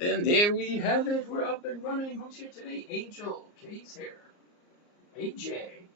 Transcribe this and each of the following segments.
And there we have it. We're up and running. Who's here today? Angel. Kay's here. AJ.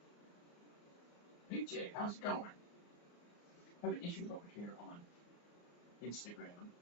AJ, how's it going? I have an issue over here on Instagram.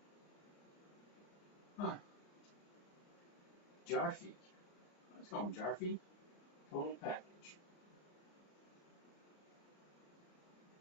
Huh. Jarfy. How's it going, Jarfy? Total package.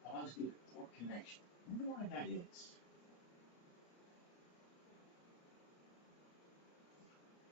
Positive poor connection. I wonder why that is.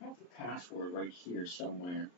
I have the password right here somewhere.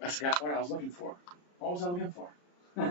I forgot what I was looking for. What was I looking for? That's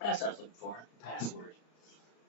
what I was looking for. Password.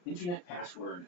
Internet password.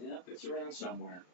Yep, it's around somewhere.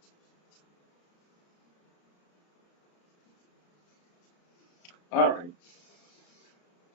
Alright.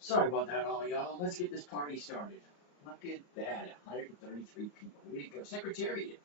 Sorry about that, all y'all. Let's get this party started. Look at that, 133 people. Way to go. Secretariat,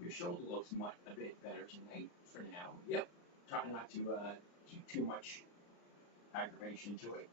your shoulder looks a bit better tonight for now. Yep. Trying not to keep too much aggravation to it.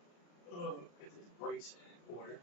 Get this brace in order.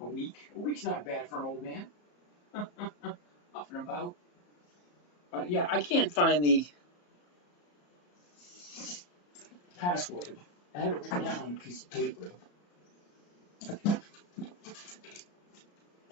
A week. A week's not bad for an old man. Up and about. Yeah, I can't find the password. I have it written down on a piece of paper.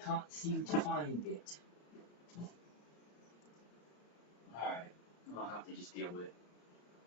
Can't seem to find it. Alright, I'll have to just deal with it.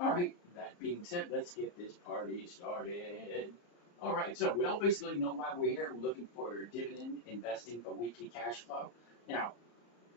Alright, that being said, let's get this party started. Alright, so we all basically know why we're here. We're looking for dividend investing for weekly cash flow. Now,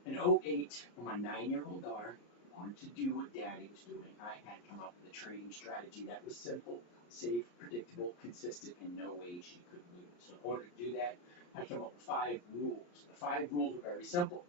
in '08, when my 9-year-old daughter wanted to do what daddy was doing, I had come up with a trading strategy that was simple, safe, predictable, consistent, and no way she could lose. So in order to do that, I came up with 5 rules. The 5 rules are very simple.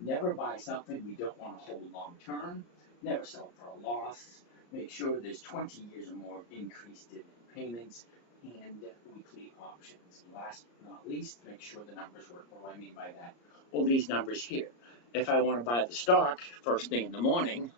Never buy something we don't want to hold long term. Never sell for a loss. Make sure there's 20 years or more of increased dividend payments and weekly options. Last but not least, make sure the numbers work. What do I mean by that? Well, these numbers here. If I want to buy the stock first thing in the morning,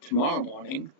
tomorrow morning,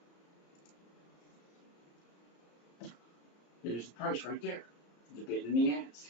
there's the price right there. The bid and the ask.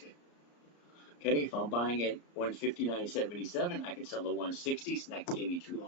Okay, if I'm buying at 159.77, I can sell the 160s, and that gave me $2.03.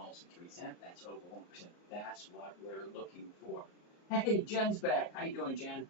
That's over 1%. That's what we're looking for. Hey, Jen's back. How you doing, Jen?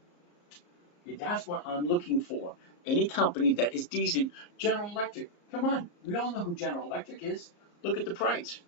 Yeah, that's what I'm looking for. Any company that is decent. General Electric. Come on, we all know who General Electric is. Look at the price.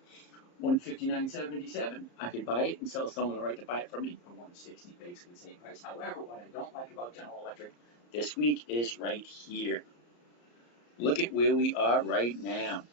159.77. I could buy it and sell someone right to buy it from me for 160, basically the same price. However, what I don't like about General Electric this week is right here. Look at where we are right now.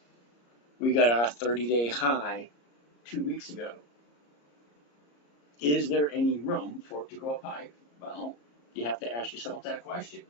We got our 30-day high 2 weeks ago. Is there any room for it to go up higher? Well, you have to ask yourself that question.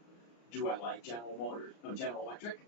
Do I like General Electric?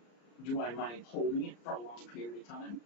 Do I mind holding it for a long period of time?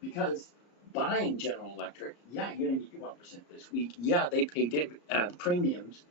Because buying General Electric, yeah, you're going to get your 1% this week. Yeah, they pay premiums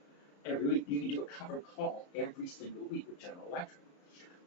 every week. You can do a covered call every single week with General Electric.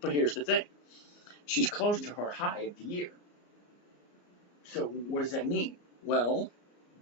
But here's the thing. She's close to her high of the year. So what does that mean? Well,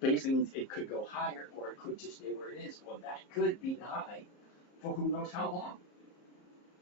basically it could go higher or it could just stay where it is. Well, that could be the high for who knows how long.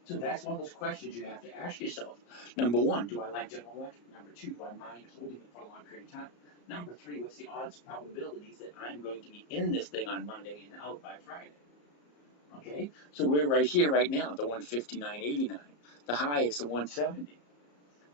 So that's one of those questions you have to ask yourself. Number 1, do I like General Electric? Number 2, do I mind holding it for a long period of time? Number 3, what's the odds probabilities that I'm going to be in this thing on Monday and out by Friday? Okay, so we're right here right now, the 159.89. The high is the 170.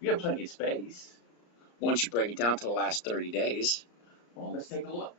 You have plenty of space. Once you break it down to the last 30 days, well, let's take a look.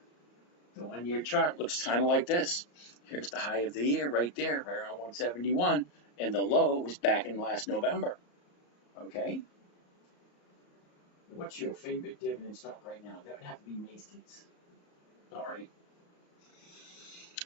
The 1-year chart looks kind of like this. Here's the high of the year right there, right around 171, and the low was back in last November. Okay? What's your favorite dividend stock right now? That would have to be Macy's. Sorry.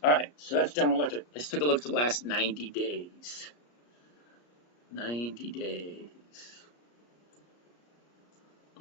Alright, so that's General Electric. Let's take a look at the last 90 days. 90 days.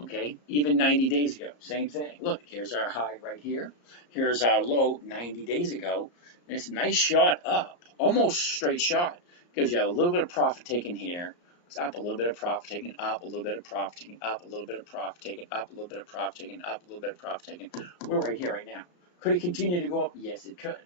Okay, even 90 days ago, same thing. Look, here's our high right here. Here's our low 90 days ago. And it's a nice shot up, almost straight shot, because you have a little bit of profit taken here. It's up a little bit of profit taken, up a little bit of profit taken, up a little bit of profit taken, up a little bit of profit taken, up a little bit of profit taken. We're right here right now. Could it continue to go up? Yes, it could.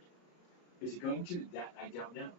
Is it going to? That I don't know.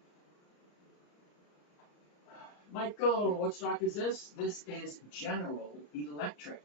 Michael, what stock is this? This is General Electric.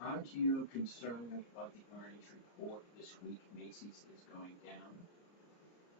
Aren't you concerned about the earnings report this week? Macy's is going down.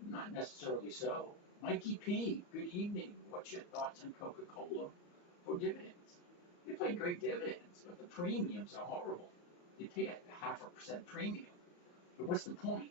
Not necessarily so. Mikey P, good evening. What's your thoughts on Coca-Cola for dividends? They pay great dividends, but the premiums are horrible. They pay a 0.5% premium. But what's the point?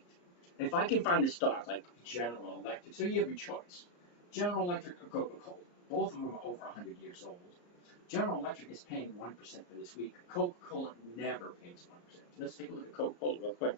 If I can find a stock like General Electric, so you have your choice. General Electric or Coca-Cola. Both of them are over 100 years old. General Electric is paying 1% for this week. Coca-Cola never pays 1%. Let's take a look at Coca-Cola real quick.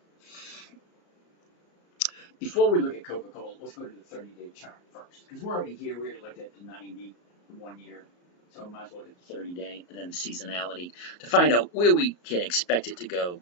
Before we look at Coca-Cola, let's go to the 30-day chart first. Because we're already here, we already looked at the 90, the 1 year. So I might as well look at the 30-day and then the seasonality to find out where we can expect it to go.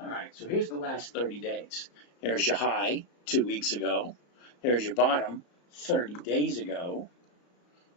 Alright, so here's the last 30 days. Here's your high 2 weeks ago. Here's your bottom 30 days ago.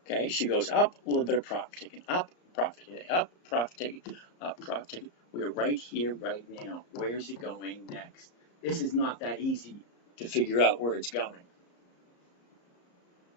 Okay, she goes up, a little bit of profit taking, up, profit taking, up, profit taking, up, profit taking. We're right here, right now. Where's it going next? This is not that easy to figure out where it's going.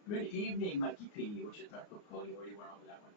Good evening, Mikey P. What's your thought, Coca-Cola? Where do you want over that one?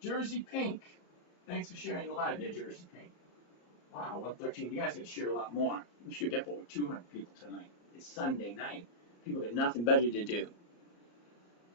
Jersey Pink. Thanks for sharing the live there, Jersey Pink. Wow, 113. You guys can share a lot more. We should get over 200 people tonight. It's Sunday night. People have nothing better to do.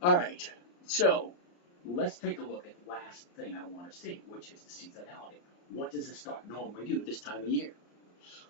All right, so let's take a look at the last thing I want to see, which is the seasonality. What does the stock normally do this time of year?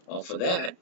Well, for that,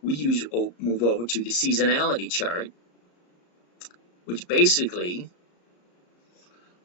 we move over to the seasonality chart, which basically,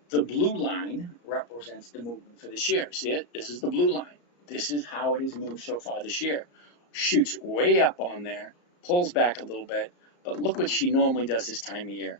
the blue line represents the movement for this year. See it? This is the blue line. This is how it has moved so far this year. Shoots way up on there, pulls back a little bit, but look what she normally does this time of year.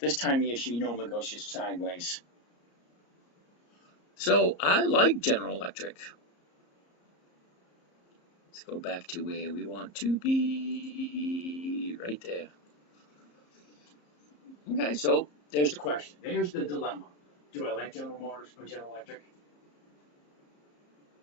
This time of year, she normally goes just sideways. So I like General Electric. Let's go back to where we want to be, right there. Okay, so there's the question. There's the dilemma. Do I like General Motors or General Electric?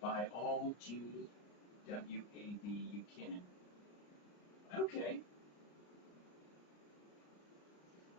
By all GWAB you can. Okay.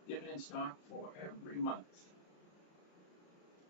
Dividend stock for every month.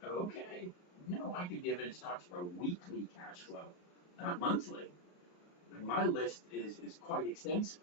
Okay. No, I do dividend stocks for weekly cash flow, not monthly. And my list is quite extensive,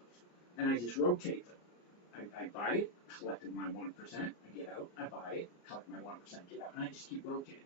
and I just rotate them. I buy it, collected my 1%, I get out, I buy it, collect my 1%, get out, and I just keep rotating.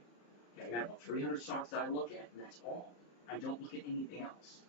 Okay, I got about 300 stocks that I look at, and that's all. I don't look at anything else.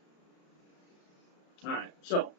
Alright, so,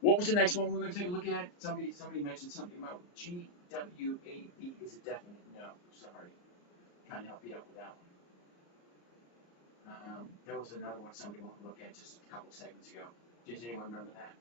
what was the next one we're going to take a look at? Somebody mentioned something about GWAB is a definite no. Sorry. Trying to help you out with that one. There was another one somebody wanted to look at just a couple seconds ago. Does anyone remember that?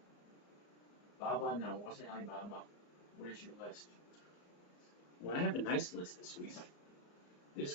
Baba, no, it wasn't Alibaba. What is your list? Well, I have a nice list this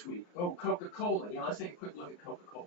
week. Oh, Coca-Cola. Yeah, let's take a quick look at Coca-Cola.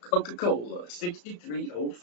Coca-Cola, 63.05.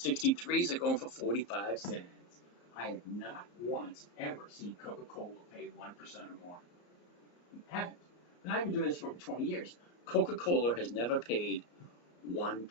63s are going for 45 cents. I have not once ever seen Coca-Cola pay 1% or more. I haven't. And I've been doing this for 20 years. Coca-Cola has never paid 1%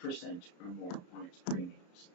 or more on its premiums.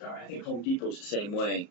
Sorry, I think Home Depot's the same way.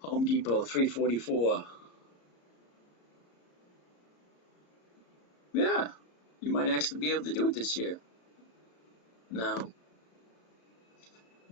Home Depot, 344. Yeah, you might actually be able to do it this year. No.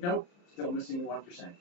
Nope, still missing 1%.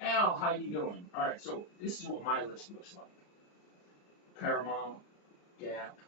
Al, how you doing? Alright, so this is what my list looks like. Paramount, Gap,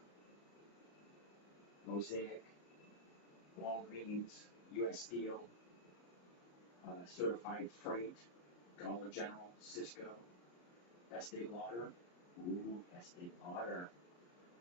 Mosaic, Walgreens, US Steel, Certified Freight, Dollar General, Cisco, Estee Lauder, Estee Lauder,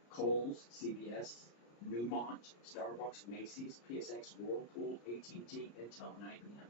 Kohl's, CVS, Newmont, Starbucks, Macy's, PSX, Whirlpool, AT&T, Intel, and IBM.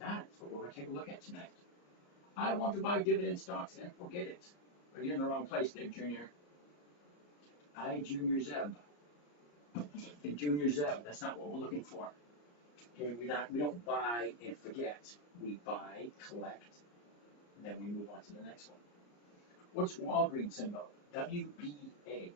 That's what we're going to take a look at tonight. I want to buy dividend stocks and forget it. But you're in the wrong place, Dave Jr. Junior Zeb. The Junior Zeb, that's not what we're looking for. Okay, we don't buy and forget. We buy, collect, and then we move on to the next one. What's Walgreens symbol? WBA.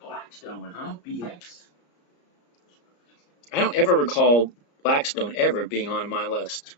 Blackstone, huh? BX. I don't ever recall Blackstone ever being on my list.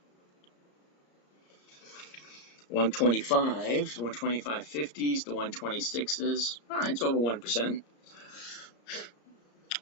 125s, 125.50s, the 126s. All right, it's over 1%.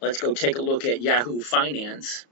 Let's go take a look at Yahoo Finance.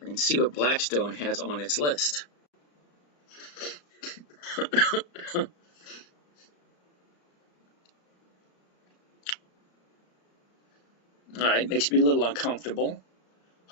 And see what Blackstone has on its list. All right, makes me a little uncomfortable.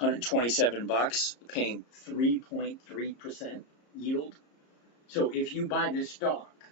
$127, paying 3.3% yield. So if you buy this stock,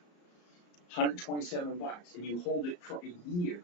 $127, and you hold it for a year,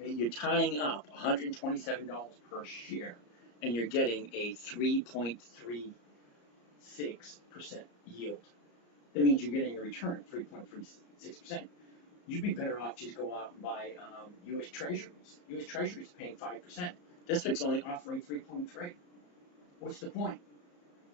okay, you're tying up $127 per share, and you're getting a 3.36% yield. That means you're getting a return of 3.36%. You'd be better off just go out and buy U.S. Treasuries. U.S. Treasuries are paying 5%. This thing's only offering 3.3. What's the point?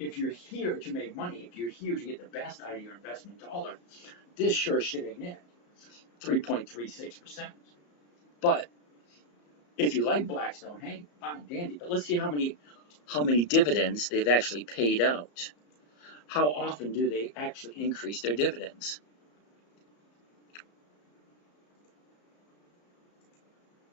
If you're here to make money, if you're here to get the best out of your investment dollar, this sure shit ain't it. 3.36%. But if you like Blackstone, hey, fine, dandy. But let's see how many dividends they've actually paid out. How often do they actually increase their dividends?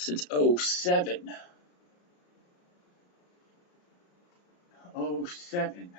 Since 07. 07.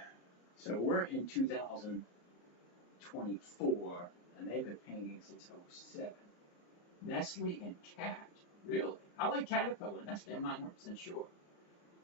So we're in 2024, and they've been paying since 07. Nestle and Cat, really? I like Caterpillar, Nestle, I'm not 100% sure.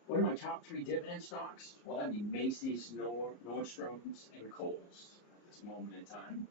What are my top 3 dividend stocks? Well, that'd be Macy's, Nordstrom's, and Kohl's at this moment in time.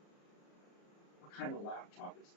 What kind of laptop is it?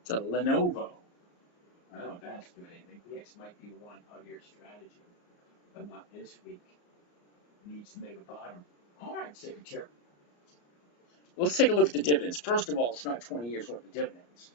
It's a Lenovo. I don't know if that's doing anything. DX might be one of your strategy, but not this week. Needs to make a bottom. All right, Secretary. Let's take a look at the dividends. First of all, it's not 20 years worth of dividends.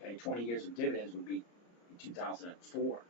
Okay, 20 years of dividends would be in 2004.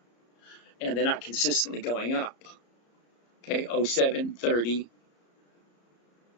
And they're not consistently going up. Okay, 07, 30,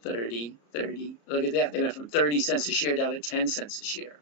30, 30. Look at that. They went from 30 cents a share down to 10 cents a share.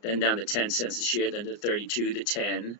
Then down to 10 cents a share, then to 32 to 10,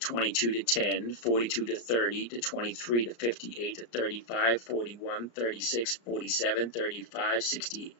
22 to 10, 42 to 30, to 23 to 58 to 35, 41, 36, 47, 35, 60,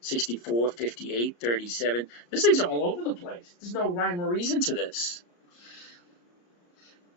64, 58, 37. This thing's all over the place. There's no rhyme or reason to this.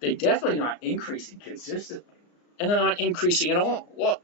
They're definitely not increasing consistently. And they're not increasing at all. Look,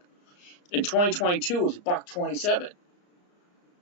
in 2022 it was $1.27.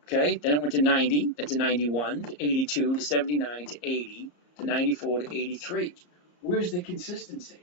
Okay, then it went to 90, then to 91, to 82, to 79, to 80, to 94, to 83. Where's the consistency?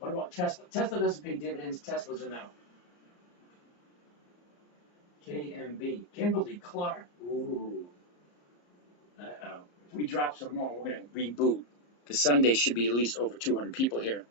What about Tesla? Tesla doesn't pay dividends. Tesla's an out. KMB. Kimberly-Clark. Ooh. Uh-oh. If we drop some more, we're going to reboot. Because Sunday should be at least over 200 people here.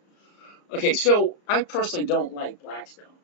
Okay, so I personally don't like Blackstone.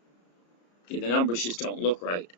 Okay, the numbers just don't look right.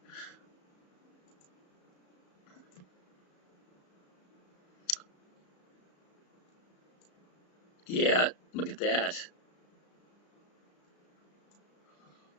Yeah, look at that.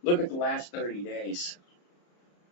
Look at the last 30 days.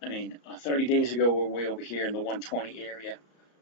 I mean, 30 days ago, we're way over here in the 120 area.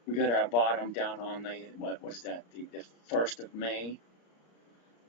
We got our bottom down on the, what was that, the 1st of May?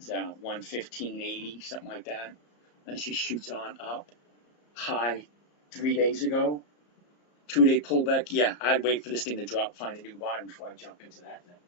Is that 115.80, something like that? Then she shoots on up. High 3 days ago. 2-day pullback. Yeah, I'd wait for this thing to drop, find a new bottom before I jump into that thing.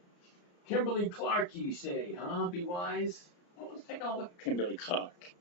Kimberly Clark, you say, huh? Be wise. Well, let's take a look at Kimberly Clark.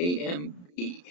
AMB.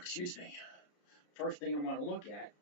Excuse me. First thing I want to look at,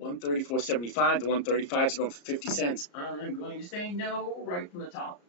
134.75. The 135 is going for 50 cents. I'm going to say no right from the top.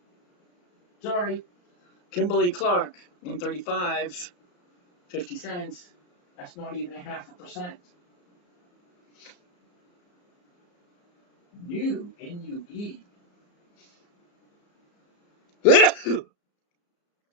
Sorry. Kimberly Clark, 135, 50 cents. That's not even a 0.5%. New, N-U-E.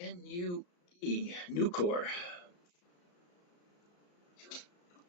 N-U-E, Nucor.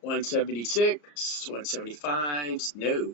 176, 175s, no.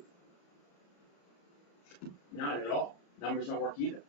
Not at all. Numbers don't work either.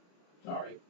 Sorry.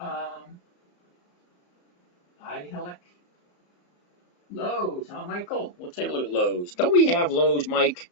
Idelic. Lowe's, huh, Michael? We'll take a look at Lowe's. Don't we have Lowe's, Mike?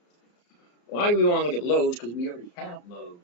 Why do we want to look at Lowe's? Because we already have Lowe's.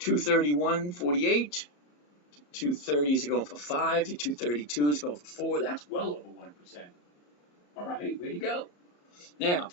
231.48. 230 is going for 5. The 232 is going for 4. That's well over 1%. All right, way to go. Now,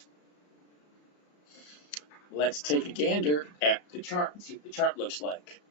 let's take a gander at the chart and see what the chart looks like.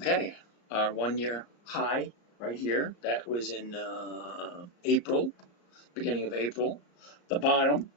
Okay, our 1-year high right here, that was in April, beginning of April. The bottom,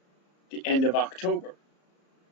the end of October.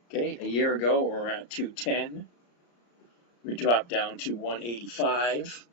Okay, a year ago we were at 210. We dropped down to 185,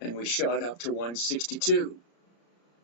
and we shot up to 162.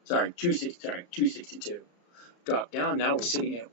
262. Dropped down. Now we're sitting at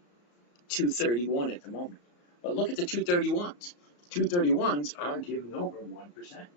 231 at the moment. But look at the 231s. 231s are giving over 1%.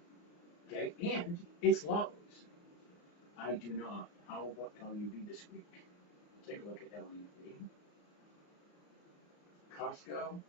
Okay, and it's Lowe's. I do not. How about LUV this week? Take a look at LUV. Costco.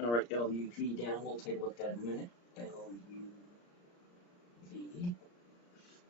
All right, LUV down. We'll take a look at that in a minute. LUV.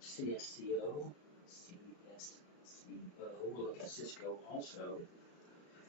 CSCO. CSCO. We'll look at Cisco also.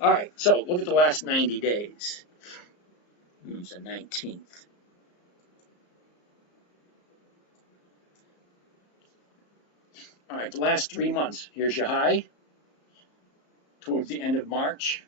All right, so look at the last 90 days. It's the 19th. All right, the last 3 months. Here's your high towards the end of March.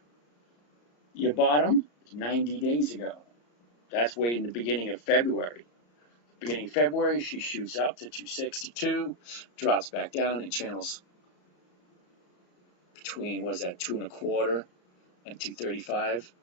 Your bottom is 90 days ago. That's way in the beginning of February. Beginning of February, she shoots up to 262, drops back down and channels between, what is that, 2.25 and 235.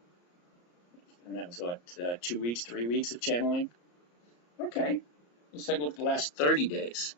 And that was what, 2 weeks, 3 weeks of channeling? Okay, let's take a look at the last 30 days.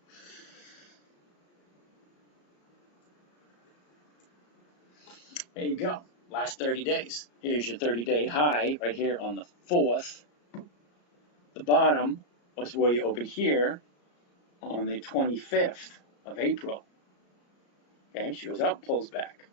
There you go, last 30 days. Here's your 30-day high right here on the 4th. The bottom was way over here on the 25th of April. Okay, she goes up, pulls back,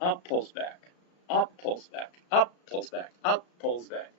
up, pulls back, up, pulls back, up, pulls back, up, pulls back.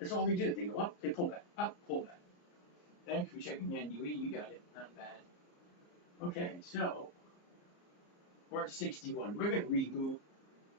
That's all we do. They go up, they pull back, up, pull back. Thanks for checking NUE. You got it. Not bad. Okay, so we're at 61. We're gonna reboot.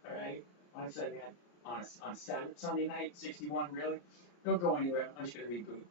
All right. 1 second. On Saturday, Sunday night, 61. Really? Don't go anywhere. I'm just gonna reboot.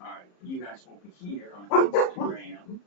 All right. You guys will be here on Instagram,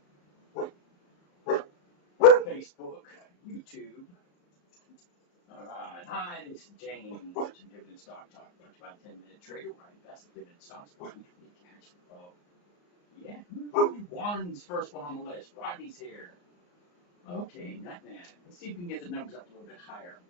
Facebook, YouTube. Alright, hi, this is James. It's a Dividend Stock Talk, about 10-minute trader where I invest in dividend stocks for weekly cash flow. Yeah, Juan's first one on the list. Rodney's here. Okay, Nutman. Let's see if we can get the numbers up a little bit higher.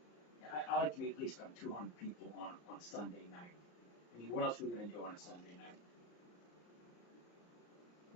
I like to be at least on 200 people on Sunday night. I mean, what else are we going to do on a Sunday night?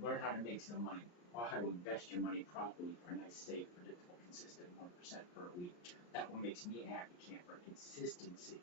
Learn how to make some money, or how to invest your money properly for a nice, safe, predictable, consistent 1% per week. That one makes me a happy camper. Consistency.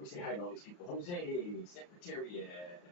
We say hi to all these people. Jose, Secretariat,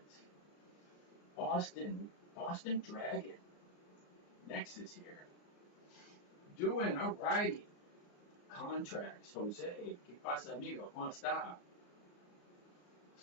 Boston Dragon, Nexus here. Doing alrighty. Contracts, Jose, que pasa amigo, ¿cómo está?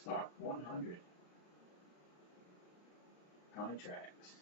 Stock 100. contracts.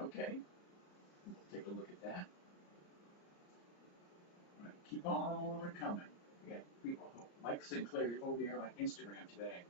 Okay, we'll take a look at that. All right, keep on coming. We got people. Mike Sinclair over here on Instagram today.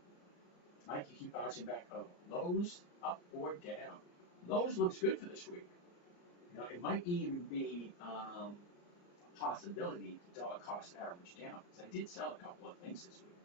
Mike, you keep bouncing back. Oh, Lowe's up or down? Lowe's looks good for this week. You know, it might even be a possibility to dollar cost average down because I did sell a couple of things this week.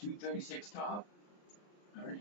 236 top. All right.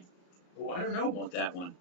Well, I don't know about that one.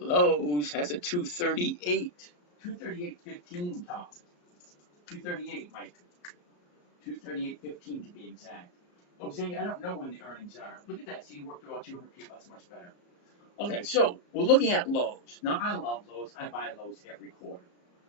Lowe's has a 238. 238.15 top. 238, Mike. 238.15 to be exact. Jose, I don't know when the earnings are. Look at that. See, you worked about 200 people. That's much better. Okay, so we're looking at Lowe's. Now, I love Lowe's. I buy Lowe's every quarter.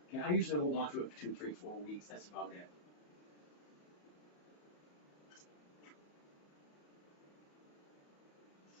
Okay, I usually hold on to it for 2, 3, 4 weeks. That's about it.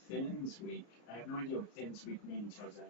Thins week. I have no idea what Thins week means, Jose.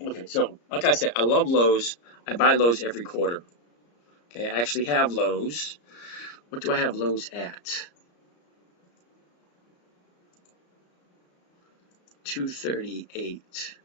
Okay, so like I said, I love Lowe's. I buy Lowe's every quarter. Okay, I actually have Lowe's. What do I have Lowe's at? 238.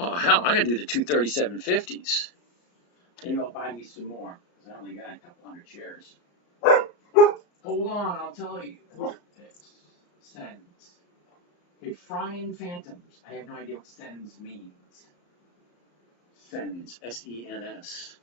Oh hell, I gotta do the 237.50s. Maybe I'll buy me some more because I only got a couple hundred shares. Hold on, I'll tell you. It's Sens. Okay, Frying Phantoms. I have no idea what Sens means. Sens. S-E-N-S.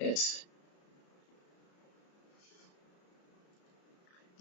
S.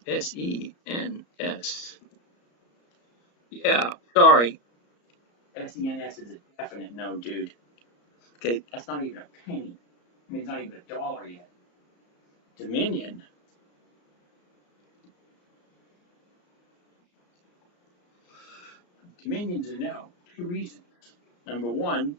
S-E-N-S. Yeah, sorry. S-E-N-S is a definite no, dude. Okay, that's not even a penny. I mean, it's not even a dollar yet. Dominion. Dominion's a no. 2 reasons. Number one,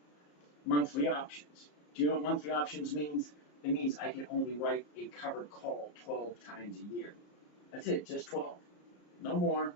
monthly options. Do you know what monthly options means? It means I can only write a covered call 12 times a year. That's it, just 12. No more.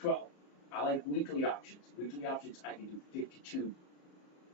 12. I like weekly options. Weekly options I can do 52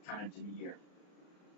times in a year.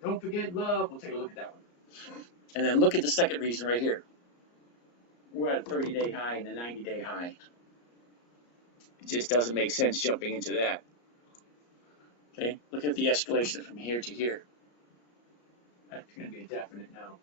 Don't forget love. We'll take a look at that one. And then look at the second reason right here. We're at a 30-day high and a 90-day high. It just doesn't make sense jumping into that. Okay, look at the escalation from here to here. That's going to be a definite no.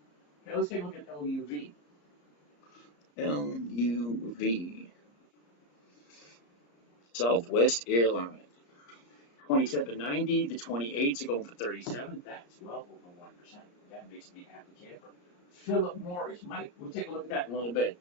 Okay, let's take a look at LUV. LUV. Southwest Airlines. 27.90, the 28s are going for 37. That's well over 1%. That makes me a happy camper. Philip Morris. Mike, we'll take a look at that in a little bit.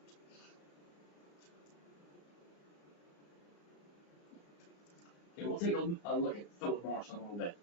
Okay, we'll take a look at Philip Morris in a little bit.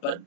But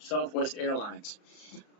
Southwest Airlines,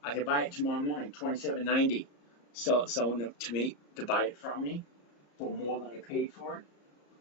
I could buy it tomorrow morning, 27.90. Sell someone to me to buy it from me for more than I paid for it.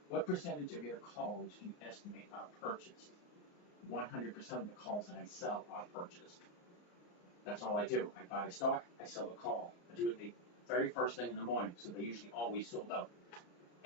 What percentage of your calls do you estimate are purchased? 100% of the calls that I sell are purchased. That's all I do. I buy a stock, I sell a call. I do it the very first thing in the morning, so they're usually always sold out.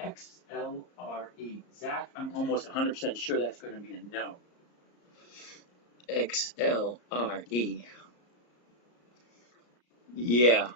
XLRE. Zach, I'm almost 100% sure that's going to be a no. XLRE. Yeah.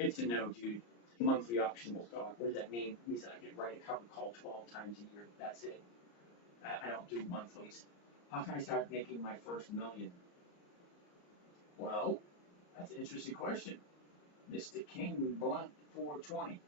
It's a no, dude. Monthly optional stock. What does that mean? It means I can write a covered call 12 times a year. That's it. I don't do monthlies. How can I start making my first million? Well, that's an interesting question. Mr. King Blunt 420.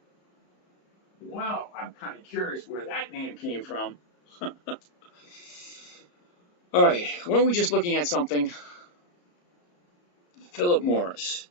Wow, I'm kind of curious where that name came from. All right, weren't we just looking at something? Philip Morris.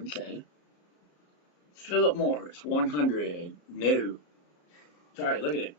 Okay. Philip Morris, 100. No. Sorry, look at it.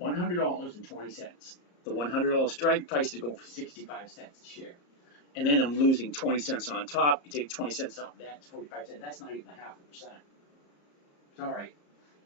$100.20. The $100 strike price is going for 65 cents a share. And then I'm losing 20 cents on top. You take 20 cents off that, it's 45 cents. That's not even a 0.5%. Sorry.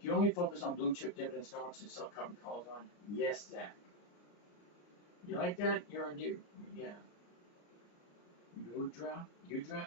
Do you only focus on blue chip dividend stocks and sell covered calls on? Yes, Zach. You like that? You're a dude. Yeah. Udra? Udra?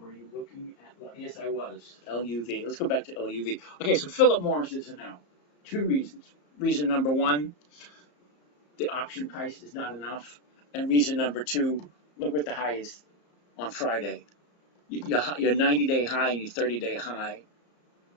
Were you looking at? Yes, I was. LUV. Let's go back to LUV. Okay, so Philip Morris is a no. Two reasons. Reason number one, the option price is not enough. And reason number two, look what the high is on Friday. Your 90-day high and your 30-day high.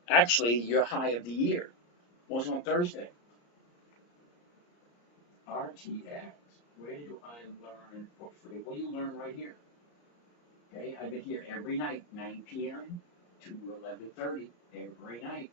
Actually, your high of the year was on Thursday. RTX. Where do I learn for free? Well, you learn right here. Okay, I've been here every night, 9 p.m. to 11:30 every night.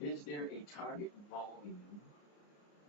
Is there a target volume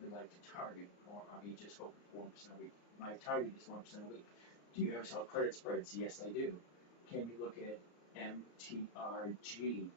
we like to target, or are you just hoping for 1% a week? My target is 1% a week. Do you ever sell credit spreads? Yes, I do. Can you look at MTRG?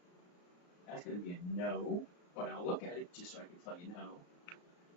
That's going to be a no, but I'll look at it just so I can let you know.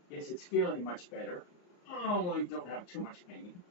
Yes, it's feeling much better. Oh, I don't have too much pain.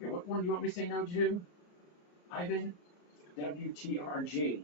Okay, what one do you want me to say no to? Ivan? WTRG.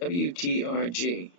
WTRG.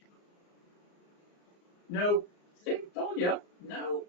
No. See, told you. No.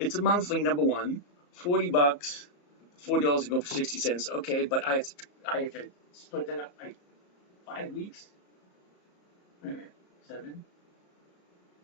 It's a monthly, number one. $40. $40 to go for 60 cents. Okay, but I have to split that up like 5 weeks. Wait a minute. 7?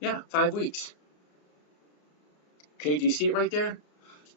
Yeah, 5 weeks. Okay, do you see it right there?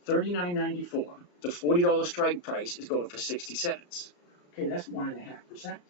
$39.94. The $40 strike price is going for 60 cents. Okay, that's 1.5%.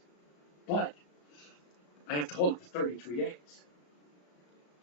But I have to hold it for 33 days.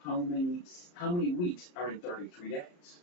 How many weeks are in 33 days?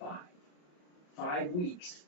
5. 5 weeks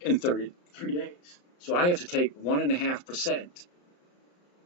in 33 days. So I have to take 1.5%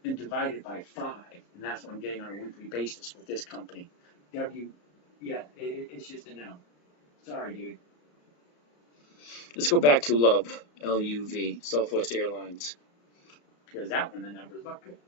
and divide it by 5, and that's what I'm getting on a weekly basis with this company. It's just a no. Sorry, dude. Let's go back to Love, LUV, Southwest Airlines. Because that one, the numbers look good.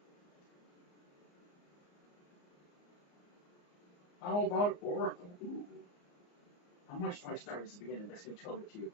How about Oracle? Ooh. How much do I start at the beginning? That's going to tell it to you.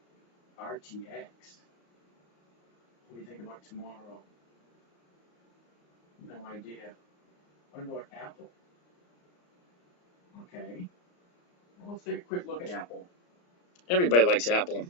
RTX. What do you think about tomorrow? No idea. What about Apple? Okay. Well, let's take a quick look at Apple. Everybody likes Apple.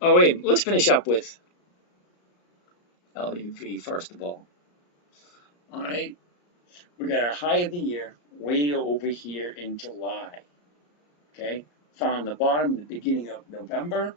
Oh, wait. Let's finish up with LUV first of all. All right. We got our high of the year way over here in July. Okay. Found the bottom at the beginning of November.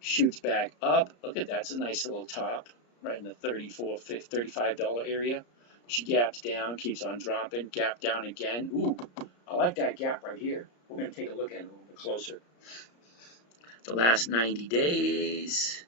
Shoots back up. Look at that. That's a nice little top right in the $34, $35 area. She gaps down, keeps on dropping, gap down again. Ooh, I like that gap right here. We're going to take a look at it a little bit closer. The last 90 days.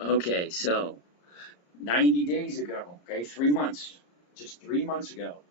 Okay, so 90 days ago, okay, 3 months, just 3 months ago,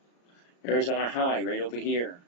there's our high right over here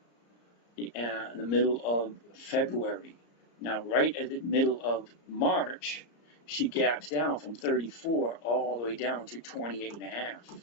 in the middle of February. Now, right at the middle of March, she gaps down from 34 all the way down to 28.5.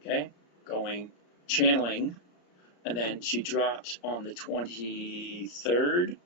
Okay, channeling, and then she drops on the 23rd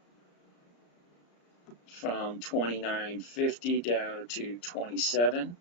from 29.50 down to 27.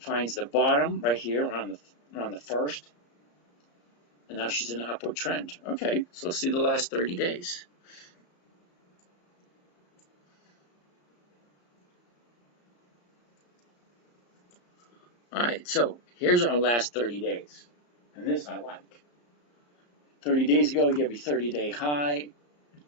Finds the bottom right here around the 1st. And now she's in an upward trend. Okay, so let's see the last 30 days. Alright, so here's our last 30 days. And this I like. 30 days ago, we gave a 30-day high,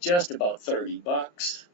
just about $30.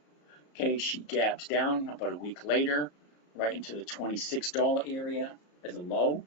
Okay, she gaps down about a week later, right into the $26 area as a low.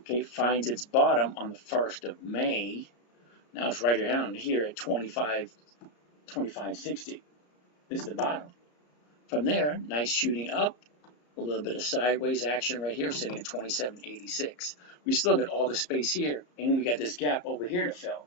Okay, finds its bottom on the 1st of May. Now it's right around here at 25.60. This is the bottom. From there, nice shooting up. A little bit of sideways action right here, sitting at 27.86. We still got all the space here, and we got this gap over here to fill.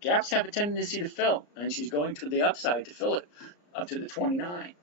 Gaps have a tendency to fill, and she's going to the upside to fill it up to the 29.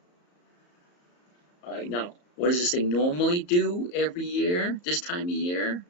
All right, now, what does this thing normally do every year, this time of year?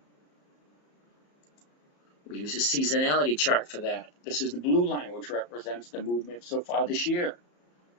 We use a seasonality chart for that. This is the blue line, which represents the movement so far this year.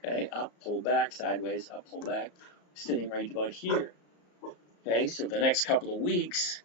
Okay, up, pull back, sideways, up, pull back, sitting right about here. Okay, so the next couple of weeks,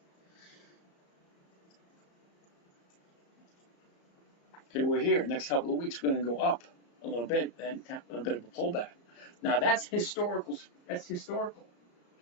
Okay, we're here. Next couple of weeks, we're going to go up a little bit, then have a bit of a pullback. Now that's historical. That's historical.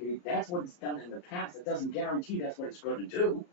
Okay, that's what it's done in the past. It doesn't guarantee that's what it's going to do.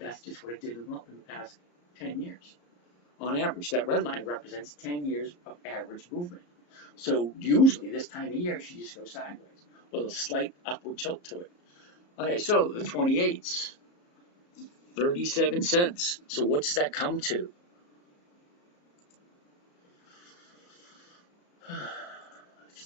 That's just what it did in the past 10 years. On average, that red line represents 10 years of average movement. So usually this time of year, she just goes sideways with a slight upward tilt to it. Okay, so the 28s, 37 cents. So what's that come to?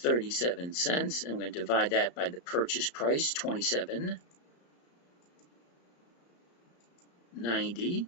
$0.37. I'm going to divide that by the purchase price, $27.90.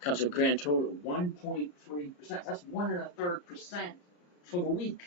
Comes to a grand total of 1.3%. That's 1.33% for the week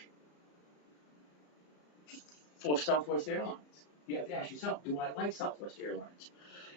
for Southwest Airlines. You have to ask yourself, do I like Southwest Airlines?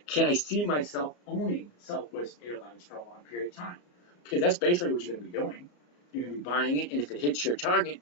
Can I see myself owning Southwest Airlines for a long period of time? Because that's basically what you're going to be doing. You're going to be buying it, and if it hits your target,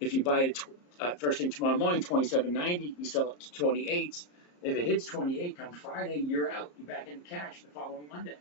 if you buy it first thing tomorrow morning, $27.90, you sell it to 28. If it hits 28 come Friday, you're out. You're back in cash the following Monday.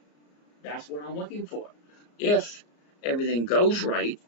That's what I'm looking for. If everything goes right,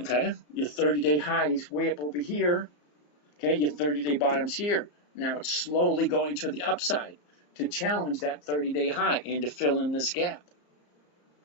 okay, your 30-day high is way up over here. Okay, your 30-day bottom's here. Now it's slowly going to the upside to challenge that 30-day high and to fill in this gap.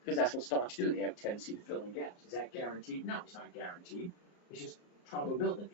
Because that's what stocks do. They have a tendency to fill in gaps. Is that guaranteed? No, it's not guaranteed. It's just probability.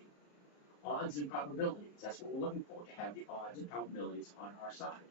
Odds and probabilities. That's what we're looking for, to have the odds and probabilities on our side.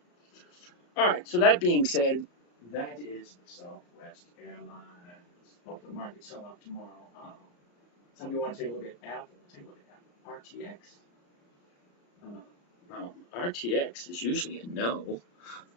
All right, so that being said, that is Southwest Airlines. Hope the market sell off tomorrow. Somebody want to take a look at Apple? Take a look at Apple. RTX. Well, RTX is usually a no,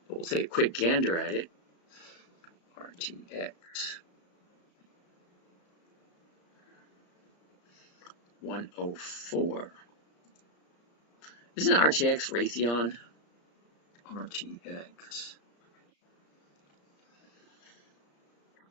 but we'll take a quick gander at it. RTX. 104. Isn't RTX Raytheon? RTX.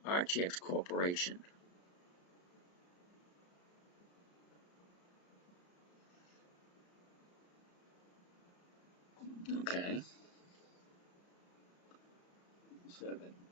RTX Corporation. Okay.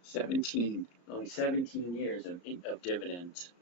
17. Only 17 years of dividends.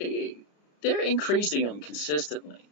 They're increasing them consistently,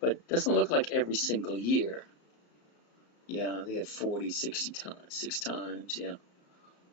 but it doesn't look like every single year. Yeah, they had 40, 60 times, 6 times, yeah.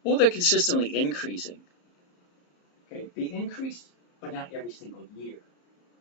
Well, they're consistently increasing. Okay, they increase, but not every single year.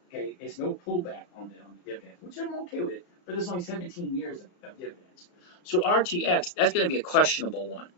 Okay, it's no pullback on the dividend, which I'm okay with it, but there's only 17 years of dividends. So RTX, that's going to be a questionable one.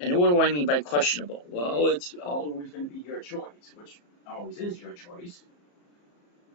And what do I mean by questionable? Well, it's always going to be your choice, which always is your choice.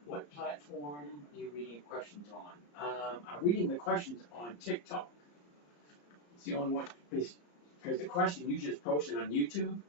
What platform are you reading questions on? I'm reading the questions on TikTok. It's the only one, because the question you just posted on YouTube,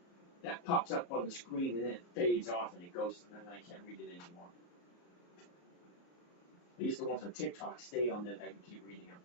that pops up on the screen and then it fades off and it goes, and then I can't read it anymore. At least the ones on TikTok stay on there, I can keep reading them.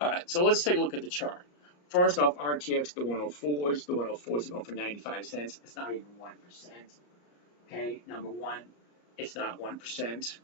Alright, so let's take a look at the chart. First off, RTX, the 104s. The 104s are going for 95 cents. It's not even 1%. Okay, number one, it's not 1%.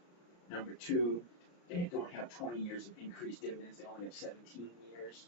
Number two, they don't have 20 years of increased dividends. They only have 17 years.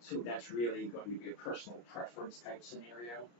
So that's really going to be a personal preference type scenario.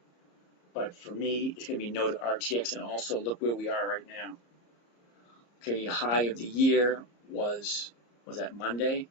But for me, it's going to be no to RTX, and also look where we are right now. Okay, high of the year was that Monday?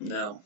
No.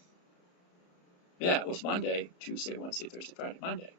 Yeah, it was Monday, Tuesday, Wednesday, Thursday, Friday, Monday.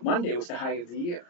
Monday was the high of the year.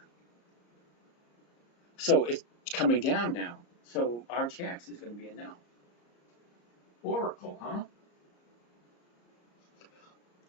So it's coming down now. So RTX is going to be a no. Oracle, huh?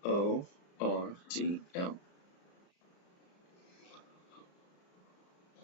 ORCL.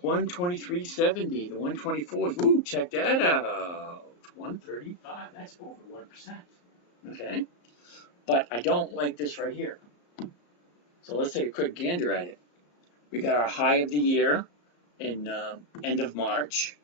123.70 to 124. Ooh, check that out. 135. That's over 1%. Okay. But I don't like this right here. So let's take a quick gander at it. We got our high of the year in end of March.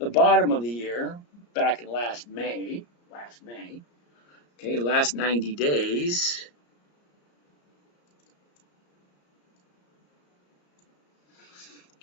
The bottom of the year back in last May. Okay, last 90 days.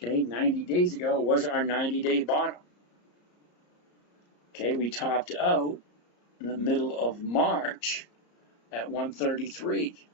Okay, 90 days ago was our 90-day bottom. Okay, we topped out in the middle of March at 133.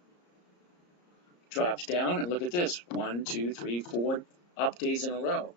Drops down, and look at this, 1, 2, 3, 4 up days in a row.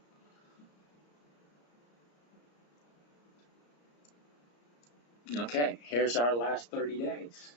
Okay, here's our last 30 days.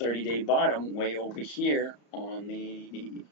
30-day bottom way over here on the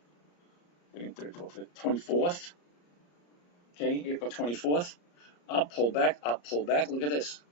24th. Okay, April 24th. Up, pull back, look at this.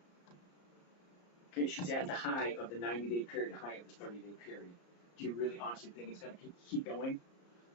Okay, she's at the high of the 90-day period, high of the 30-day period. Do you really honestly think it's going to keep going?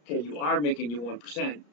Okay, you are making your 1%,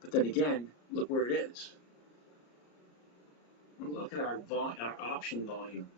but then again, look where it is. Look at our option volume.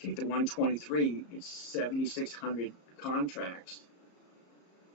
Take the 123, it's 7,600 contracts,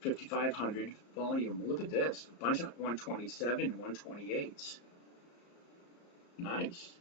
5,500 volume. Look at this, a bunch of 127, 128s. Nice.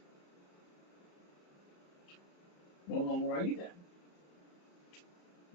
Well, alrighty then.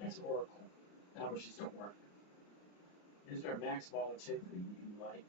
That's Oracle. Numbers just don't work. Is there a max volatility you like?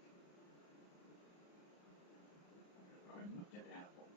I looked at Apple.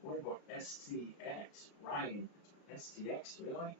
What about SCX? Ryan, SCX, really?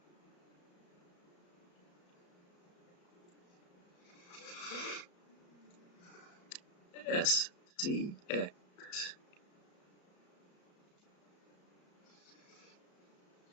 SCX.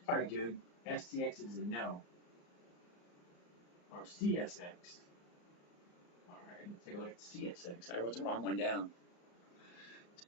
Sorry, dude. SCX is a no. Or CSX. Alright, let's take a look at CSX. I wrote the wrong one down.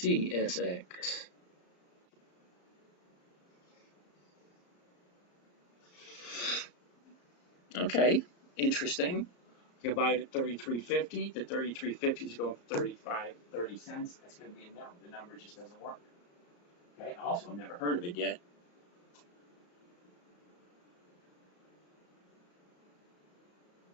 CSX. Okay, interesting. You can buy it at 33.50. The 33.50 is going for 30 cents. That's going to be a no. The number just doesn't work. Okay, also never heard of it yet.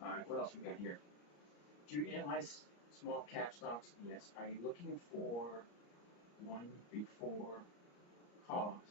Alright, what else we got here? Do you analyze small cap stocks? Yes. Are you looking for one before cost?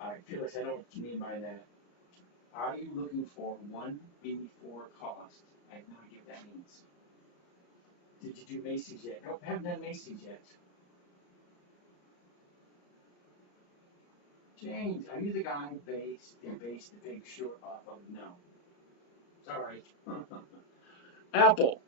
Alright, Felix, I know what you mean by that. Are you looking for one before cost? I have no idea what that means. Did you do Macy's yet? Nope, haven't done Macy's yet. James, are you the guy who based the Big Short off of? No. Sorry. Apple.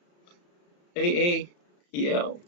AAPL.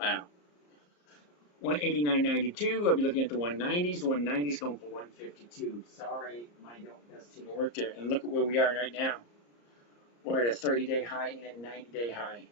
Wow. 189.92. I'll be looking at the 190s. 190s going for 152. Sorry, my note doesn't seem to work there. And look at where we are right now. We're at a 30-day high and 90-day high.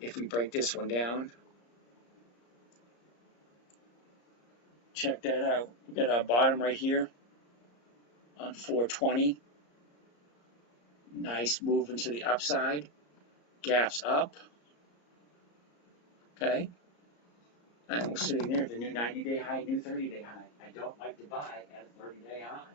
If we break this one down, check that out. We got our bottom right here on 420. Nice move into the upside. Gaps up. Okay. And we're sitting there at the new 90-day high, new 30-day high. I don't like to buy at a 30-day high.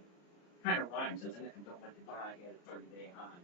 Kind of rhymes, doesn't it? I don't like to buy at a 30-day high.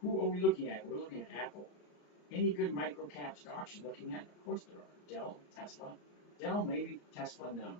Who are we looking at? We're looking at Apple. Any good micro-cap stocks you're looking at? Of course there are. Dell, Tesla. Dell, maybe. Tesla, no.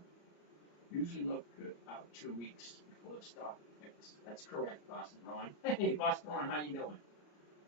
Usually look good about 2 weeks before the stock picks. That's correct, Boston Ron. Hey, Boston Ron, how you doing?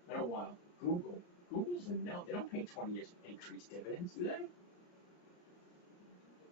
Been a while. Google. Google's a no. They don't pay 20 years increased dividends, do they?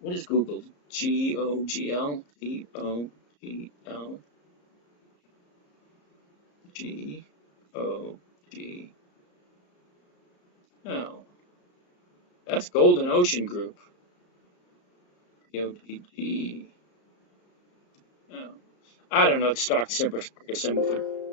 What is Google? G-O-G-L? G-O-G-L? G-O-G. Oh. That's Golden Ocean Group. G-O-G-G. Oh. I don't know the stock symbol for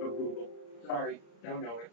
Google. Sorry, don't know it.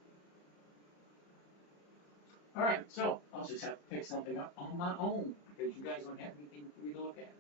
Alright, so I'll just have to pick something up on my own because you guys don't have anything for me to look at.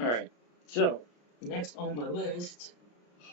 Alright, so next on my list,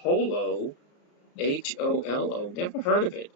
Holo, H-O-L-O. Never heard of it.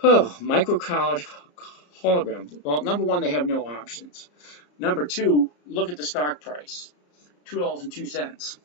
Oh, micro college holograms. Well, number one, they have no options. Number two, look at the stock price. $2.02.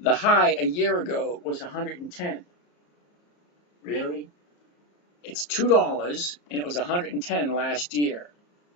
The high a year ago was 110. Really? It's $2 and it was 110 last year.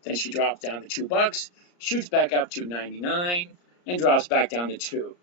Then she drops down to $2, shoots back up to 99, and drops back down to 2.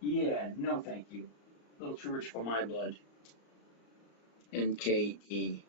Yeah, no thank you. A little too rich for my blood. NKE.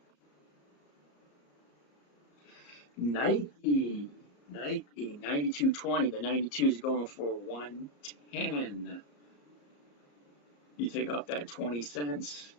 Nike. Nike. 92.20. The 92 is going for 110. You take off that 20 cents,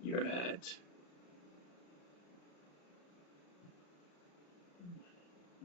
you're at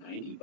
$90.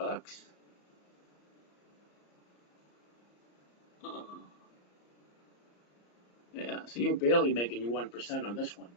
Yeah, so you're barely making your 1% on this one.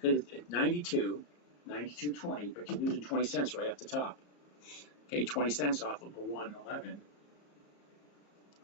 Because at 92, 92.20, but you're losing 20 cents right at the top. Okay, 20 cents off of a 111.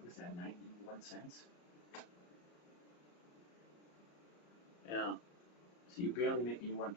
What is that, 91 cents? Yeah, so you're barely making your 1%.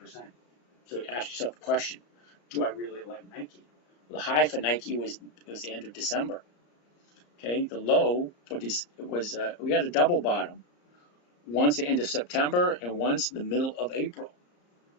So you ask yourself the question, do I really like Nike? Well, the high for Nike was the end of December. Okay, the low for this was, we had a double bottom. Once the end of September and once the middle of April.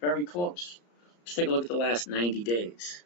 Very close. Let's take a look at the last 90 days.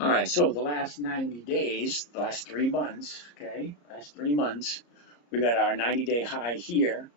All right, so the last 90 days, the last 3 months, okay, last 3 months, we got our 90-day high here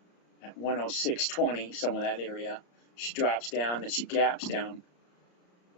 at 106.20, some of that area. She drops down and she gaps down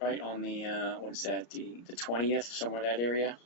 right on the, what's that, the 20th, somewhere in that area.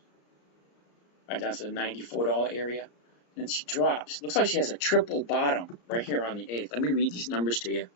Right down to the $94 area. And she drops. Looks like she has a triple bottom right here on the 8th. Let me read these numbers to you.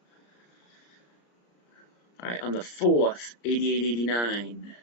All right, on the 4th, 88.89,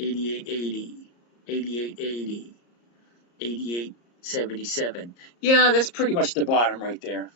88.80, 88.80, 88.77. Yeah, that's pretty much the bottom right there.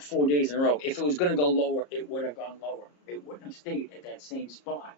4 days in a row. If it was going to go lower, it would have gone lower. It wouldn't have stayed at that same spot.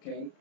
Okay?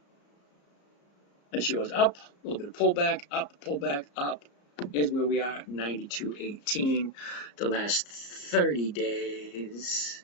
Then she goes up, a little bit of pullback, up, pullback, up. Here's where we are, 92.18, the last 30 days.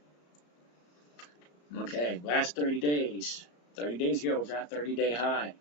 Okay, last 30 days. 30 days ago was our 30-day high.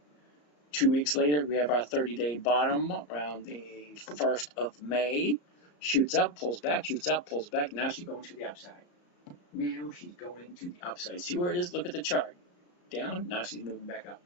2 weeks later, we have our 30-day bottom around the 1st of May. Shoots up, pulls back, shoots up, pulls back. Now she's going to the upside. Now she's going to the upside. See where it is? Look at the chart. Down, now she's moving back up.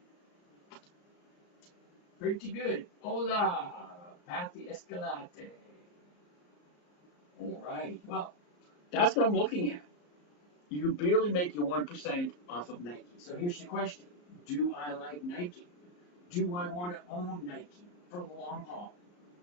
Pretty good. Hola, Patty Escalante. Alright, well, that's what I'm looking at. You barely make your 1% off of Nike. So here's your question. Do I like Nike? Do I want to own Nike for the long haul?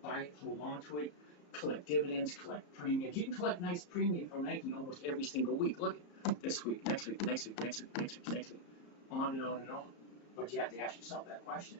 Buy it, hold on to it, collect dividends, collect premiums. You can collect nice premium from Nike almost every single week. Look, this week, next week, next week, next week, next week, next week. On and on and on. But you have to ask yourself that question.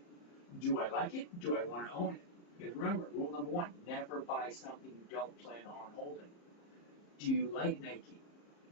Do I like it? Do I want to own it? Because remember, rule number 1, never buy something you don't plan on holding. Do you like Nike?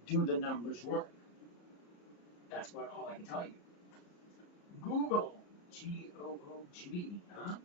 Do the numbers work? That's what all I can tell you. Google. G-O-O-G, huh?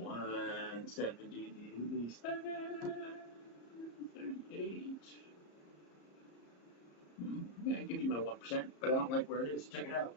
$177.38. Yeah, I give you my 1%, but I don't like where it is. Check it out.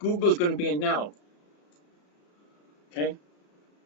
Google's going to be a no. Okay?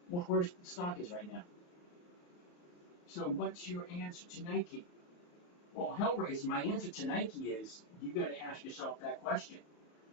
Well, where's the stock is right now? So what's your answer to Nike? Well, Hellraiser, my answer to Nike is you got to ask yourself that question.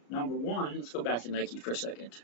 Number 1, let's go back to Nike for a second.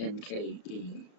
NKE.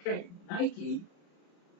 Okay, Nike,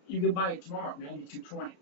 you can buy it tomorrow, 92.20.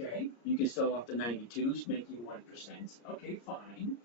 Okay, you can sell off the 92s, making 1%. Okay, fine.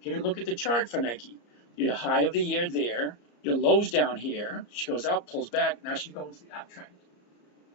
Here, look at the chart for Nike. Your high of the year there, your low's down here. She goes up, pulls back, now she goes to the uptrend.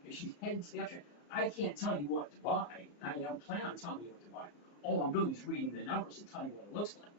Okay, she's heading to the uptrend. I can't tell you what to buy. I don't plan on telling you what to buy. All I'm doing is reading the numbers and telling you what it looks like.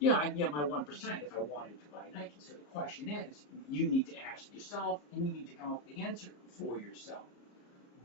Yeah, I can get my 1% if I wanted to buy Nike. So the question is, you need to ask yourself, and you need to come up with the answer for yourself.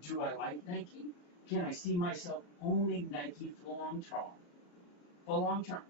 Do I like Nike? Can I see myself owning Nike for the long term? For the long term.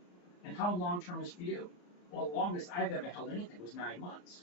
And how long term is for you? Well, the longest I've ever held anything was 9 months.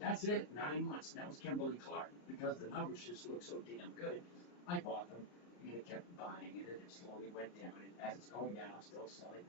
That's it, 9 months. That was Kimberly Clark. Because the numbers just look so damn good, I bought them and I kept buying it, and it slowly went down. And as it's going down, I'm still selling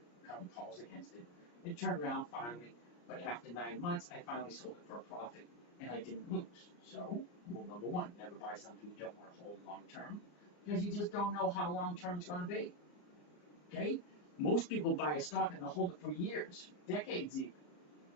calls against it. It turned around finally, but after 9 months, I finally sold it for a profit and I didn't lose. So, rule number one, never buy something you don't want to hold long term because you just don't know how long term it's going to be. Okay? Most people buy a stock and they'll hold it for years, decades even.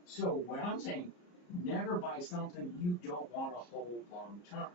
So what I'm saying, never buy something you don't want to hold long term.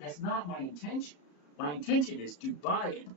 That's not my intention. My intention is to buy it,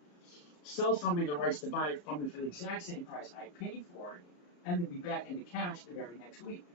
sell somebody the rights to buy it from me for the exact same price I paid for it, and then be back into cash the very next week.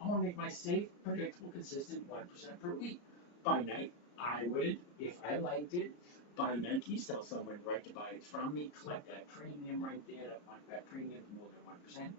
I want to make my safe, predictable, consistent 1% per week. By night, I would, if I liked it, buy Nike, sell someone the right to buy it from me, collect that premium right there, that premium more than 1%.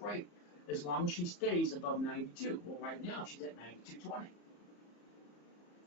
Great. As long as she stays above 92. Well, right now she's at 92.20.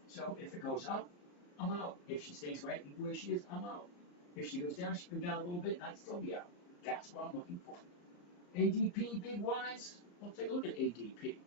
So if it goes up, I'm out. If she stays right where she is, I'm out. If she goes down, she can go down a little bit, I'd still be out. That's what I'm looking for. ADP, big wise. Let's take a look at ADP.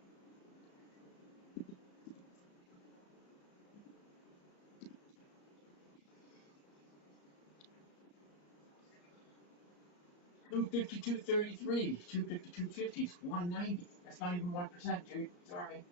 $252.33, 252.50, 190. That's not even 1%, dude. Sorry.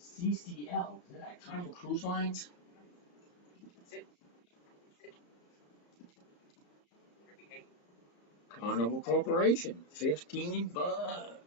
CCL, is that Carnival Cruise Lines? Carnival Corporation, 15 bucks.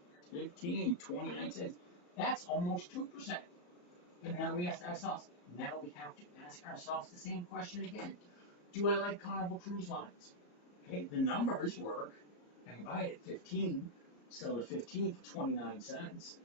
29 cents. That's almost 2%. But now we ask ourselves, now we have to ask ourselves the same question again. Do I like Carnival Cruise Lines? Okay, the numbers work. I can buy it at 15, sell at 15 for 29 cents.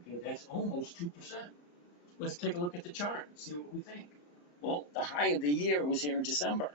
Okay, that's almost 2%. Let's take a look at the chart and see what we think. Well, the high of the year was here in December.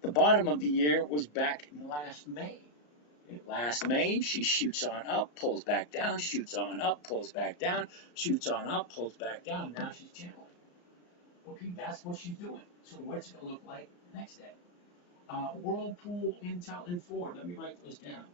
The bottom of the year was back in last May. Last May, she shoots on up, pulls back down, shoots on up, pulls back down, shoots on up, pulls back down. Now she's channeling. Okay, that's what she's doing. So what's it going to look like next day? Whirlpool, Intel, and Ford. Let me write those down.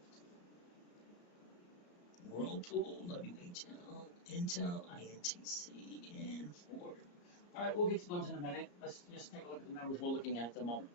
Whirlpool, WHL, Intel, INTC, and Ford. All right, we'll get to those in a minute. Let's just take a look at the numbers we're looking at the moment.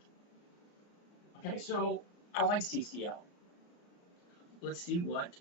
Okay, so I like CCL. Let's see what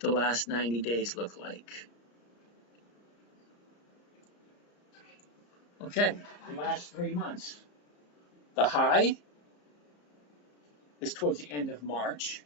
the last 90 days look like. Okay, the last 3 months. The high is towards the end of March.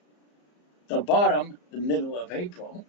The bottom, the middle of April.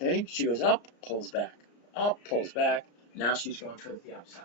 Okay, she goes up, pulls back, up, pulls back. Now she's going towards the upside.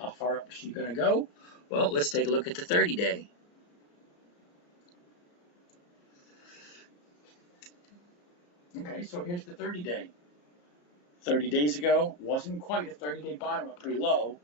How far up is she going to go? Well, let's take a look at the 30-day. Okay, so here's the 30-day. 30 days ago, wasn't quite a 30-day bottom, but pretty low.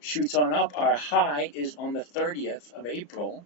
Shoots on up. Our high is on the 30th of April.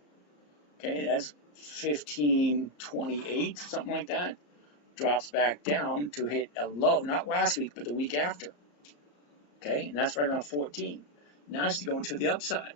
Okay, that's 1528, something like that. Drops back down to hit a low, not last week, but the week after. Okay, and that's right around 14. Now she's going to the upside.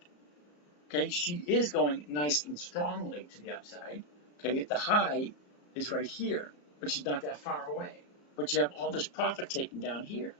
Okay, she is going nice and strongly to the upside. Okay, the high is right here, but she's not that far away. But you have all this profit taken down here.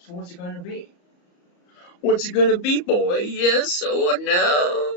So what's it going to be? What's it going to be, boy? Yes or no?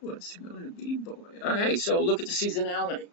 What's it going to be, boy? Okay, so look at the seasonality.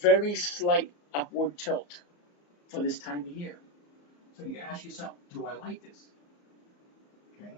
Very slight upward tilt for this time of year. So you ask yourself, do I like this? Okay.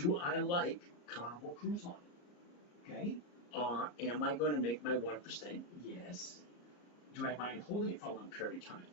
Do I like Carnival Cruise Line? Okay. Or am I going to make my 1%? Yes. Do I mind holding it for a long period of time?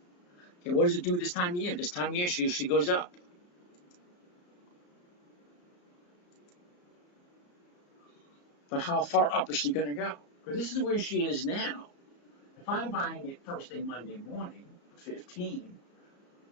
Okay, what does it do this time of year? This time of year, she usually goes up. But how far up is she going to go? Because this is where she is now. If I'm buying it first thing Monday morning, 15,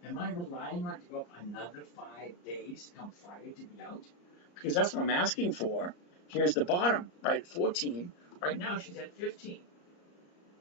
am I relying on it to go up another 5 days come Friday to be out? Because that's what I'm asking for. Here's the bottom, right at 14. Right now she's at 15.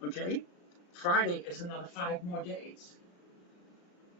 Okay? Friday is another 5 more days.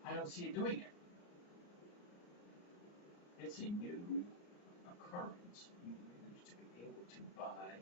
I don't see it doing it. it's a new occurrence. You used to be able to buy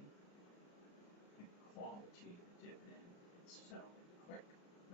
a quality dividend and sell it quick.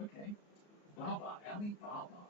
Okay. Baba, Alibaba.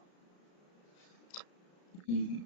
BABA.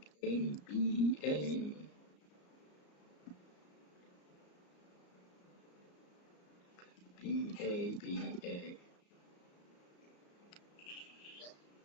BABA.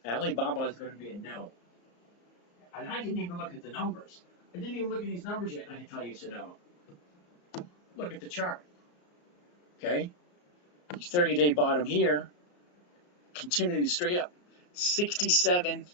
Alibaba is going to be a no. And I didn't even look at the numbers. I didn't even look at these numbers yet, and I can tell you it's a no. Look at the chart. Okay? 30-day bottom here, continuing straight up. 67.50.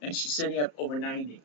And she's sitting up over 90.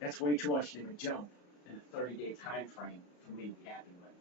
That's way too much to even jump in a 30-day time frame for me to be happy with.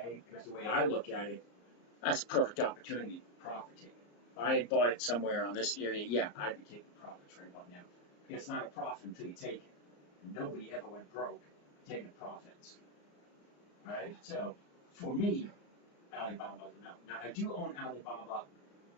Okay? Because the way I look at it, that's a perfect opportunity for profit taking. If I had bought it somewhere on this area, yeah, I'd be taking profits right about now. It's not a profit until you take it. Nobody ever went broke taking profits. Right? So, for me, Alibaba, no. Now, I do own Alibaba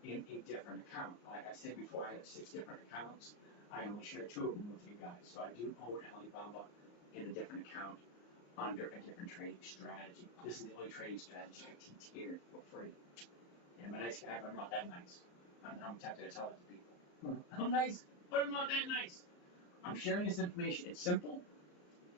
in a different account. Like I said before, I have 6 different accounts. I only share 2 of them with you guys. So I do own Alibaba in a different account under a different trading strategy. This is the only trading strategy I teach here for free. And I'm a nice guy, but I'm not that nice. I'm tempted to tell other people. I'm nice, but I'm not that nice. I'm sharing this information. It's simple.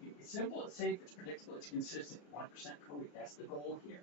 It's simple, it's safe, it's predictable, it's consistent. 1% per week. That's the goal here.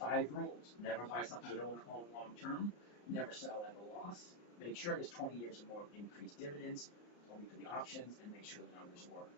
5 rules. Never buy something you don't own long term. Never sell at a loss. Make sure there's 20 years or more of increased dividends. Only for the options, and make sure the numbers work.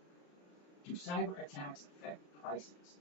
Do cyber attacks affect prices?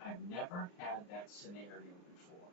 I've never had that scenario before.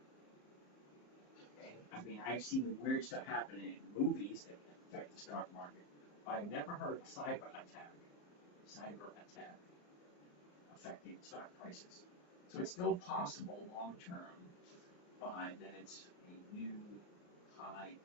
Okay? I mean, I've seen weird stuff happen in movies that affect the stock market, but I've never heard of a cyber attack affecting stock prices. So it's still possible long term, but that it's a new high.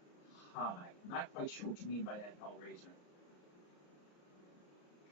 I'm not quite sure what you mean by that, Hellraiser.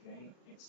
Okay, it's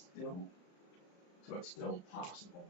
still possible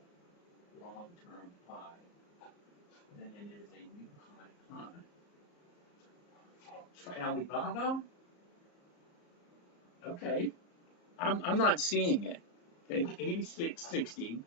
long term high. Then it is a new high. For Alibaba, okay, I'm not seeing it. Okay, the 86.60,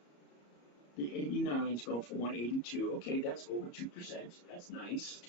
the 89s go for 182. Okay, that's over 2%. That's nice.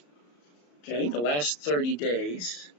Okay, the last 30 days.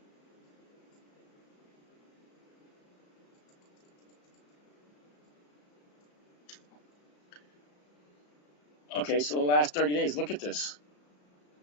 Okay, so the last 30 days, look at this.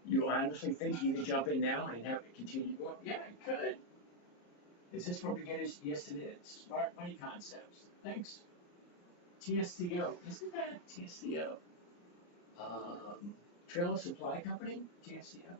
You honestly think you can jump in now and have it continue to go up? Yeah, it could. Is this for beginners? Yes, it is. Smart money concepts. Thanks. TSCO. Isn't that TSCO? Trailer Supply Company? TSCO.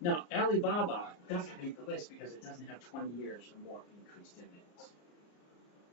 Now, Alibaba doesn't make the list because it doesn't have 20 years or more increased dividends.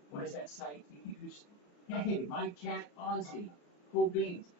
What is that site you use? Hey, my cat Ozzy. Cool beans.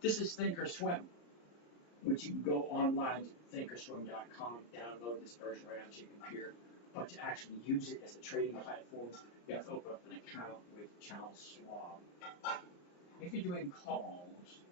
This is Thinkorswim, which you can go online to thinkorswim.com, download this version right onto your computer. But to actually use it as a trading platform, you have to open up an account with Charles Schwab. If you're doing calls,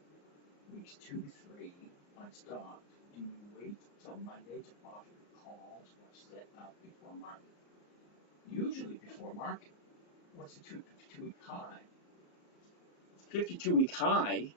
weeks 2 to 3 on stock, do you wait till Monday to offer calls or set up before market? Usually before market. What's the 52-week high? 52-week high.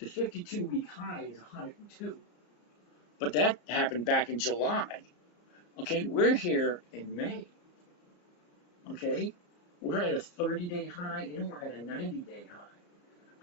The 52-week high is 102. But that happened back in July. Okay, we're here in May. Okay, we're at a 30-day high and we're at a 90-day high.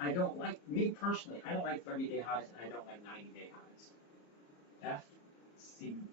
I don't like, me personally, I don't like 30-day highs and I don't like 90-day highs. FCX.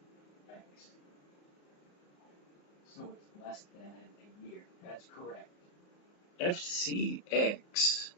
So it's less than a year. That's correct. FCX.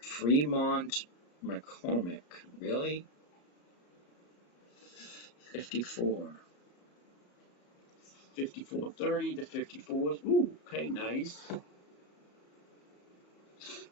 Fremont McCormick. Really? 54. 54.30 to 54. Ooh, okay, nice.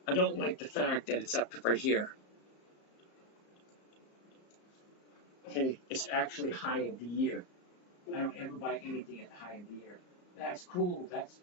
I don't like the fact that it's up right here. Okay, it's actually high of the year. I don't ever buy anything at high veer. That's cool. That's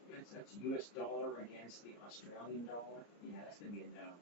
US dollar against the Australian dollar. Yeah, that's gonna be a no.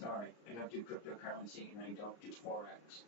Sorry, I don't do cryptocurrency and I don't do forex.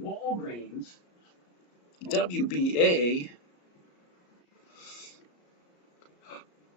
Walgreens, WBA,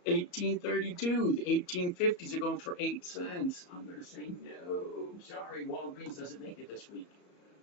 1832. The 1850s are going for 8 cents. I'm gonna say no. Sorry, Walgreens doesn't make it this week.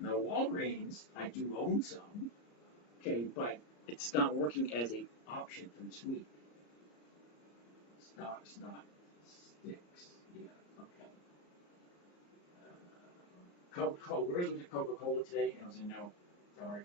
Now Walgreens, I do own some. Okay, but it's not working as a option for this week. Stocks not sticks. Yeah, okay. Coca-Cola, where was Coca-Cola today? It was a no. Sorry.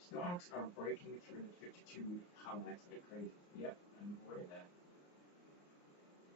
Stocks are breaking through the 52-week highlights like crazy. Yep, I'm aware of that.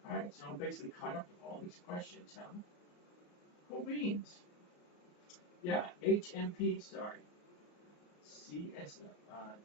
Alright, so I'm basically caught up with all these questions, huh? Cool beans. Yeah, HMP, sorry.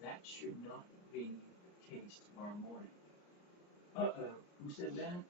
That should not be the case tomorrow morning. Uh-oh, who said that?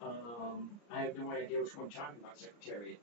I have no idea which one I'm talking about, Secretariat.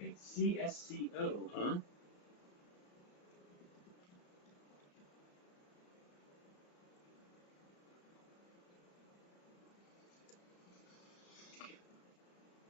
Okay, CSCO, huh?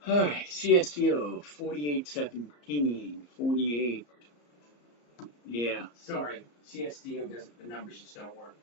Alright, CSCO, 4817, 48. Yeah, sorry, CSCO doesn't, the numbers just don't work.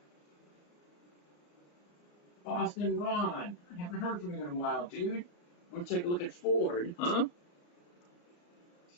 Boston Ron, I haven't heard from you in a while, dude. Let's take a look at Ford. Huh?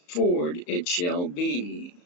Ford, it shall be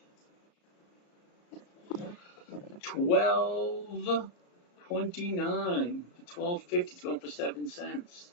12.29. 12.50 is going for 7 cents.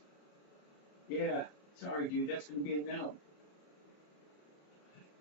Yeah, sorry, dude, that's gonna be a no.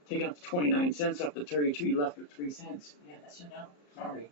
Take out the 29 cents off the 32, you left with 3 cents. Yeah, that's a no. Sorry.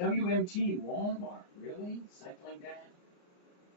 WMT, Walmart, really? Cycling that?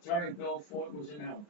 Sorry, Bill, Ford was a no.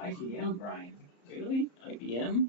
IBM. IBM, Brian. Really? IBM?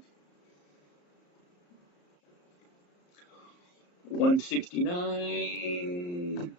169.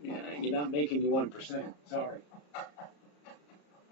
Yeah, you're not making you 1%. Sorry.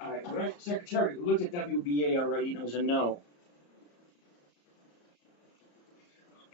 Alright, right, Secretary, we looked at WBA already, and it was a no.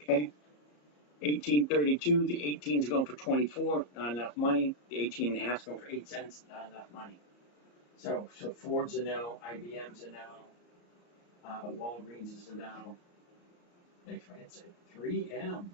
Okay. 1832, the 18 is going for 24, not enough money. The 18 and a half is going for 8 cents, not enough money. So Ford's a no, IBM's a no, Walgreens is a no. It's a 3M.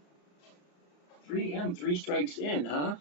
3M, 3 strikes in, huh?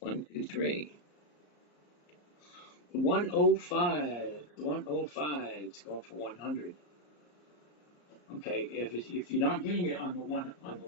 1, 2, 3. 105. 105 is going for 100. Okay, if you're not getting it on the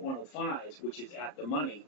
105s, which is at the money,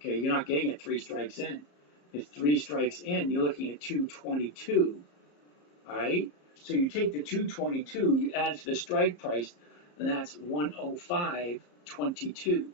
okay, you're not getting it 3 strikes in. If 3 strikes in, you're looking at 222. Alright? So you take the 222, you add it to the strike price, and that's 105.22.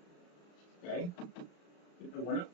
Okay?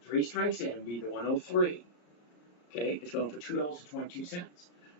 3 strikes in would be the 103. Okay, it's going for $2.22.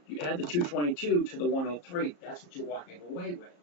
You add the 222 to the 103, that's what you're walking away with.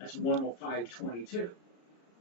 That's 105.22.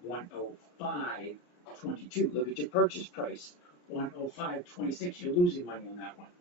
105.22. Look at your purchase price. 105.26. You're losing money on that one.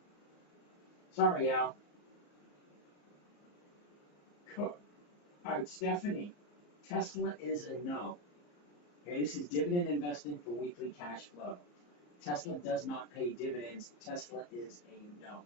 Sorry, Al. Cook. Alright, Stephanie. Tesla is a no. Okay, this is dividend investing for weekly cash flow. Tesla does not pay dividends. Tesla is a no.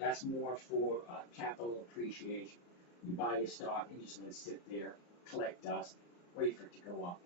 That's more for capital appreciation. You buy a stock and you just let it sit there, collect dust, wait for it to go up.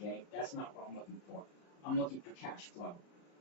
Okay, that's not what I'm looking for. I'm looking for cash flow.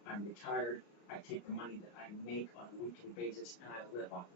I'm retired. I take the money that I make on a weekly basis and I live off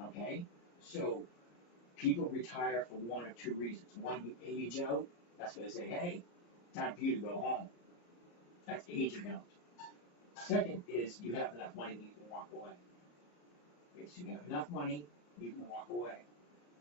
of it. Okay, so people retire for 1 or 2 reasons. One, you age out. That's when they say, hey, time for you to go home. That's aging out. Second is you have enough money that you can walk away. Okay, so you have enough money, you can walk away.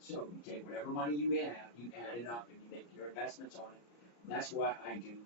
So you take whatever money you have, you add it up, and you make your investments on it. And that's why I do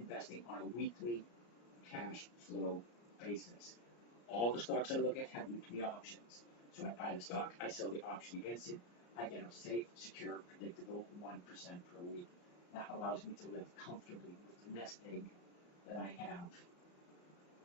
investing on a weekly cash flow basis. All the stocks I look at have weekly options. So I buy the stock, I sell the option against it. I get a safe, secure, predictable 1% per week. That allows me to live comfortably with the nest egg that I have.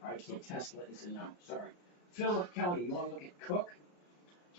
Alright, so Tesla is a no, sorry. Philip Kelly, you wanna look at Cook?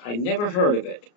I never heard of it.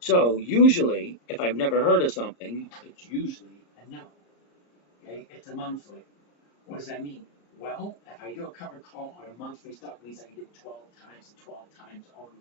So usually, if I've never heard of something, it's usually a no. Okay, it's a monthly. What does that mean? Well, if I do a covered call on a monthly stock, means I can do it 12 times, 12 times only.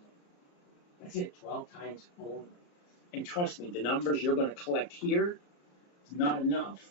That's it, 12 times only. And trust me, the numbers you're going to collect here is not enough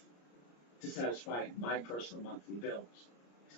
to satisfy my personal monthly bills.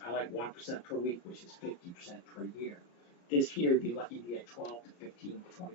I like 1% per week, which is 50% per year. This here, you'd be lucky to get 12 to 15 to 20%.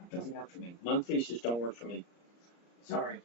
That doesn't work for me. Monthlies just don't work for me. Sorry.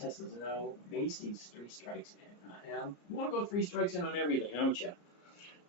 Tesla's a no. Macy's 3 strikes in. I am. You want to go 3 strikes in on everything, don't you?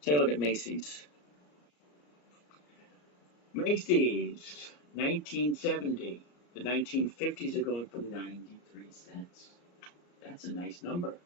Take a look at Macy's. Macy's, 1970. The 1950s are going for 93 cents. That's a nice number.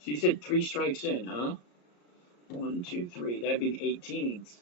So you said 3 strikes in, huh? 1, 2, 3. That'd be the 18s.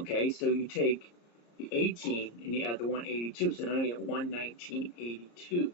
Okay, so you take the 18 and you add the 182. So now you get 119.82.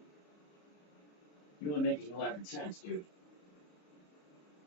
You're only making 11 cents, dude.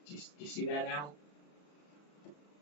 Do you see that now?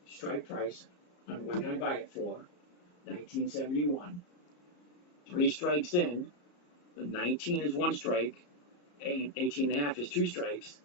Strike price. What did I buy it for? 1971. 3 strikes in. The 19 is 1 strike. 18 and a half is 2 strikes.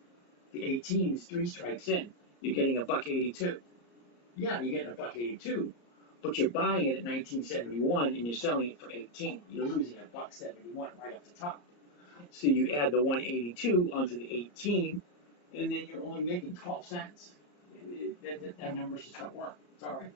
The 18 is 3 strikes in. You're getting $1.82. Yeah, you're getting $1.82. But you're buying it at 1971 and you're selling it for 18. You're losing $1.71 right off the top. So you add the 182 onto the 18, and then you're only making 12 cents. That number just don't work. Sorry.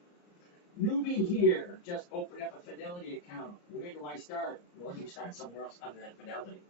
Newbie here, just opened up a Fidelity account. Where do I start? Well, you start somewhere else other than Fidelity.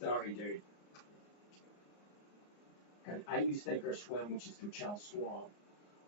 Sorry, dude. I use Thinkorswim, which is through Charles Schwab.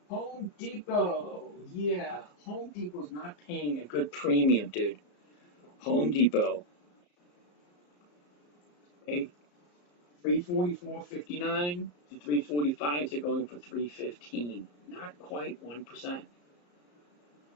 Home Depot, yeah. Home Depot's not paying a good premium, dude. Home Depot. Okay, 344.59 to 345. They're going for 315. Not quite 1%.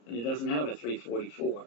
And it doesn't have a 344.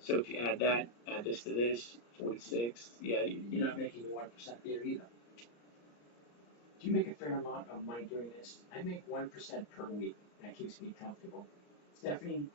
So if you add that, add this to this, 46. Yeah, you're not making 1% there either. Do you make a fair amount of money doing this? I make 1% per week. That keeps me comfortable. Stephanie?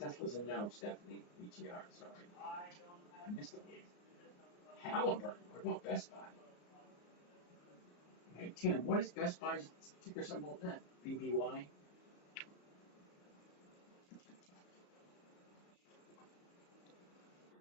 Tesla's a no, Stephanie. BTR, sorry. I missed it. Halliburton. What about Best Buy? Hey, Tim, what is Best Buy's ticker symbol then? BBY?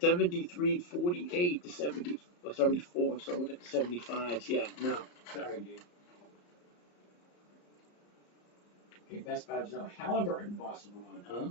$73.48 to 74, so we're at 75. Yeah, no. Sorry, dude. Okay, Best Buy's no. Halliburton, Boston, huh?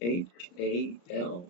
HAL.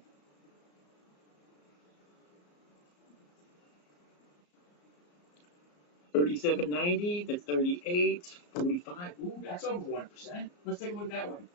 37.90 to 38.45. Ooh, that's over 1%. Let's take a look at that one.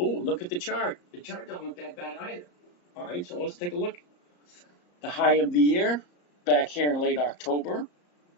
Ooh, look at the chart. The chart don't look that bad either. All right, so let's take a look. The high of the year, back here in late October.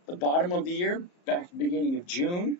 The bottom of the year, back at the beginning of June.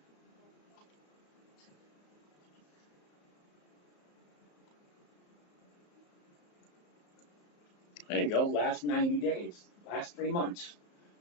There you go, last 90 days, last 3 months.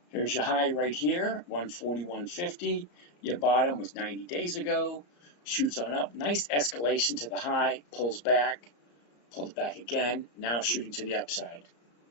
Here's your high right here, 141.50. Your bottom was 90 days ago. Shoots on up, nice escalation to the high, pulls back again, now shooting to the upside.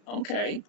Okay,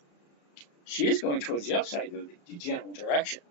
she is going towards the upside, though, the general direction.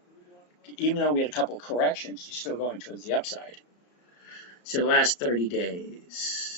Even though we had a couple of corrections, she's still going towards the upside. So the last 30 days.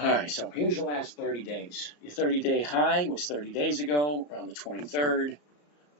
Alright, so here's the last 30 days. Your 30-day high was 30 days ago, around the 23rd.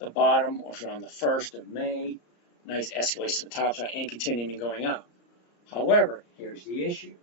The bottom was around the 1st of May. Nice escalation to the top side and continuing going up. However, here's the issue.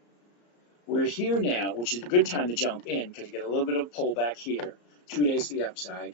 We're here now, which is a good time to jump in because you get a little bit of pullback here. 2 days to the upside.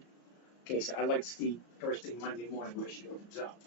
Okay, so I like to see first thing Monday morning where she opens up.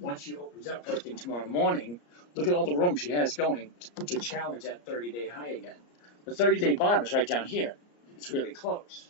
Once she opens up first thing tomorrow morning, look at all the room she has going to challenge that 30-day high again. The 30-day bottom is right down here. It's really close.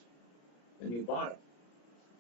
The new bottom.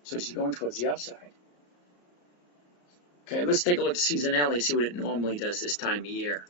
So she's going towards the upside. Okay, let's take a look at seasonality, see what it normally does this time of year.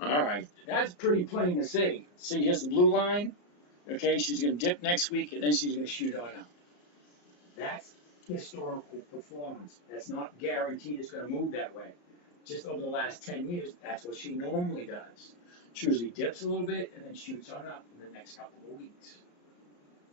All right, that's pretty plain to see. See, here's the blue line. Okay, she's going to dip next week, and then she's going to shoot on up. That's historical performance. That's not guaranteed it's going to move that way. Just over the last 10 years, that's what she normally does. She usually dips a little bit and then shoots on up in the next couple of weeks.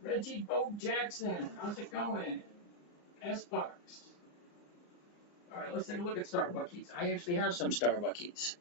Reggie Bo Jackson, how's it going? S-Bucks. All right, let's take a look at Starbuckies. I actually have some Starbuckies.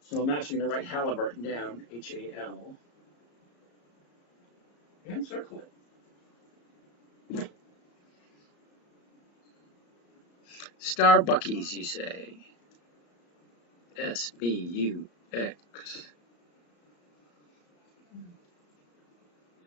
So I'm actually going to write Halliburton down, H-A-L, and circle it. Starbuckies, you say. S-B-U-X.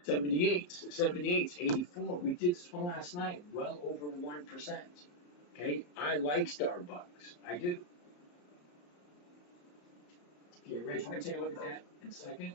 78, 78, 84. We did this one last night, well over 1%. Okay, I like Starbucks. I do. Okay, Rich, I'm going to take a look at that in a second.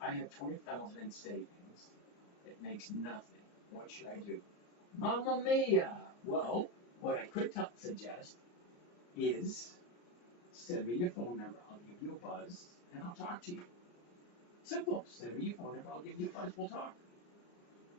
I have 20,000 in savings. It makes nothing. What should I do? Mamma mia! Well, what I could suggest is send me your phone number. I'll give you a buzz and I'll talk to you. Simple. Send me your phone number. I'll give you a buzz. We'll talk.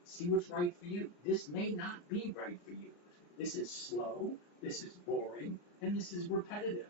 See what's right for you. This may not be right for you. This is slow. This is boring. And this is repetitive.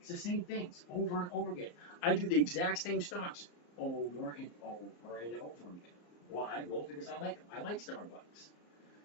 It's the same things over and over again. I do the exact same stocks over and over and over again. Why? Well, because I like them. I like Starbucks.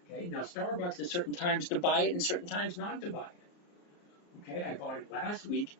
Okay, now Starbucks, there's certain times to buy it and certain times not to buy it. Okay, I bought it last week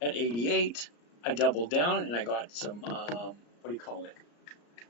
at 88. I doubled down and I got some, what do you call it?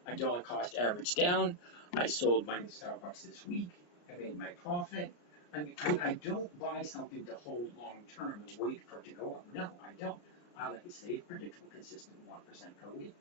I dollar cost average down. I sold my Starbucks this week. I made my profit. I mean, I don't buy something to hold long term and wait for it to go up. No, I don't. I like a safe, predictable, consistent 1% per week.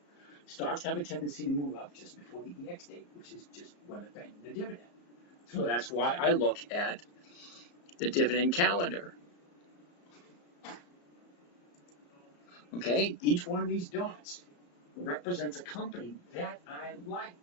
Stocks have a tendency to move up just before the EX date, which is just when they're paying the dividend. So that's why I look at the dividend calendar. Okay, each one of these dots represents a company that I like,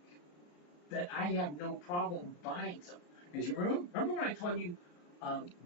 that I have no problem buying something. Because you remember when I told you,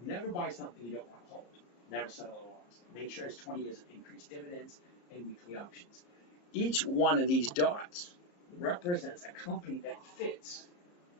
never buy something you don't want to hold. Never sell it loss. Make sure it's 20 years of increased dividends and weekly options. Each one of these dots represents a company that fits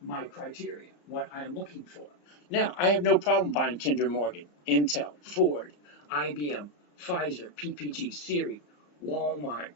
my criteria, what I'm looking for. Now, I have no problem buying Kinder Morgan, Intel, Ford, IBM, Pfizer, PPG, Siri, Walmart,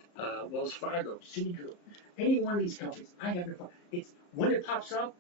Wells Fargo, Citigroup. Any one of these companies, I have no problem. It's when it pops up,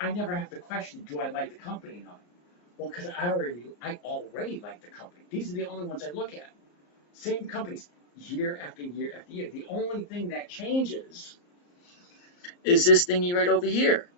I never have to question, do I like the company or not? Well, because I already like the company. These are the only ones I look at. Same companies, year after year after year. The only thing that changes is this thing right over here.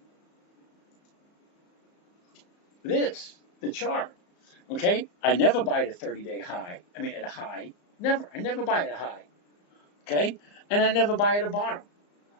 This, the chart. Okay? I never buy at a 30-day high. I mean, at a high. Never. I never buy at a high. Okay? And I never buy at a bottom.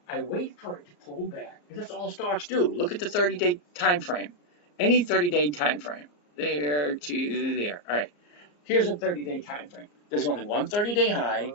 I wait for it to pull back. Because that's all stocks do. Look at the 30-day time frame. Any 30-day time frame. There to there. All right. Here's a 30-day time frame. There's only one 30-day high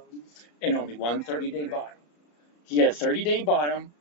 and only one 30-day bottom. He had a 30-day bottom,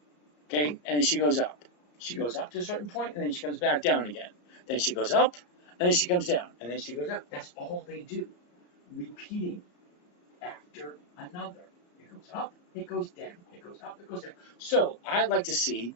okay, and she goes up. She goes up to a certain point, and then she comes back down again. Then she goes up, and then she comes down, and then she goes up. That's all they do. Repeating after another. It goes up, it goes down, it goes up, it goes down. So I like to see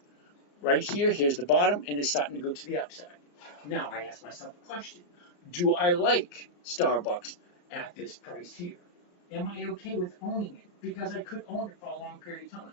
right here, here's the bottom, and it's starting to go to the upside. Now I ask myself a question. Do I like Starbucks at this price here? Am I okay with owning it? Because I could own it for a long period of time.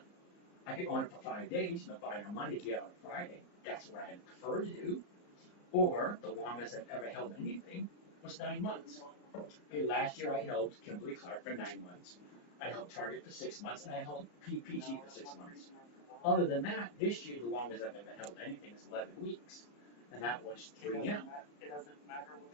I could own it for 5 days, but buy it on Monday, get out on Friday. That's what I prefer to do. Or the longest I've ever held anything was 9 months. Hey, last year I held Kimberly Clark for 9 months. I held Target for 6 months, and I held PPG for 6 months. Other than that, this year the longest I've ever held anything is 11 weeks, and that was 3M.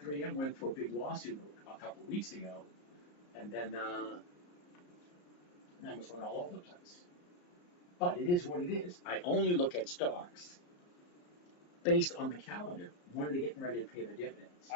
3M went for a big lawsuit a couple of weeks ago, and then numbers went all over the place. But it is what it is. I only look at stocks based on the calendar, when they're getting ready to pay their dividends.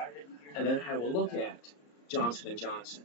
And then I will look at Johnson & Johnson,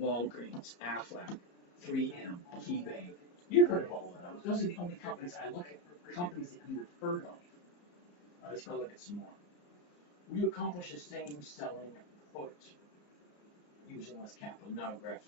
Walgreens, Aflac, 3M, KeyBank. You've heard of all of those. Those are the only companies I look at, companies that you've heard of. Let's go look at some more. We accomplish the same selling put using less capital. No, Griff.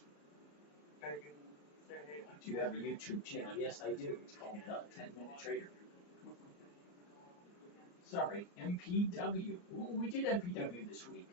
Do you have a YouTube channel? Yes, I do. It's called 10-Minute Trader. Sorry, MPW. Ooh, we did MPW this week.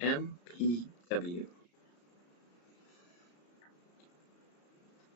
MPW.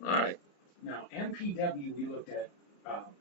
Alright. Now, MPW we looked at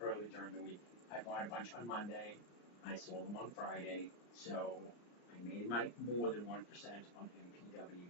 early during the week. I bought a bunch on Monday. I sold them on Friday. So I made more than 1% on MPW.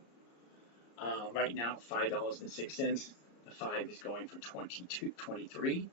Right now, $5.06. The 5 is going for 23.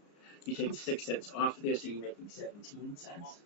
You take 6 cents off of there, so you're making 17 cents.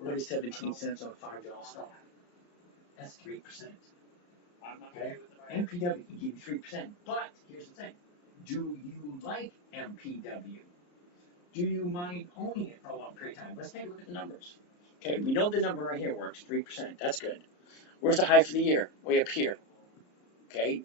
What is 17 cents on a $5 stock? That's 3%. Okay? MPW can give you 3%, but here's the thing. Do you like MPW? Do you mind owning it for a long period of time? Let's take a look at the numbers. Okay, we know the number right here works, 3%. That's good. Where's the high for the year? Way up here. Okay,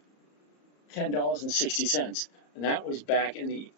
$10.60. And that was back in the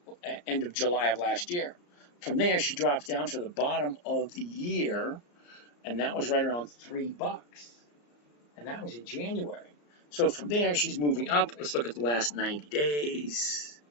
end of July of last year. From there, she drops down to the bottom of the year, and that was right around $3. And that was in January. So from there, she's moving up. Let's look at the last 90 days.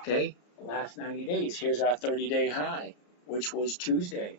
Okay, the last 90 days. Here's our 30-day high, which was Tuesday.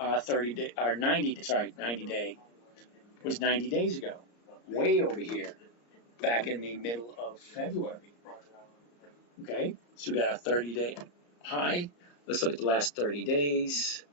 90 day was 90 days ago. Way over here, back in the middle of February. Okay, so we got a 30-day high. Let's look at the last 30 days.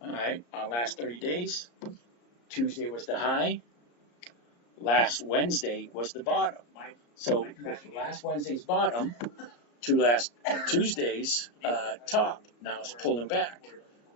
All right, our last 30 days. Tuesday was the high. Last Wednesday was the bottom. So from last Wednesday's bottom to last Tuesday's top. Now it's pulling back.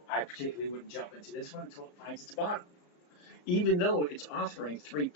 I particularly wouldn't jump into this one until it finds its bottom, even though it's offering 3%.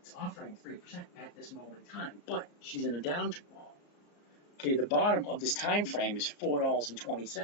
It's offering 3% at this moment in time, but she's in a downtrend. Okay, the bottom of this time frame is $4.20.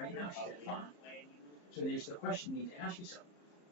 Right now she's at 5. So there's the question you need to ask yourself: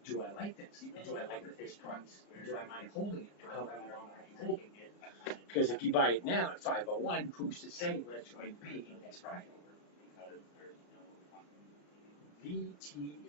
do I like this? And do I like the fixed price? And do I mind holding it for however long I'm holding it? Because if you buy it now at 501, who's to say what it's going to be next Friday? VTR.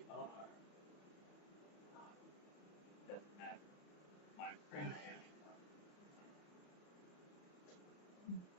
Doesn't matter.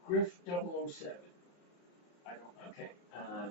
Griff 007. I don't. Okay.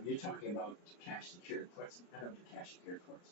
You're talking about cash secured puts. I don't do cash secured puts.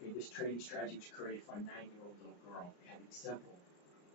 Okay, this trading strategy was created for a 9-year-old little girl. And it's simple.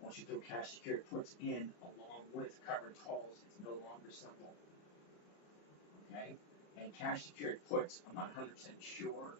Once you throw cash secured puts in along with covered calls, it's no longer simple. Okay? And cash secured puts, I'm not 100% sure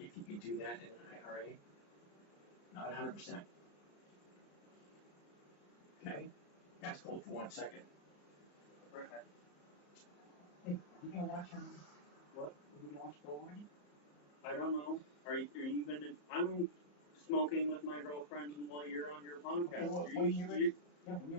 if you can do that in an IRA. Not 100%. Okay? Guys, hold for 1 second. Hey, you gonna watch what? You gonna watch the line? I don't know. Are you gonna? I'm smoking with my girlfriend while you're on your podcast.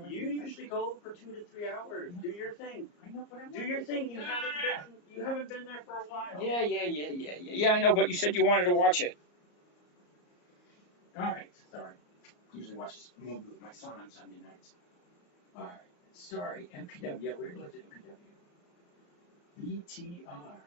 You usually go for 2 to 3 hours. Do your thing. I know, but Do your thing. You haven't been there for a while. Yeah, I know, but you said you wanted to watch it. Alright, sorry. Usually watch this movie with my son on Sunday nights. Alright, sorry, MPW. Yeah, we looked at MPW. VTR.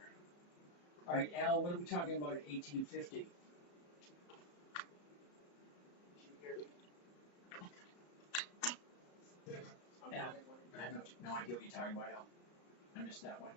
Alright, Al, what are we talking about at 1850? Al, I have no idea what you're talking about, Al. I missed that one.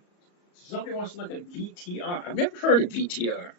So somebody wants to look at VTR. I've never heard of VTR.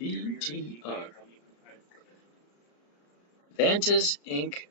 VTR. Vantas Inc.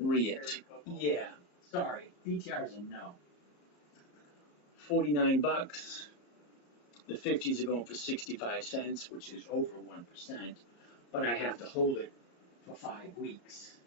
REIT. Yeah, sorry. VTR is a no. $49. The 50s are going for 65 cents, which is over 1%, but I have to hold it for 5 weeks.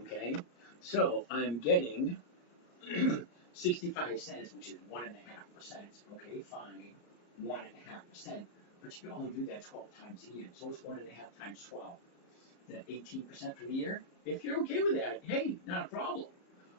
Okay, so I'm getting 65 cents, which is 1.5%. Okay, fine, 1.5%. but you can only do that 12 times a year, so it's 1.5 times 12. That 18% for the year. If you're okay with that, hey, not a problem.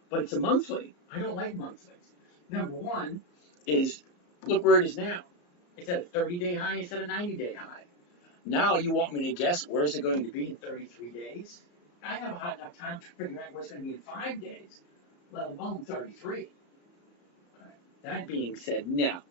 But it's a monthly. I don't like monthlies. Number one is, look where it is now. It's at a 30-day high instead of 90-day high. Now you want me to guess where's it going to be in 33 days? I have a hard enough time figuring out what's going to be in 5 days, let alone 33. That being said, no,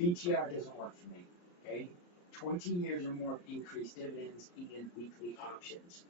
VTR doesn't work for me. Okay, 20 years or more of increased dividends and weekly options.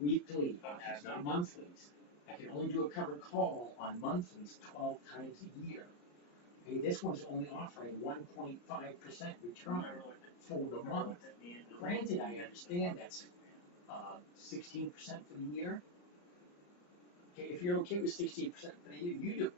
Weekly options, not monthlies. I can only do a covered call on monthlies 12 times a year. Okay, this one's only offering 1.5% return for the month. Granted, I understand that's 16% for the year. Okay, if you're okay with 16% for the year, you do.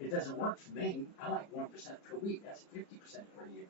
It doesn't work for me. I like 1% per week. That's 50% per year.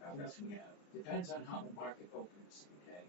What else we have? Depends on how the market opens. Okay.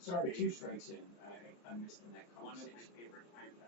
Sorry, 2 strikes in. I missed the next conversation.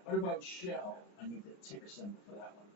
What about Shell? I need the ticker symbol for that one.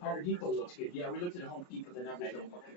Home Depot looks good. Yeah, we looked at Home Depot. The numbers don't look good.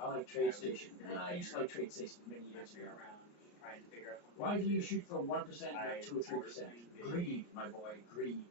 I like TradeStation. I used to like TradeStation many years ago. Why do you shoot for 1%, not 2 or 3%? Greed, my boy, greed.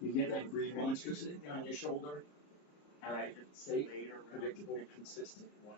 You get that greed monster sitting on your shoulder. I safe, predictable, consistent 1%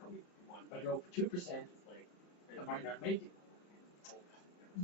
per week. If I go for 2%, I might not make it.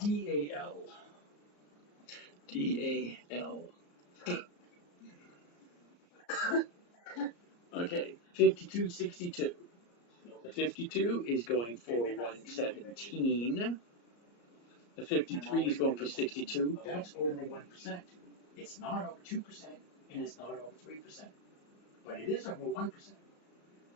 DAL. DAL. Okay, 52.62. The 52 is going for 117. The 53 is going for 62. That's over 1%. It's not over 2%, and it's not over 3%. But it is over 1%.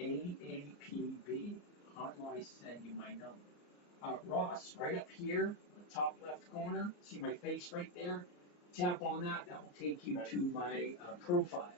AAPB. How do I send you my number? Ross, right up here, the top left corner. See my face right there? Tap on that. That will take you to my profile.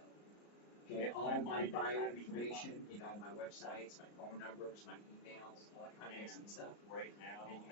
Okay, all my bio information, my websites, my phone numbers, my emails, all that kind of decent stuff. And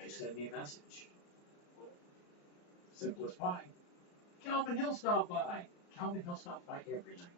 you just send me a message. Simple as pie. Calvin Hill stopped by. Calvin Hill stopped by every night.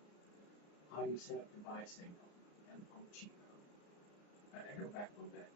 How you set up to buy a signal. M-O-G-O. I go back a little bit.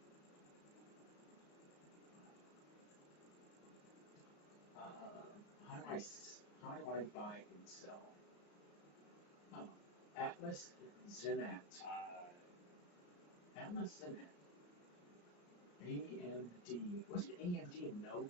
How do I buy and sell? Atlas Zenat. Atlas Zenat. AMD. Was it AMD and no?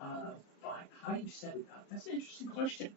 How do you set it up? That's an interesting question.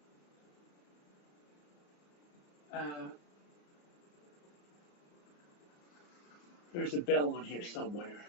There's a bell on here somewhere.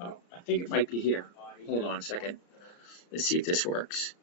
Oh, I think it might be here. Hold on a second. Let's see if this works.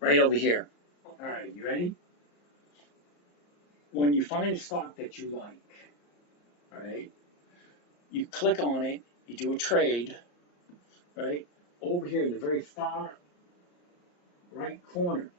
Right over here. All right, you ready? When you find a stock that you like, all right, you click on it, you do a trade, right? Over here in the very far right corner,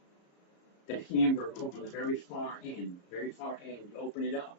that hamburger over the very far end, you open it up,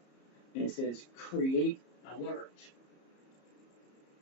and it says create alert.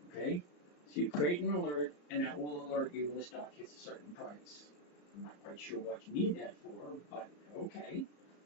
Okay? So you create an alert, and that will alert you when the stock hits a certain price. I'm not quite sure what you need that for, but okay,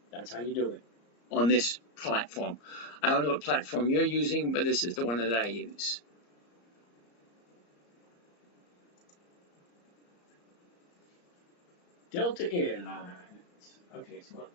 that's how you do it on this platform. I don't know what platform you're using, but this is the one that I use. Delta Airlines. Okay, so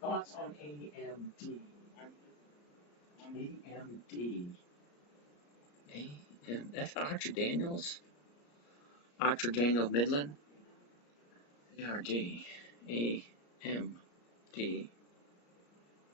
thoughts on AMD? AMD. That's Archer Daniels. Archer Daniel Midland. ARD. AMD.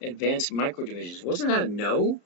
Advanced Micro Divisions. Wasn't that a no?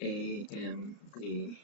AMD.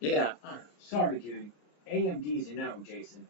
Yeah, sorry, dude. AMD's a no, Jason.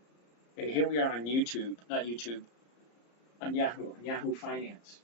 Okay, here we are on YouTube. Not YouTube. on Yahoo Finance.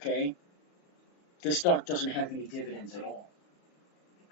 Okay? This stock doesn't have any dividends at all.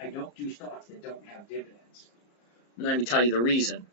I don't do stocks that don't have dividends. Let me tell you the reason.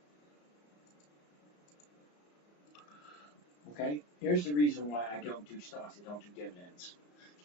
Okay? Here's the reason why I don't do stocks that don't do dividends.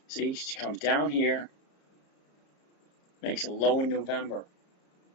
See, she comes down here, makes a low in November.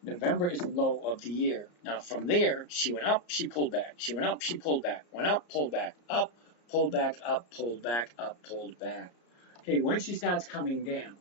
November is the low of the year. Now from there, she went up, she pulled back. She went up, she pulled back. Went up, pulled back. Up, pulled back, up, pulled back, up, pulled back. Okay, when she starts coming down,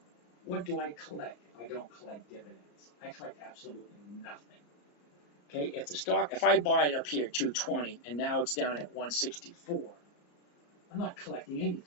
what do I collect if I don't collect dividends? I collect absolutely nothing. Okay, if I buy it up here at 220 and now it's down at 164, I'm not collecting anything.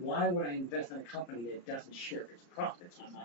Why would I invest in a company that doesn't share its profits with me?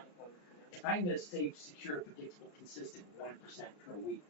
If I'm going to save, secure, predictable, consistent 1% per week,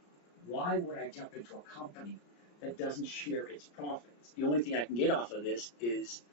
why would I jump into a company that doesn't share its profits? The only thing I can get off of this is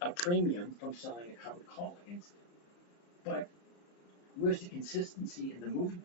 a premium from selling a covered call against it. But where's the consistency in the movement?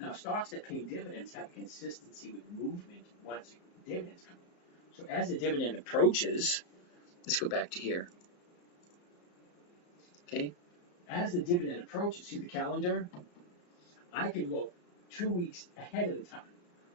Now, stocks that pay dividends have consistency with movement once dividends come in. So as the dividend approaches, let's go back to here. Okay? As the dividend approaches, see the calendar? I can look 2 weeks ahead of the time.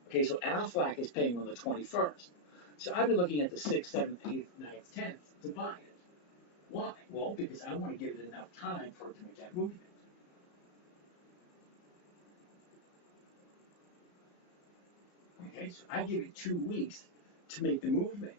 Okay, so Aflac is paying on the 21st. So I've been looking at the 6th, 7th, 8th, 9th, 10th to buy it. Why? Well, because I want to give it enough time for it to make that movement. Okay, so I give it 2 weeks to make the movement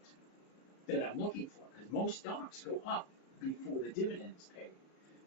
that I'm looking for. Because most stocks go up before the dividends pay.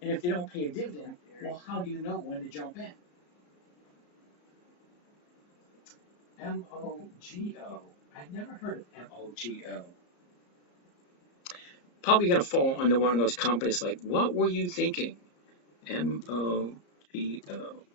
And if they don't pay a dividend, well, how do you know when to jump in? MOGO. I've never heard of MOGO. Probably gonna fall under one of those companies like, what were you thinking? MOGO.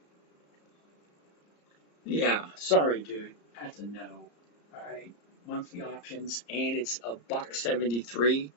Yeah, sorry, dude. That's a no. Alright. Monthly options, and it's $1.73.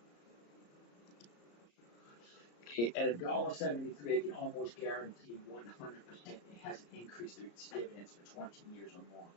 Okay, at $1.73, I can almost guarantee 100% it hasn't increased its dividends for 20 years or more.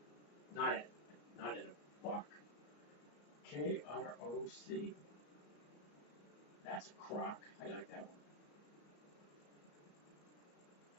Not at a buck. KROC. That's a crock. I like that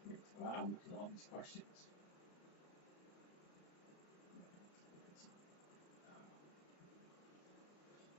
one. Wow, look at all these questions.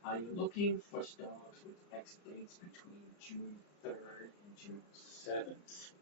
Are you looking for stocks with X dates between June 3rd and June 7th?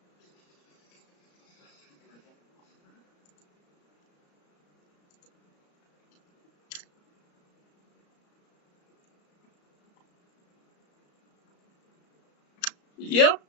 Yep.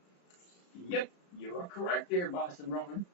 Yep. You are correct there, Boston Roman.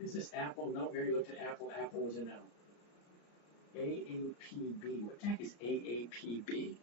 Is this Apple? No, we already looked at Apple. Apple was a no. AAPB. What the heck is AAPB?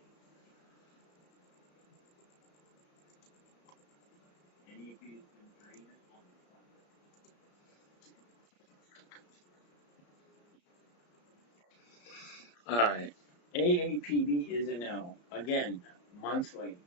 Alright. AAPB is a no. Again, monthly.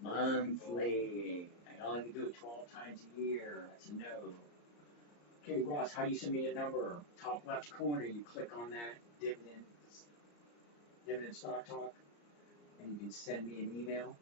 Monthly. I only can do it 12 times a year. That's a no. Okay, Ross, how do you send me a number? Top left corner, you click on that dividend stock talk, and you can send me an email.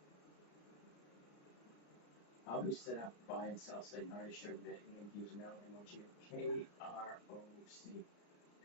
I'll just set up buy and sell site, and I already showed that and use no emoji. KROC.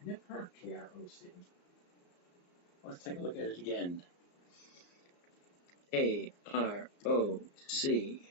I never heard of KROC. Let's take a look at it again. KROC.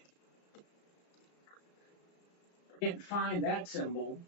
Can't find that symbol.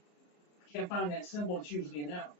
Can't find that symbol, it's usually a no.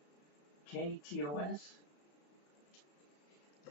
KTOS.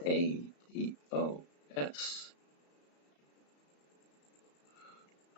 KTOS.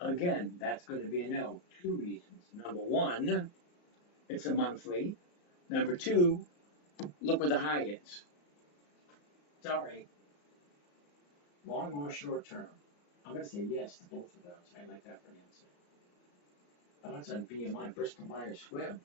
Again, that's going to be a no. 2 reasons. Number one, it's a monthly. Number two, look where the high is. It's all right. Long or short term? I'm going to say yes to both of those. I like that for an answer. Thoughts on BMI, Bristol Myers Squibb?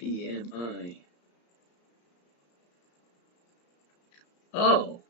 BMI. Oh,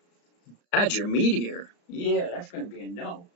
Badger Meteor. Yeah, that's going to be a no.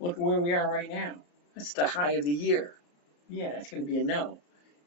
Look where we are right now. That's the high of the year. Yeah, that's going to be a no.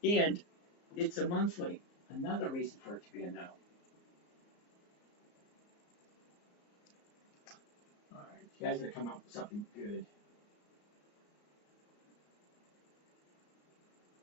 And it's a monthly. Another reason for it to be a no. Alright, you guys gotta come up with something good.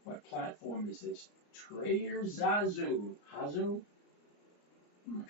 What platform is this? Trader Zazu. Hazu?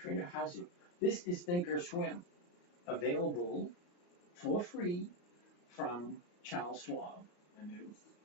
Trader Hazu. This is Thinkorswim. Available for free from Charles Schwab.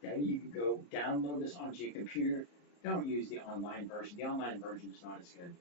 Then you can go download this onto your computer. Don't use the online version. The online version is not as good.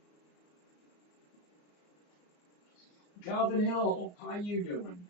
Calvin Hill, how you doing?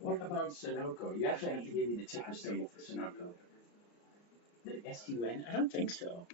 What about Sunoco? You actually have to give me the ticker symbol for Sunoco. The S-U-N? I don't think so.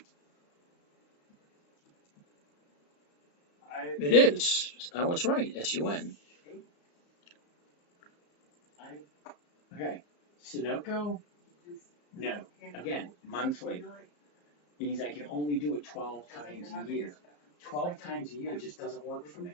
It is. I was right. S-U-N. Okay. Sunoco? No. Again, monthly. Means I can only do it 12 times a year. 12 times a year just doesn't work for me.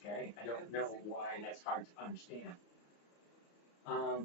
Okay? I don't know why that's hard to understand.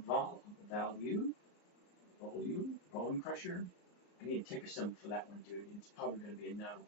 Volume, bone crusher. I need a ticker symbol for that one, dude. It's probably going to be a no.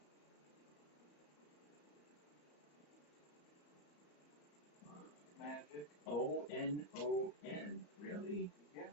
Magic. O-N-O-N. Really? Yeah.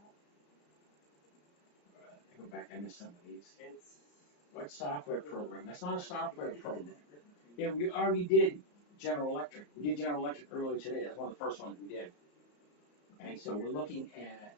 I go back, I missed some of these. What software program? That's not a software program. Yeah, we already did General Electric. We did General Electric earlier today. That's one of the first ones we did. Okay, so we're looking at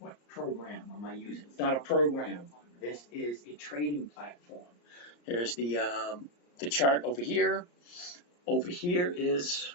what program am I using? It's not a program. This is a trading platform. There's the chart over here. Over here is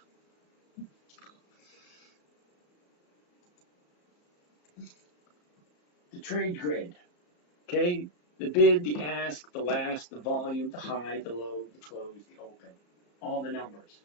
the trade grid. Okay, the bid, the ask, the last, the volume, the high, the low, the close, the open. All the numbers.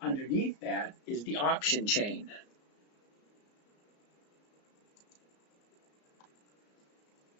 Underneath that is the option chain.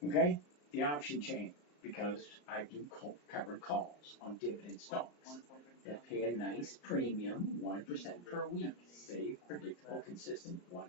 Okay, the option chain, because I do covered calls on dividend stocks that pay a nice premium, 1% per week, safe, predictable, consistent, 1%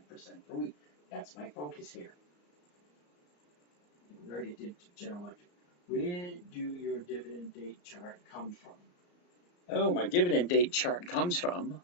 per week. That's my focus here. We already did General Electric. Where do your dividend date chart come from? Oh, my dividend date chart comes from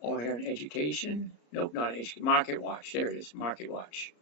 over here in education. Nope, not education. Market Watch. There it is. Market Watch.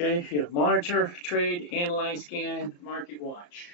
Okay, you have monitor, trade, analyze, scan, market watch.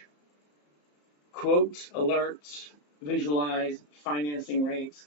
Quotes, alerts, visualize, financing rates,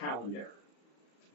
calendar.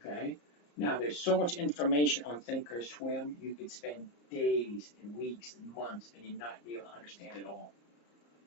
Okay? Now there's so much information on Thinkorswim, you could spend days and weeks and months and you'd not be able to understand it all.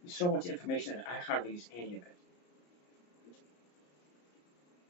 There's so much information that I hardly use any of it.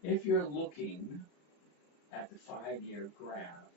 If you're looking at the 5-year graph,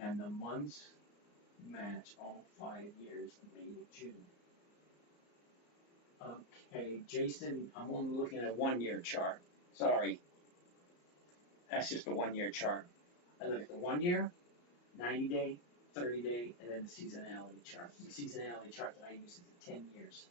and the months match all 5 years, May to June. Okay, Jason, I'm only looking at a 1-year chart. Sorry. That's just a 1-year chart. I look at the 1 year, 90-day, 30-day, and then the seasonality chart. The seasonality chart that I use is 10 years.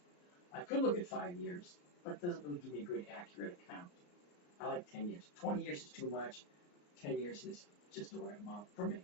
I could look at 5 years, but it doesn't really give me a good, accurate account. I like 10 years. 20 years is too much. 10 years is just the right amount for me.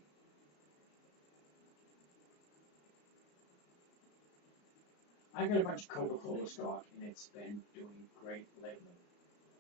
I got a bunch of Coca-Cola stock, and it's been doing great lately.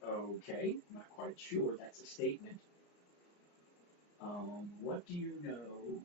Okay, I'm not quite sure that's a statement. What do you know,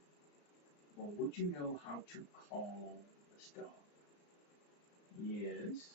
or would you know how to call the stock? Yes.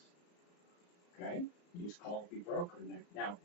Okay, use call be broker. Now,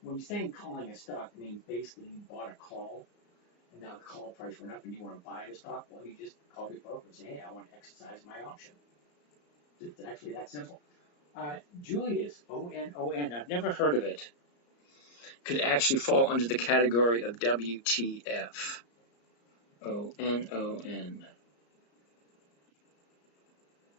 when you're saying calling a stock, it means basically you bought a call, and now the call price went up, and you want to buy a stock, well, you just call your broker and say, hey, I want to exercise my option. It's actually that simple. Julius, O-N-O-N, I've never heard of it. Could actually fall under the category of WTF. O-N-O-N.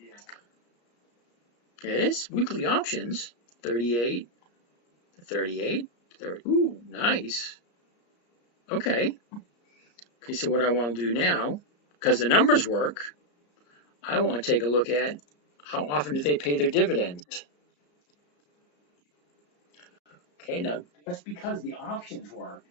Yeah. It is weekly options. 38, 38, 30. Ooh, nice. Okay. Okay, so what I want to do now, because the numbers work, I want to take a look at how often do they pay their dividends. Okay, now just because the options work,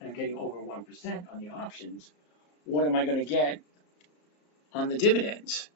and I'm getting over 1% on the options, what am I going to get on the dividends?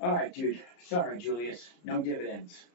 All right, dude. Sorry, Julius. No dividends,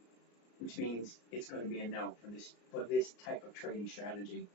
which means it's going to be a no for this type of trading strategy.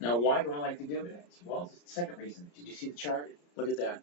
Now, why do I like the dividends? Well, it's the second reason. Did you see the chart? Look at that.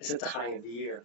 It's at the high of the year.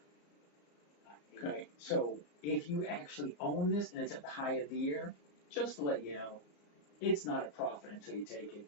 Okay, so if you actually own this and it's at the high of the year, just to let you know, it's not a profit until you take it.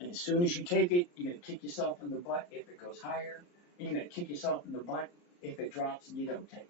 And as soon as you take it, you're gonna kick yourself in the butt if it goes higher, and you're gonna kick yourself in the butt if it drops and you don't take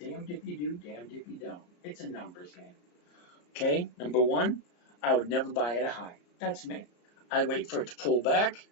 it. Damned if you do, damned if you don't. It's a numbers game. Okay, number one, I would never buy at a high. That's me. I wait for it to pull back,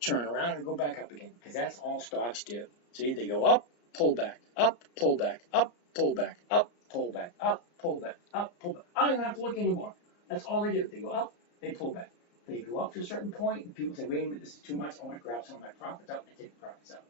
turn around, and go back up again, because that's all stocks do. See, they go up, pull back, up, pull back, up, pull back, up, pull back, up, pull back, up, pull back. I don't even have to look anymore. That's all they do. They go up, they pull back. They go up to a certain point, and people say, wait a minute, this is too much. I want to grab some of my profits out, and I take the profits out.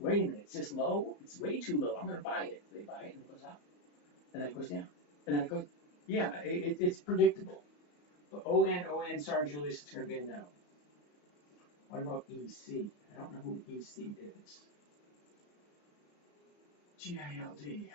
Wait a minute, it's this low? It's way too low. I'm going to buy it. They buy it, and it goes up. And then it goes down. And then it goes, yeah, it's predictable. But ON, sorry, Julius, it's going to be a no. What about EC? I don't know who EC is. GILD.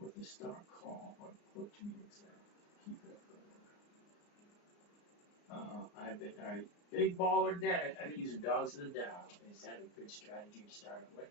With the stock call, what put to me keep it I've been, alright, big baller dead. I've been using Dogs of the Dow. Is that a good strategy to start with?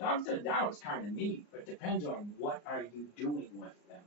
Dogs of the Dow is kind of neat, but it depends on what are you doing with them.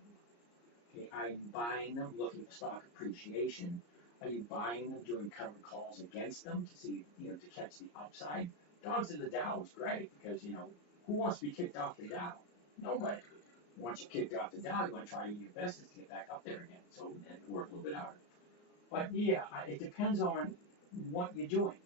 Okay, are you buying them looking for stock appreciation? Are you buying them doing covered calls against them to see, to catch the upside? Dogs of the Dow is great because, who wants to be kicked off the Dow? Nobody. Once you're kicked off the Dow, you want to try your best to get back up there again. So it work a little bit harder. But yeah, it depends on what you're doing.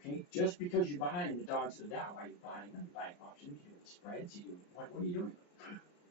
Okay, just because you're buying the Dogs of the Dow, are you buying them? Buying options? You doing spreads? What are you doing?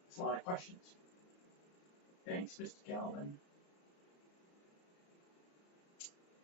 It's a lot of questions. Thanks, Mr. Galvin.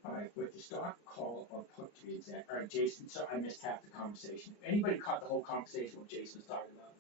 All right, with the stock call or put to be exact. All right, Jason. So I missed half the conversation. If anybody caught the whole conversation what Jason was talking about,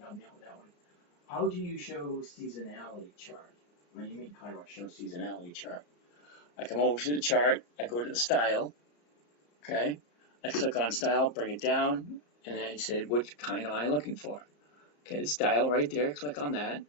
help me out with that one. How do you show seasonality chart? What do you mean? How do I show seasonality chart? I come over to the chart. I go to the style. Okay. I click on style, bring it down, and then it said, which kind am I looking for? Okay, the style right there. Click on that.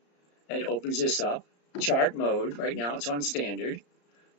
And it opens this up. Chart mode. Right now it's on standard.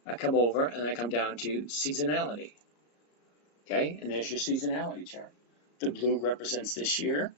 I come over and I come down to seasonality. Okay, and there's your seasonality chart. The blue represents this year.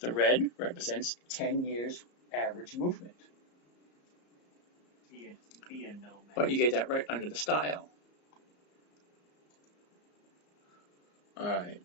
The red represents 10 years average movement. But you get that right under the style. Alright.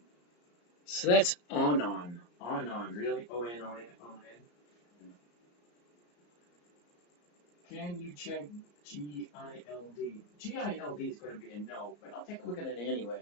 So that's on, really? ON. Can you check GILD? GILD is going to be a no, but I'll take a look at it anyway.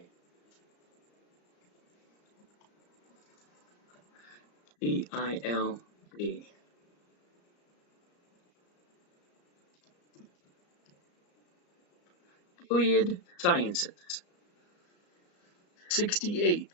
GILD. Gilead Sciences. 68.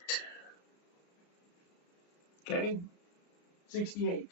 Okay? 68.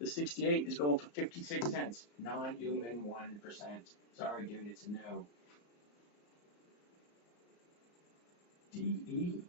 The 68 is going for 56 cents. Not even 1%. Sorry, dude, it's a no. DE.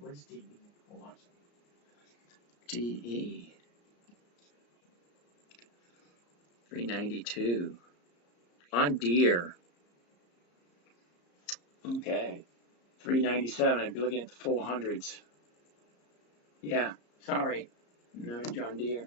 Where's DE? Hold on a second. DE. 392. On Deere. Okay. 397. I'd be looking at the 400s. Yeah, sorry. No John Deere.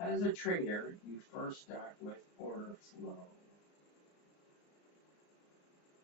As a trader, you first start with order flow.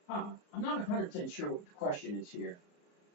I'm not 100% sure what the question is here.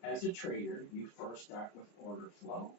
As a trader, you first start with order flow.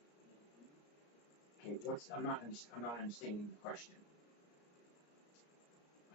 Okay, I'm not understanding the question.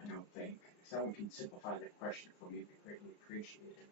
I don't think. If someone can simplify that question for me, it'd be greatly appreciated.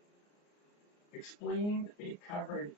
Explain a covered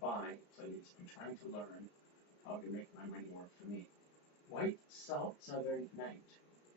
buy, please. I'm trying to learn how to make my money work for me. White Salt Southern Night.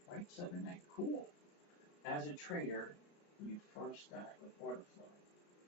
White Southern Night, cool. As a trader, you first start with order flow.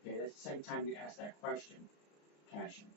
Okay, that's the second time you ask that question, Cashin.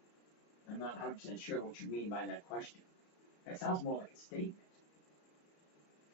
I'm not 100% sure what you mean by that question. That sounds more like a statement.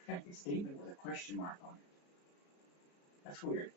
In fact, a statement with a question mark on it. That's weird.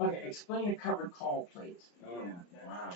Okay, explain a covered call, please. Oh, wow.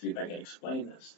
See if I can explain this.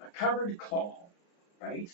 A covered call, right,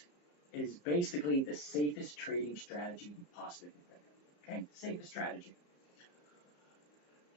is basically the safest trading strategy you possibly can think of. Okay, safest strategy.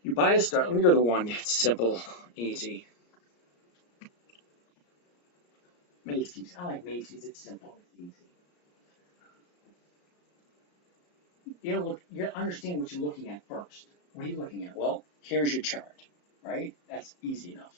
You buy a stock. Let me go to one. It's simple, easy. Macy's. I like Macy's. It's simple. It's easy. You understand what you're looking at first. What are you looking at? Well, here's your chart, right? That's easy enough.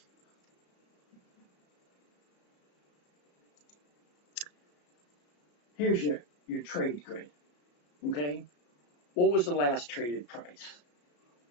Here's your trade grid, okay? What was the last traded price?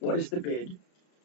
What is the bid?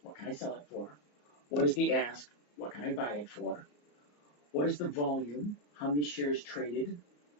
What can I sell it for? What is the ask? What can I buy it for? What is the volume? How many shares traded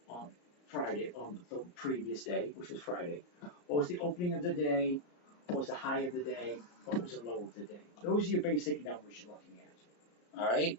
on Friday, on the previous day, which was Friday? What was the opening of the day? What was the high of the day? What was the low of the day? Those are your basic numbers you're looking at. All right?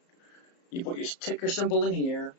You put your ticker symbol in here.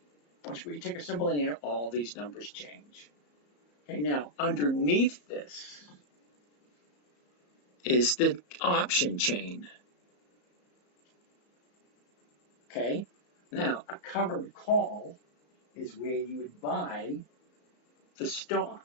Once you put your ticker symbol in here, all these numbers change. Okay, now underneath this is the option chain. Okay? Now, a covered call is where you would buy the stock.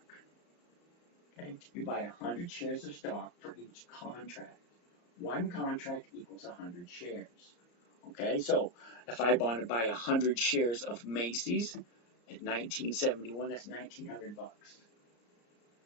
Okay? You buy 100 shares of stock for each contract. One contract equals 100 shares. Okay, so if I want to buy 100 shares of Macy's in 1971, that's $1,900.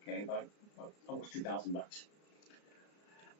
Okay, about almost $2,000.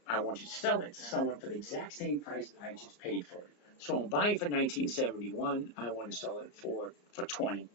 I want you to sell it to someone for the exact same price I just paid for it. So I'm buying for 1971. I want to sell it for 20.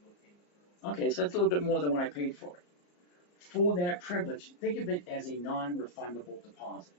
Okay, so that's a little bit more than what I paid for it. For that privilege, think of it as a non-refundable deposit.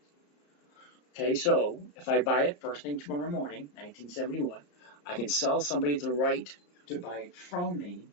Okay, so if I buy it first thing tomorrow morning, 1971, I can sell somebody the right to buy it from me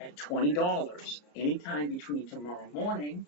at $20 anytime between tomorrow morning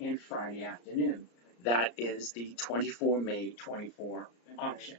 and Friday afternoon. That is the 24 May 24 option.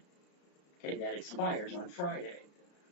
Okay, that expires on Friday.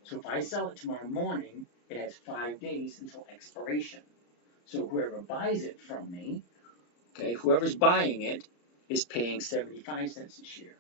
So if I sell it tomorrow morning, it has 5 days until expiration. So whoever buys it from me, okay, whoever's buying it is paying 75 cents a share.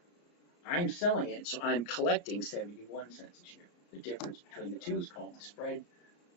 I'm selling it, so I'm collecting 71 cents a share. The difference between the two is called the spread.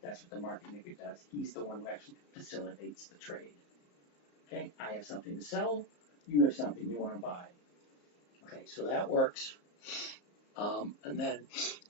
That's what the market maker does. He's the one who actually facilitates the trade. Okay, I have something to sell, you have something you want to buy. Okay, so that works. And then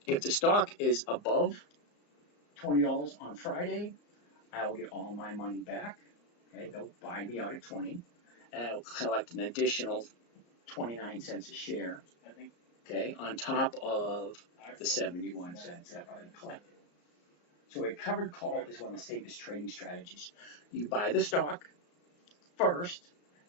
if the stock is above $20 on Friday, I'll get all my money back. Okay, they'll buy me out at 20, and I'll collect an additional 29 cents a share. Okay, on top of the 71 cents that I collected. So a covered call is one of the safest trading strategies. You buy the stock first,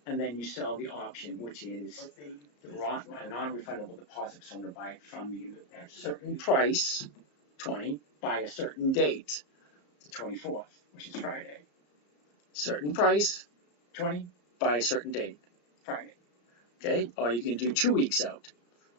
and then you sell the option, which is a non-refundable deposit. Someone to buy it from you at a certain price, 20, by a certain date, the 24th, which is Friday. Certain price, 20, by a certain date, Friday. Okay, or you can do 2 weeks out,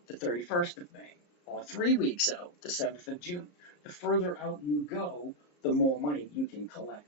the 31st of May, or 3 weeks out, the 7th of June. The further out you go, the more money you can collect.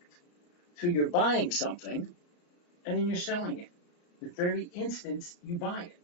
So you're buying something, and then you're selling it the very instant you buy it.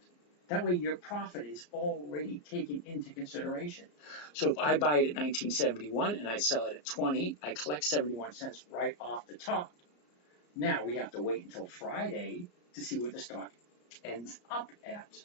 That way your profit is already taken into consideration. So if I buy it at 1971 and I sell it at 20, I collect 71 cents right off the top. Now we have to wait until Friday to see what the stock ends up at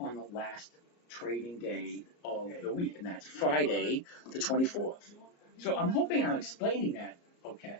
on the last trading day of the week, and that's Friday the 24th. So I'm hoping I'm explaining that okay.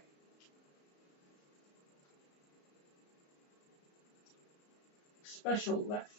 Special left.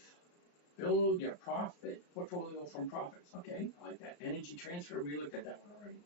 Build your profit portfolio from profits. Okay, I like that. Energy transfer, we looked at that one already.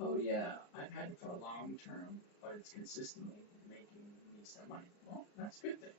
Oh yeah, I've had it for a long term, but it's consistently making me some money. Well, that's a good thing.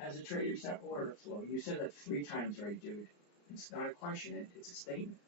As a trader, you start order flow. You said that 3 times, right, dude? It's not a question, it's a statement.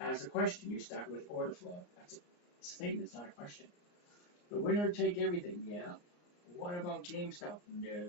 As a question, you start with order flow. That's a It's a statement, it's not a question. The winner take everything, yeah. What about GameStop? No.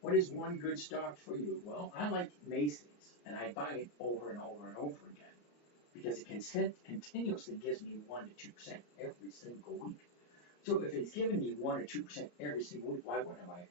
What is one good stock for you? Well, I like Macy's, and I buy it over and over and over again because it continuously gives me 1 to 2% every single week. So if it's giving me 1 or 2% every single week, why wouldn't I buy it?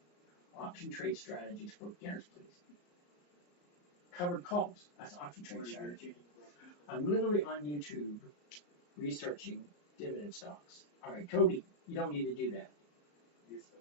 Option trade strategies for beginners, please. Covered calls, that's option trade strategy. I'm literally on YouTube researching dividend stocks. All right, Cody, you don't need to do that.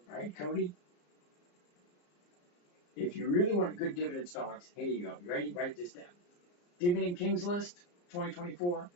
All right, Cody. If you really want good dividend stocks, here you go. You ready? Write this down. Dividend Kings list, 2024.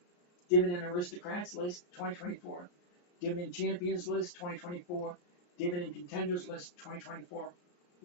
Dividend Aristocrats list, 2024. Dividend Champions list, 2024. Dividend Contenders list, 2024.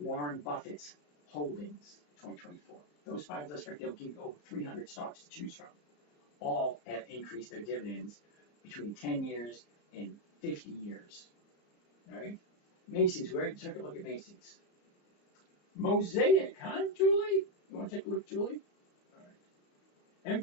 Warren Buffett's holdings, 2024. Those 5 lists right there will give you over 300 stocks to choose from. All have increased their dividends between 10 years and 50 years. All right? Macy's, where? Take a look at Macy's. Mosaic, huh, Julie? You want to take a look, Julie? All right.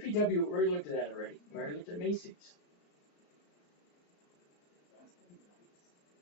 MPW, we already looked at that already. We already looked at Macy's.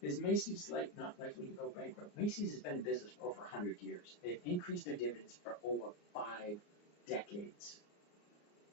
Is Macy's not likely to go bankrupt? Macy's has been in business for over 100 years. They've increased their dividends for over 5 decades.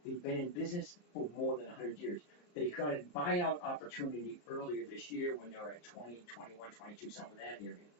They've been in business for more than 100 years. They got a buyout opportunity earlier this year when they were at 20, 21, 22, something in that area.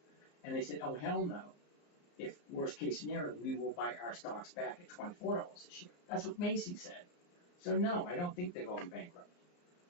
And they said, oh, hell no. If worst case scenario, we will buy our stocks back at $24 this year. That's what Macy's said. So no, I don't think they're going bankrupt.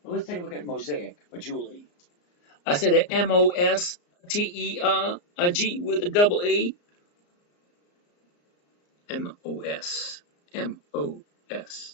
Well, let's take a look at Mosaic or Julie. I said it M-O-S-T-E-R-G with a double A. M-O-S.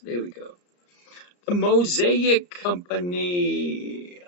There we go. The Mosaic Company.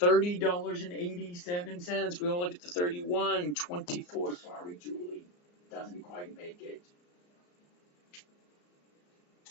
$30.87. We'll look at the 31.24. Sorry, Julie. Doesn't quite make it.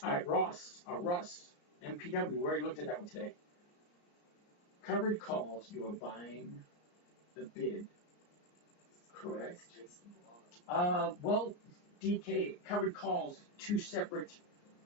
All right, Russ. MPW. We already looked at that one today. Covered calls, you are buying the bid. Correct. Well, DK, covered calls, 2 separate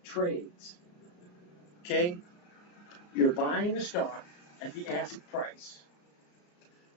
trades. Okay? You're buying the stock at the asking price.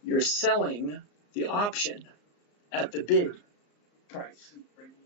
You're selling the option at the bid price.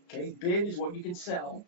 Okay? Bid is what you can sell.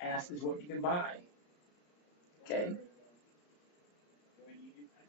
Ask is what you can buy. Okay?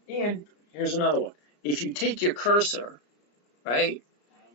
And here's another one. If you take your cursor, right?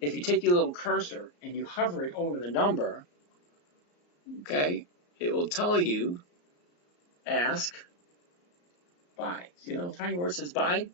If you take your little cursor and you hover it over the number, okay, it will tell you ask, buy. See the little tiny word says buy?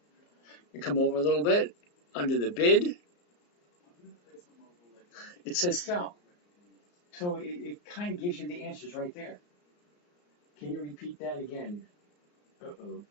You come over a little bit, under the bid, it says sell. So it kind of gives you the answers right there. Can you repeat that again? Uh-oh.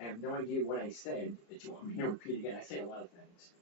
I have no idea what I said that you want me to repeat again. I say a lot of things.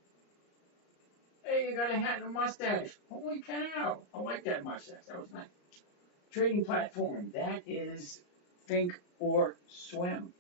Hey, you got a hat and a mustache. Holy cow. I like that mustache. That was nice. Trading platform. That is Think or Swim.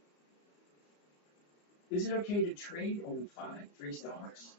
Is it okay to trade only 3 stocks?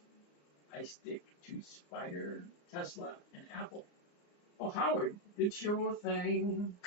I stick to Spider, Tesla, and Apple. Well, Howard, it's your thing.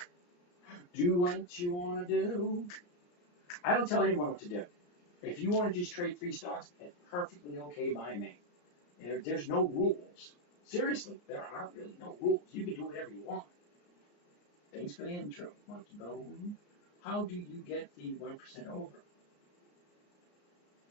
Do what you want to do. I don't tell anyone what to do. If you want to just trade 3 stocks, it's perfectly okay by me. And there's no rules. Seriously, there are really no rules. You can do whatever you want. Thanks for the intro, Monkey Bone. How do you get the 1% over?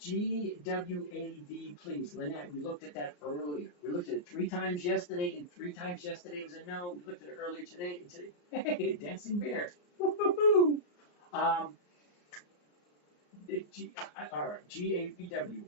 GWAV, please. Lynette, we looked at that earlier. We looked at it 3 times yesterday, and 3 times yesterday was a no. We looked at it earlier today, and today, hey, dancing bear. Woo-hoo-hoo. All right, GAVW.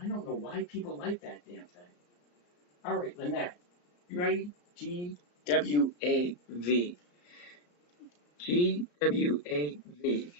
I don't know why people like that damn thing. All right, Lynette, you ready? GWAV. GWAV.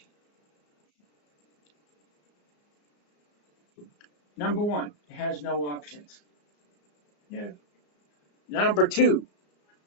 Number 1, it has no options. No. Number 2,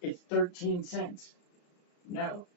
it's 13 cents. No.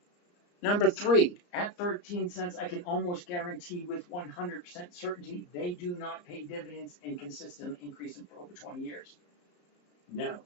Number 3, at 13 cents, I can almost guarantee with 100% certainty they do not pay dividends and consistently increase them for over 20 years. No.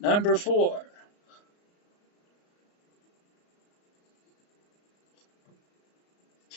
Number 4,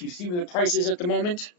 you see where the price is at the moment?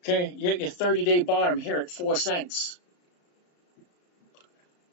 Okay, you get your 30-day bottom here at 4 cents.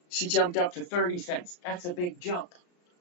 She jumped up to 30 cents. That's a big jump.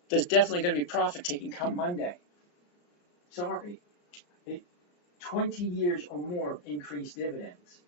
There's definitely going to be profit taking come Monday. Sorry. 20 years or more of increased dividends.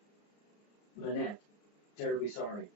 Lynette, terribly sorry.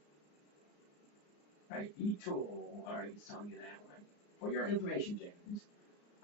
Right, E-Tool, alright, he's telling you that, right? For your information, James,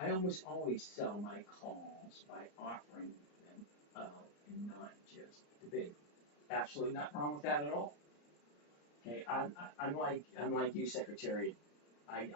I almost always sell my calls by offering them out and not just the bid. Absolutely not wrong with that at all. Okay, I'm like you, Secretary. I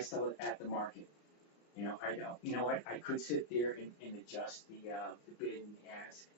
sell it at the market. You know what? I could sit there and adjust the bid and the ask,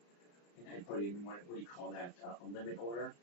and I put in what do you call that? A limit order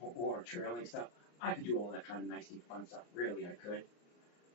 or trailing stuff. I could do all that kind of nicely fun stuff. Really, I could.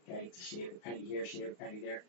Okay, to shave a penny here, shave a penny there.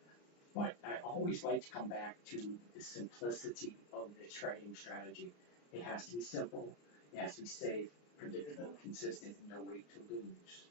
But I always like to come back to the simplicity of the trading strategy. It has to be simple. It has to be safe, predictable, consistent, and no way to lose.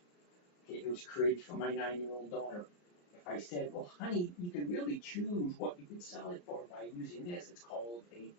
Okay, it was created for my 9-year-old daughter. If I said, well, honey, you can really choose what you can sell it for by using this. It's called a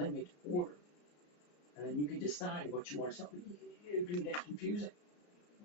limit order. And then you can decide what you want to sell. It'd be that confusing.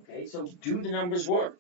Okay, so do the numbers work?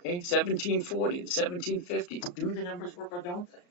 Okay, 1740, 1750. Do the numbers work or don't they?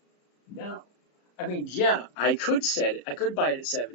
No. I mean, yeah, I could buy it at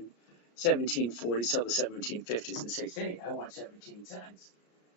1740, sell the 1750s and say, hey, I want 17 cents.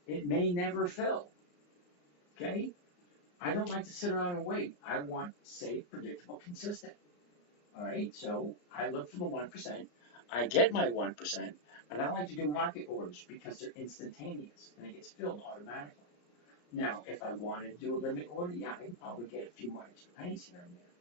It may never fill. Okay? I don't like to sit around and wait. I want safe, predictable, consistent. Alright, so I look for the 1%. I get my 1%, and I like to do market orders because they're instantaneous and it gets filled automatically. Now, if I wanted to do a limit order, yeah, I can probably get a few more extra pennies here and there.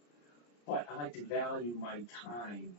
But I like to value my time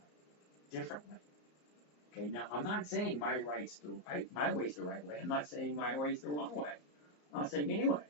differently. Okay, now I'm not saying my way's the right way. I'm not saying my way's the wrong way. I'm saying anyway.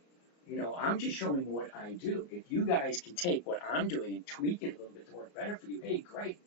I'm just showing what I do. If you guys can take what I'm doing and tweak it a little bit to work better for you, hey, great.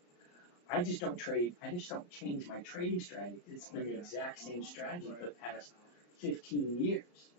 I just don't change my trading strategy. It's been the exact same strategy for the past 15 years.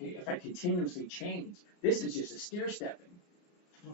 Okay, if I continuously change, this is just a stair stepping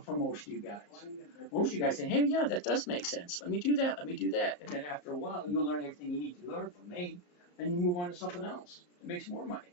for most of you guys. Most of you guys say, hey, yeah, that does make sense. Let me do that. And then after a while, you'll learn everything you need to learn from me, and you move on to something else that makes more money.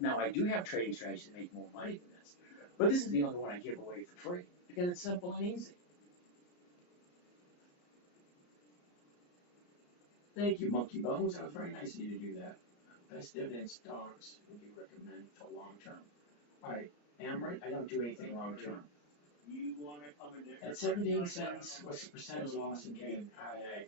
Now, I do have trading strategies that make more money than this, but this is the only one I give away for free because it's simple and easy. Thank you, Monkey Bones. That was very nice of you to do that. Best dividend stocks would you recommend for long term? Alright, Amrit, I don't do anything long term. At 17 cents, what's the percentage loss in gain?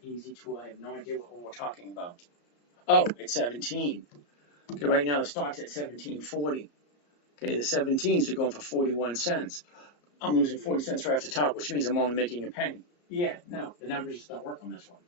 Easy tool, I have no idea what we're talking about. Oh, it's 17. Okay, right now the stock's at 17.40. Okay, the 17s are going for 41 cents. I'm losing 40 cents right off the top, which means I'm only making a penny. Yeah, no, the numbers just don't work on this one.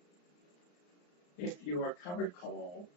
If your covered call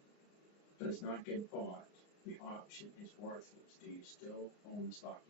does not get bought, the option is worthless. Do you still own the stock?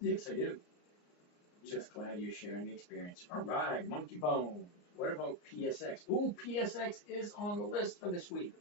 Yes, I do. Just glad you're sharing the experience. Alright, Monkey Bone. What about PSX? Ooh, PSX is on the list for this week.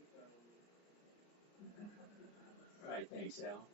Alright, thanks, Al.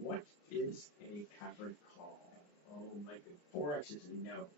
What is a covered call? Oh my god, Forex is a no.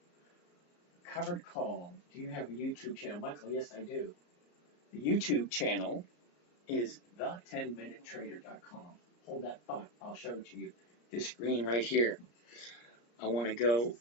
Covered call. Do you have a YouTube channel? Michael, yes I do. The YouTube channel is the10minutetrader.com. Hold that thought, I'll show it to you. This screen right here. I want to go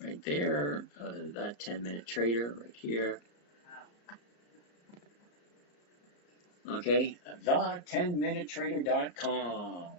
right there, the 10-minute trader right here. Okay, the10minutetrader.com.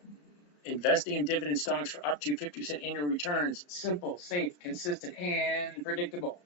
Investing in dividend stocks for up to 50% annual returns. Simple, safe, consistent, and predictable.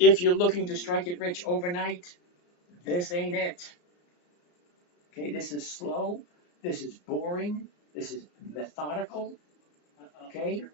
If you're looking to strike it rich overnight, this ain't it. Okay, this is slow. This is boring. This is methodical. Okay,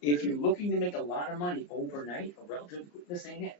if you're looking to make a lot of money overnight or relatively, this ain't it.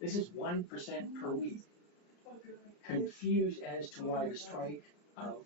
This is 1% per week. Confused as to why the strike of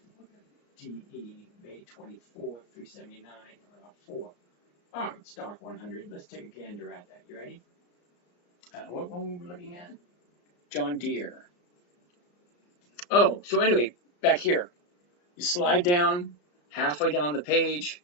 DE May 24th, 379 around 4. Alright, stock 100. Let's take a gander at that. You ready? What were we looking at? John Deere. Oh, so anyway, back here. You slide down, halfway down the page.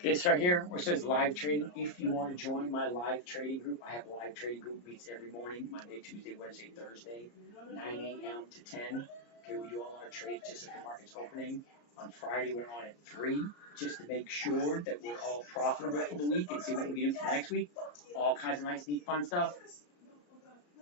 Okay, it's right here where it says live trading. If you want to join my live trading group, I have a live trading group meets every morning, Monday, Tuesday, Wednesday, Thursday, 9 a.m. to 10. Okay, we do all our trades just at the market's opening. On Friday, we're on at 3, just to make sure that we're all profitable for the week and see what we can do for next week. All kinds of nice, neat, fun stuff.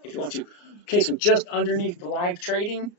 If you want to. Okay, so just underneath the live trading,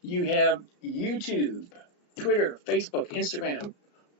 you have YouTube, Twitter, Facebook, Instagram,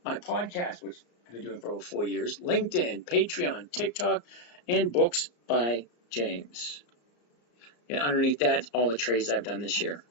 my podcast, which I've been doing for over 4 years, LinkedIn, Patreon, TikTok, and books by James. And underneath that, all the trades I've done this year.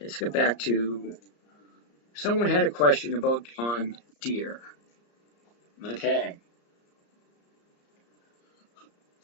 Let's go back to, someone had a question about John Deere. Okay.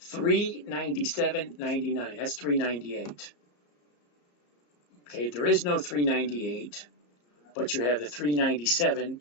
$397.99. That's $398. Okay, there is no $398, but you have the $397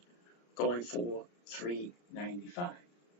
going for $395.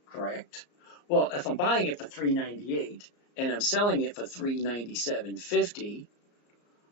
Correct? Well, if I'm buying it for $398 and I'm selling it for $397.50,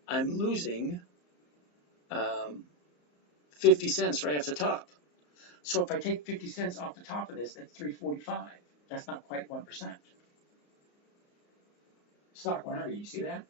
I'm losing 50 cents right off the top. So if I take 50 cents off the top of this, that's $3.45. That's not quite 1%. Stock 100, you see that?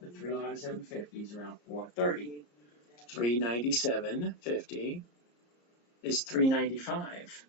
The $397.50 is around $4.30. $397.50 is $3.95.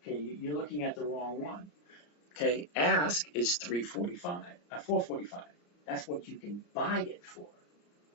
Okay, you're looking at the wrong one. Okay, ask is $3.45, $4.45. That's what you can buy it for.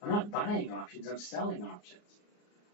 I'm not buying options, I'm selling options.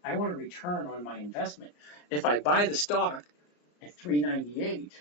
I want a return on my investment. If I buy the stock at $3.98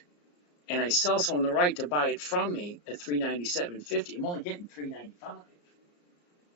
and I sell someone the right to buy it from me at $397.50, I'm only getting $3.95.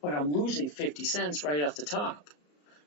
But I'm losing 50 cents right off the top.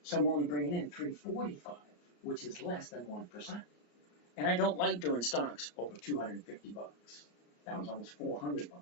So I'm only bringing in $3.45, which is less than 1%. And I don't like doing stocks over $250. That was almost $400.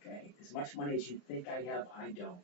Okay, as much money as you think I have, I don't.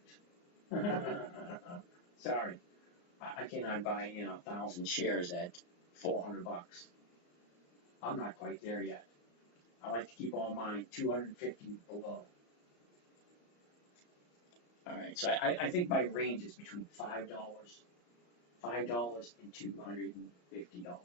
Sorry, I cannot buy 1,000 shares at $400. I'm not quite there yet. I like to keep all mine 250 below. All right, so I think my range is between $5 and $250.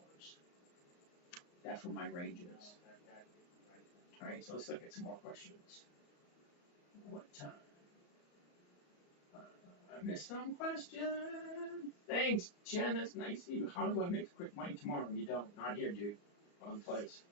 That's what my range is. All right, so let's look at some more questions. What time? I missed some questions. Thanks, Jen. That's nice of you. How do I make quick money tomorrow? You don't. Not here, dude. Wrong place.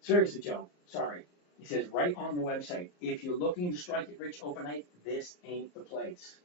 Seriously, Joe. Sorry. He says right on the website, if you're looking to strike it rich overnight, this ain't the place.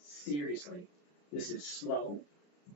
Seriously. This is slow,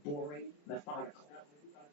boring, methodical.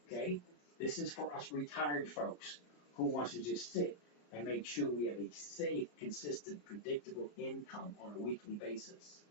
Okay? This is for us retired folks who wants to just sit and make sure we have a safe, consistent, predictable income on a weekly basis.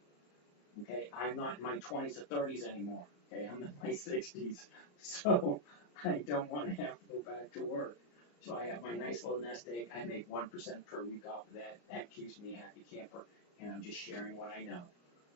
Okay, I'm not in my 20s or 30s anymore. Okay, I'm in my 60s, so I don't want to have to go back to work. So I have my nice little nest egg. I make 1% per week off of that. That keeps me a happy camper, and I'm just sharing what I know.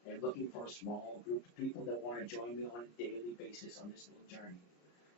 They're looking for a small group of people that want to join me on a daily basis on this little journey.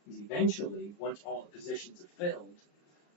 Because eventually, once all the positions are filled,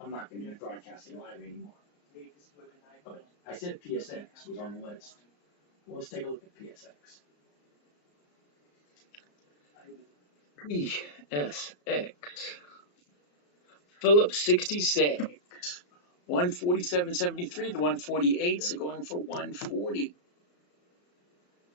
I'm not going to be broadcasting live anymore. But I said PSX was on the list. Well, let's take a look at PSX. PSX. Phillips 66. 147.73. The 148s are going for 140.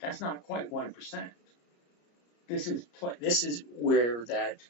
That's not quite 1%. This is where that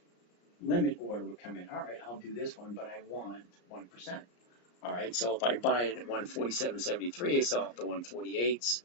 limit order would come in. All right, I'll do this one, but I want 1%. All right, so if I buy it at 147.73, I sell it the 148s.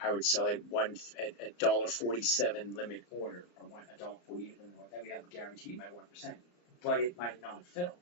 I would sell it at $1.47 limit order, or $1.48 limit order. That way I've guaranteed my 1%, but it might not fill.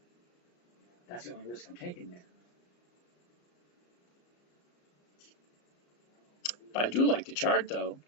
That's the only risk I'm taking there. But I do like the chart though.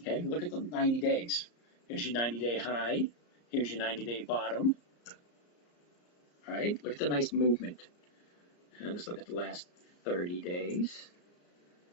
Okay, look at the 90 days. Here's your 90-day high. Here's your 90-day bottom. All right, look at the nice movement. And let's look at the last 30 days.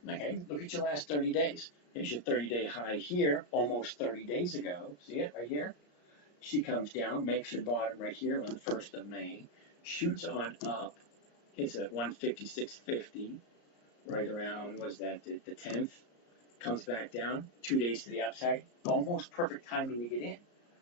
Okay, look at your last 30 days. Here's your 30-day high here, almost 30 days ago. See it right here? She comes down, makes her bottom right here on the 1st of May, shoots on up, hits at 156.50, right around, was that the 10th? Comes back down, 2 days to the upside, almost perfect timing to get in.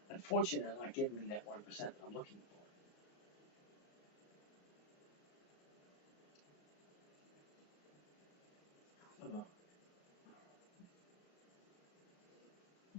Unfortunately, I'm not giving me that 1% that I'm looking for.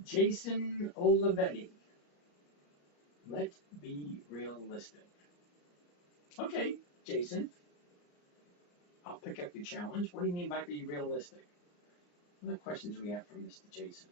Jason Olivetti. Let's be realistic. Okay, Jason, I'll pick up your challenge. What do you mean by be realistic? What are the questions we have from Mr. Jason?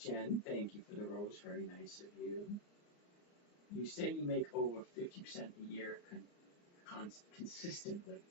Jen, thank you for the rose. Very nice of you. You say you make over 50% a year consistently.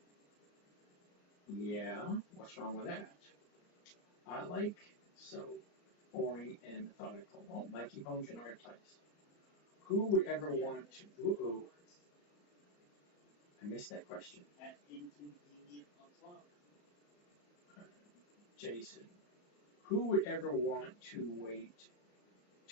Yeah, what's wrong with that? I like so boring and methodical. Well, Mikey Bones in the right place. Who would ever want to? Ooh, I missed that question. At inconvenient o'clock. Jason, who would ever want to wait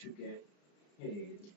to get paid?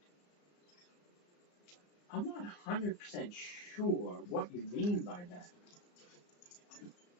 I'm not 100% sure what you mean by that.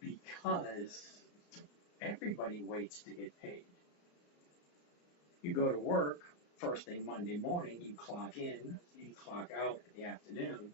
Because everybody waits to get paid. You go to work first thing Monday morning, you clock in, you clock out in the afternoon.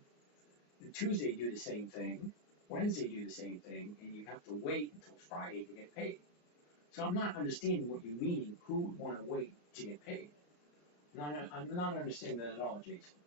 The Tuesday you do the same thing, Wednesday you do the same thing, and you have to wait until Friday to get paid. So I'm not understanding what you mean, who would want to wait to get paid. I'm not understanding that at all, Jason.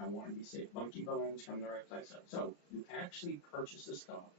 I want to be safe. Monkey Bones from the right place. So you actually purchase a stock,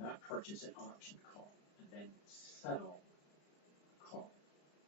not purchase an option call, and then sell call.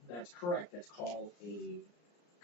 That's correct. That's called a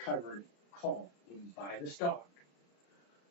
covered call. You buy the stock.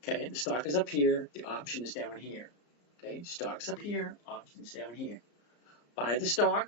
Okay, the stock is up here, the option is down here. Okay, stock's up here, option's down here. Buy the stock,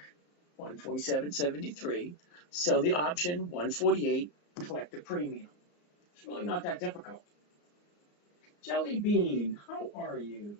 147.73. Sell the option, 148. Collect the premium. It's really not that difficult. Jelly Bean, how are you?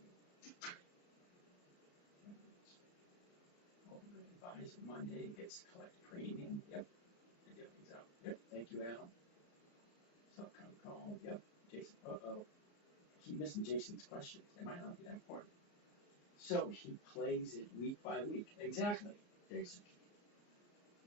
Buys Monday, gets to collect premium. Yep. Yep, he's out. Yep, thank you, Al. Subcom call. Yep. Jason. Uh-oh. Keep missing Jason's questions. They might not be that important. So he plays it week by week. Exactly, Jason.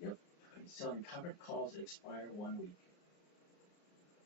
Yep. He's selling covered calls that expire 1 week.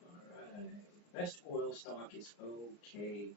Alright. Best oil stock is OKE.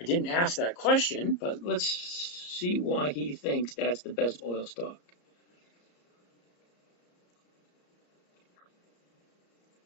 I didn't ask that question, but let's see why he thinks that's the best oil stock.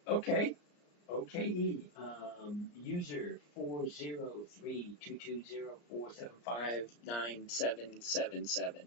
Okay. OKE. User 403-220-475-9777.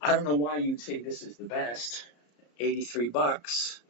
I don't know why you'd say this is the best. $83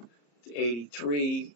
to 83.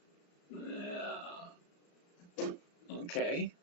Okay.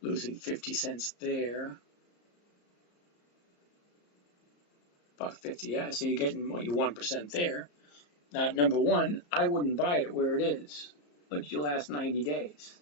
Losing 50 cents there. $1.50, yeah, so you're getting what, your 1% there. Now, number one, I wouldn't buy it where it is. Look at your last 90 days.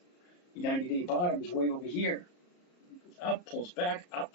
Your 90-day bottom is way over here. Up, pulls back, and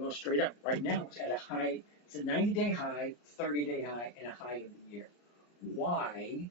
goes straight up. Right now, it's at a high. It's a 90-day high, 30-day high, and a high of the year. Why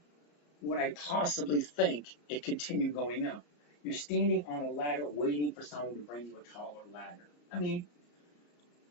would I possibly think it continued going up? You're standing on a ladder waiting for someone to bring you a taller ladder. I mean,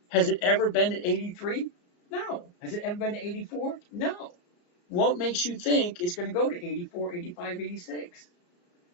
has it ever been at 83? No. Has it ever been at 84? No. What makes you think it's going to go to 84, 85, 86?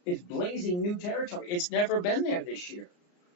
It's blazing new territory. It's never been there this year.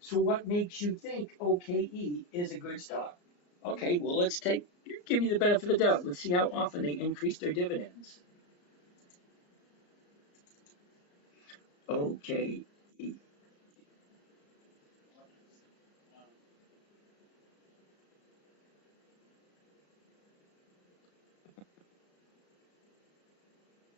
So what makes you think OKE is a good stock? Okay, well, give me the benefit of the doubt. Let's see how often they increase their dividends. OKE.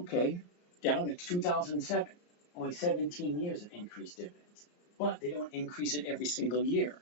Okay, down to 2007. Only 17 years of increased dividends. But they don't increase it every single year.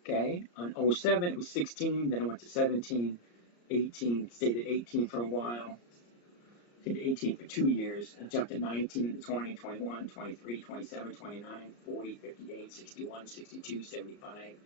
Okay, on 07 it was 16, then it went to 17, 18, stayed at 18 for a while. Did 18 for 2 years, and jumped to 19, 20, 21, 23, 27, 29, 40, 58, 61, 62, 75,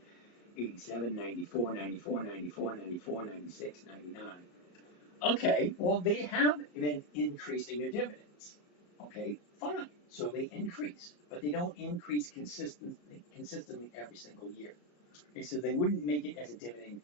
87, 94, 94, 94, 94, 96, 99. Okay, well, they have been increasing their dividends. Okay, fine. So they increase, but they don't increase consistently every single year. Okay, so they wouldn't make it as a dividend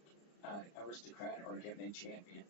aristocrat or a dividend champion.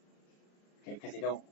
Okay, because they don't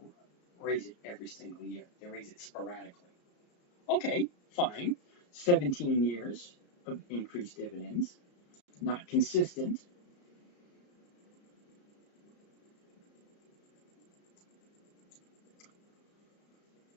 raise it every single year. They raise it sporadically. Okay, fine. 17 years of increased dividends, not consistent.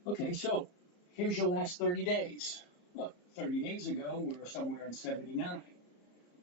Okay, so here's your last 30 days. Look, 30 days ago, we were somewhere in 79.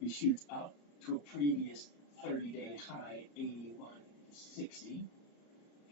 We shoot up to a previous 30-day high, 81.60.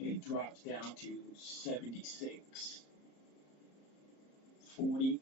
Okay, it drops down to 76.40.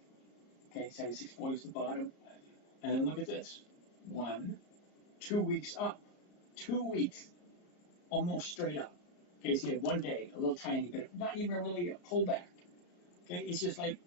Okay, 76.40 is the bottom. And then look at this. 1, 2 weeks up. 2 weeks, almost straight up. Okay, so you had 1 day, a little tiny bit, not even really a pullback. Okay, it's just like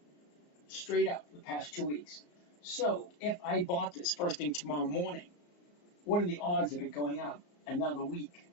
straight up the past 2 weeks. So if I bought this first thing tomorrow morning, what are the odds of it going up another week?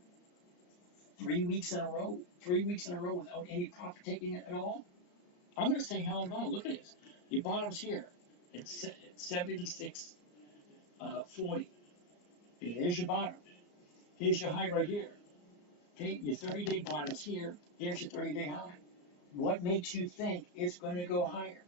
3 weeks in a row? 3 weeks in a row without any profit taking it at all? I'm gonna say hell no. Look at this. Your bottom's here. It's 76.40. Here's your bottom. Here's your high right here. Okay, your 30-day bottom's here. Here's your 30-day high. What makes you think it's going to go higher?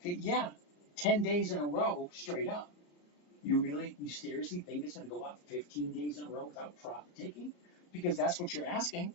Okay, yeah, 10 days in a row straight up. You seriously think it's going to go up 15 days in a row without profit taking? Because that's what you're asking.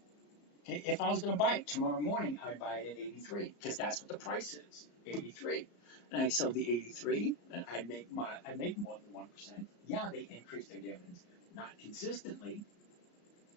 Okay, if I was going to buy it tomorrow morning, I'd buy it at 83 because that's what the price is, 83. And I sell the 83, and I make more than 1%. Yeah, they increase their dividends, not consistently,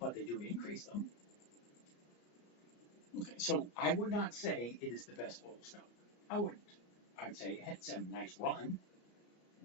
but they do increase them. Okay, so I would not say it is the best oil stock. I wouldn't. I'd say it's a nice run.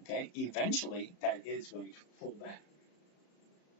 Okay, eventually that is going to pull back.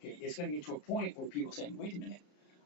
Okay, it's going to get to a point where people say, wait a minute,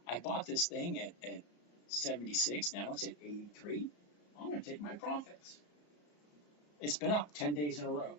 I bought this thing at 76, now it's at 83. I'm going to take my profits. It's been up 10 days in a row.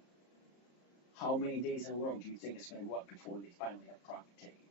How many days in a row do you think it's going to go up before they finally have profit taking?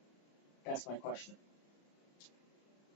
That's my question.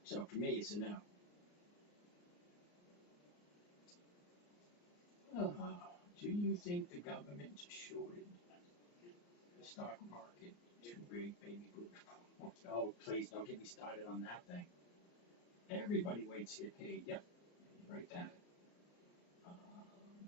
So for me, it's a no. Do you think the government shorted the stock market to bring baby boomers? Oh, please don't get me started on that thing. Everybody waits to get paid. Yep, write that.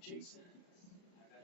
Jason,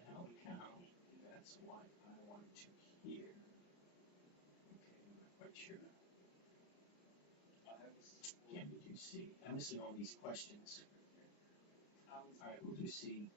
hell cow. That's what I wanted to hear. Okay, I'm not quite sure. Can we do C? I'm missing all these questions. Alright, we'll do C.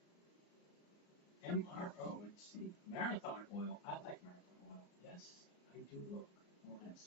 MRO and C. Marathon oil. I like marathon oil. Yes, I do look. Oh, yes.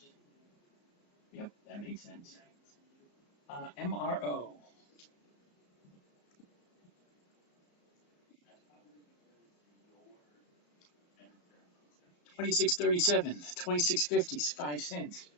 Yep, that makes sense. MRO. 26.37, 26.50, 5 cents.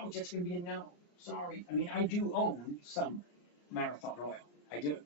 Oh, just gonna be a no. Sorry. I mean, I do own some marathon oil. I do.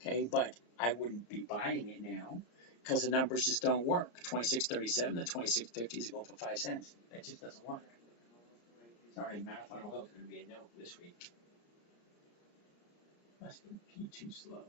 Okay, but I wouldn't be buying it now because the numbers just don't work. 26.37 to 26.50 is going for 5 cents. That just doesn't work. Sorry, marathon oil is gonna be a no this week. Must be P too slow.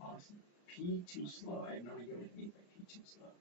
Awesome. P too slow. I have no idea what it means by P too slow.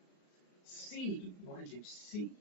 C. You want to do C.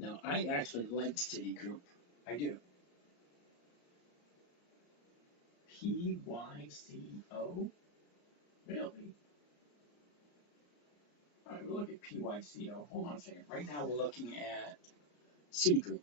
Now, I actually like Citigroup. I do. PYCO? Really? Alright, we'll look at PYCO. Hold on a second. Right now we're looking at Citigroup.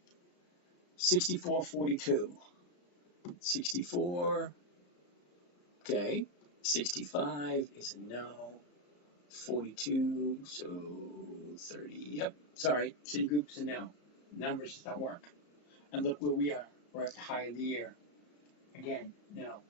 64.42. 64. Okay. 65 is a no. 42, so 30. Yep. Sorry, Citigroup's a no. Numbers don't work. And look where we are. We're at the high of the year. Again, no.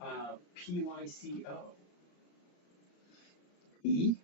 PYCO. PYCO.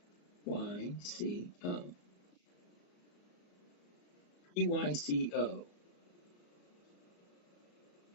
PYCO.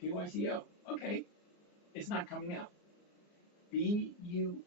PYCO. Okay. It's not coming out. BURU.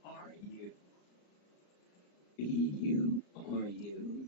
BURU.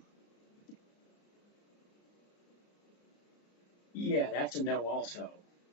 Yeah, that's a no also.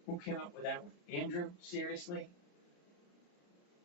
Who came up with that one? Andrew? Seriously?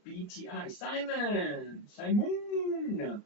BTI. Simon! Simon!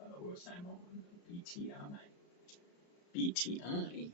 Oh, Simon. BTI. BTI.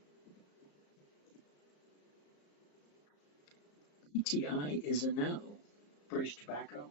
BTI is a no. British Tobacco.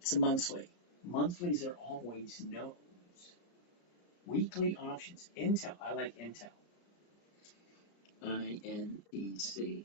It's a monthly. Monthlies are always no's. Weekly options. Intel. I like Intel. INTC.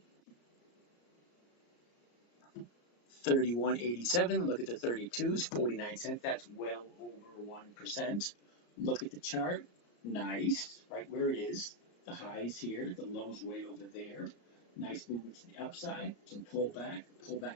31.87. Look at the 32s, 49 cents. That's well over 1%. Look at the chart. Nice, right where it is. The highs here, the lows way over there. Nice movement to the upside. Some pull back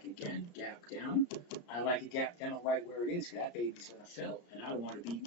again, gap down. I like a gap down right where it is. That baby's gonna fill, and I want to be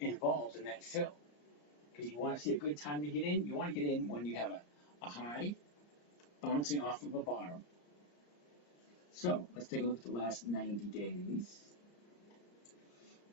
involved in that fill. Because you want to see a good time to get in. You want to get in when you have a high bouncing off of a bottom. So let's take a look at the last 90 days.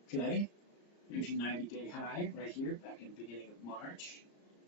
Okay, there's your 90-day high right here, back in the beginning of March.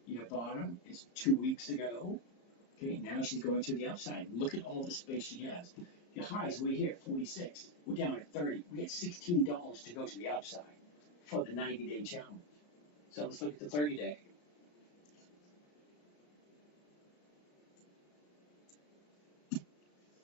Your bottom is 2 weeks ago. Okay, now she's going to the upside. Look at all the space she has. Your high is way here, 46. We're down at 30. We got $16 to go to the upside for the 90-day challenge. So let's look at the 30-day.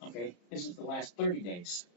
Okay, this is the last 30 days.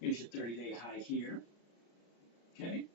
Here's your 30-day high here. Okay,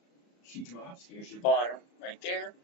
she drops. Here's your bottom right there,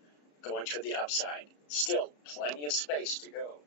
going to the upside. Still plenty of space to go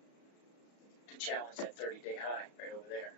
to challenge that 30-day high right over there.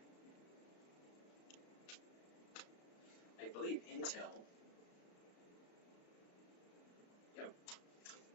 I believe Intel. Yep,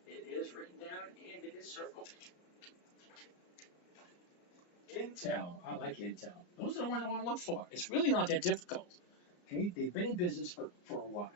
it is written down and it is circled. Intel, I like Intel. Those are the ones I want to look for. It's really not that difficult. Okay, they've been in business for a while.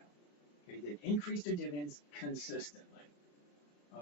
Okay, they've increased their dividends consistently.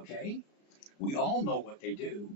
Okay, we all know what they do.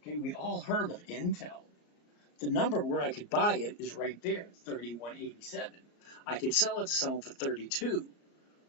Okay, we all heard of Intel. The number where I could buy it is right there, 31.87. I could sell it to someone for 32,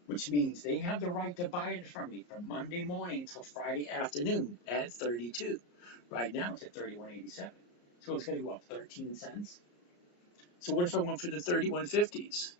which means they have the right to buy it from me from Monday morning till Friday afternoon at 32. Right now it's at 31.87. So it's going to go up 13 cents. So what if I went for the 31.50s?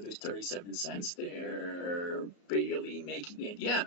There's 37 cents there, barely making it, yeah.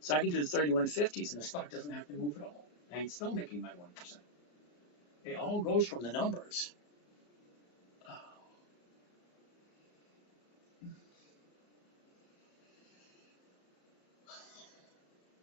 So I can do the 31.50s and the stock doesn't have to move at all. And I'm still making my 1%. It all goes from the numbers.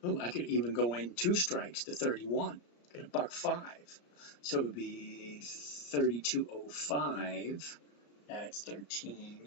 Oh, I could even go in 2 strikes to 31 at $1.05. So it would be 32.05. That's 13.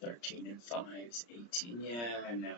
13 and 5's 18. Yeah, no.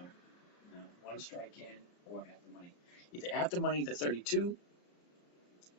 1 strike in or at the money. Either at the money, the 32,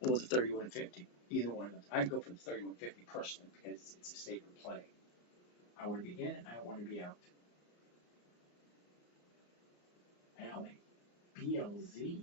or the 31.50. Either one of those. I'd go for the 31.50 personally because it's a safer play. I want to be in and I want to be out. Alley. BLZ.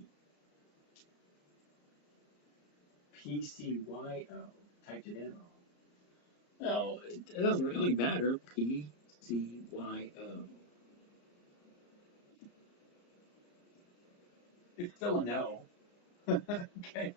PCYO. Typed it in wrong. Well, it doesn't really matter. PCYO. It's still a no. Okay.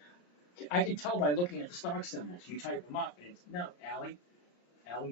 I can tell by looking at the stock symbols. You type them up and it's no, Alley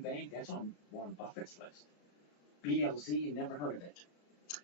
Bank, that's on Warren Buffett's list. BLZ, you never heard of it.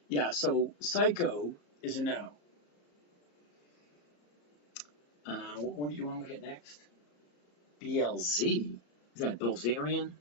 Yeah, so Psycho is a no. What one do you want to look at next? BLZ? Is that Bilzerian?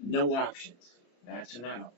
No options. That's a no.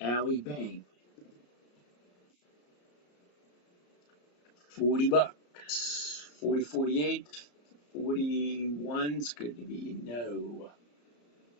Alley Bank. $40. 40, 48. 41's good to be no.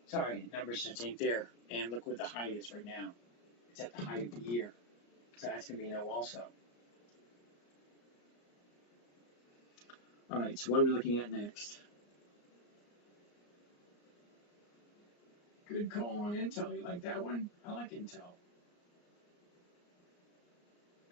Sorry, number sense ain't there. And look what the high is right now. It's at the high of the year. So that's going to be no also. Alright, so what are we looking at next? Good Good call on Intel. You like that one? I like Intel.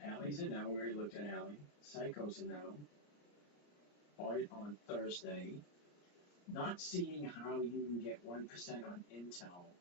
Allie's a no. We already looked at Allie. Psycho's a no. Audit on Thursday. Not seeing how you can get 1% on Intel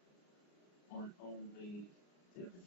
on only dividend.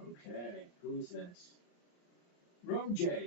Okay, who's this? Roger.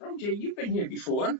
Roger, you've been here before.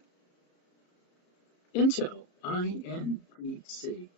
Intel, INTC.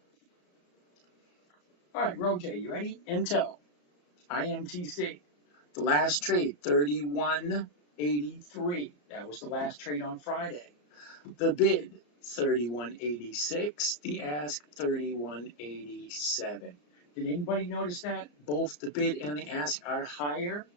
All right, Roger, you ready? Intel, INTC. The last trade, 31.83. That was the last trade on Friday. The bid, 31.86. The ask, 31.87. Did anybody notice that? Both the bid and the ask are higher.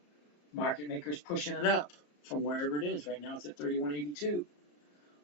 Market makers pushing it up from wherever it is. Right now it's at 31.82.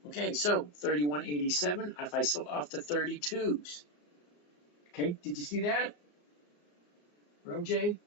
Okay, so 31.87. If I sell off the 32s. Okay, did you see that? Roger?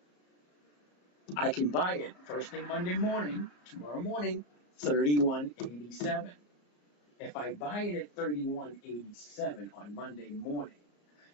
I can buy it first thing Monday morning, tomorrow morning, 31.87. If I buy it at 31.87 on Monday morning,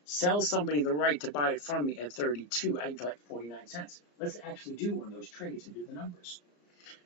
sell somebody the right to buy it from me at 32, I collect 49 cents. Let's actually do one of those trades and do the numbers.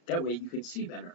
That way you can see better.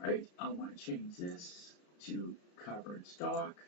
Alright, I want to change this to covered stock.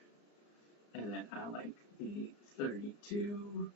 And then I like the 32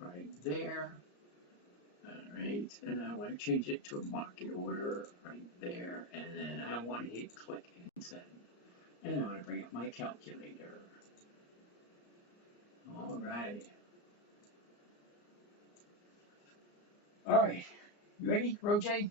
right there. Alright, and I want to change it to a market order right there. And then I want to hit click and send. And I want to bring up my calculator. Alright. Alright, you ready, Roger?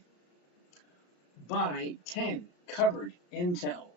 Buy 10 covered Intel.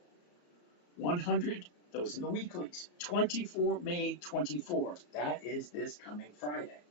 100, those are the weeklies. 24 May 24. That is this coming Friday.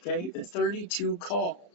Okay, the 32 call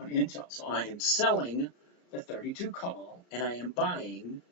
on Intel. So I am selling the 32 call and I am buying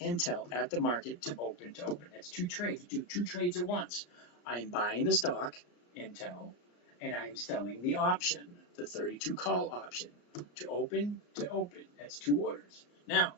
Intel at the market to open to open. That's two trades. Do two trades at once. I'm buying the stock, Intel, and I'm selling the option, the 32 call option, to open to open. That's two orders. Now,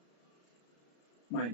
my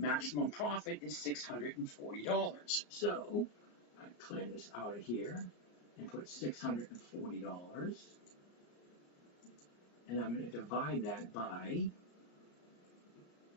maximum profit is $640. So I clear this out of here and put $640. And I'm going to divide that by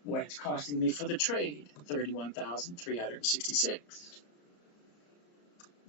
what it's costing me for the trade, 31,366.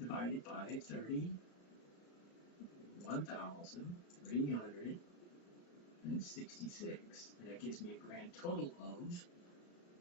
Divided by 31,366. And that gives me a grand total of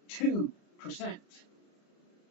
2%.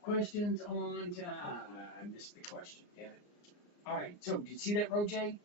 Questions on, I missed the question, damn it. Alright, so did you see that, Roger?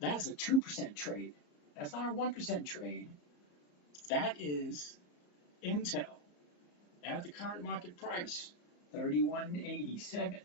That's a 2% trade. That's not a 1% trade. That is Intel at the current market price, 31.87,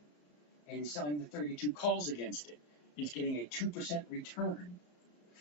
and selling the 32 calls against it. Is getting a 2% return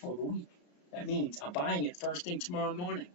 for the week. That means I'm buying it first thing tomorrow morning.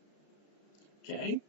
Okay?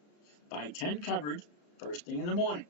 Buy 10 covered first thing in the morning.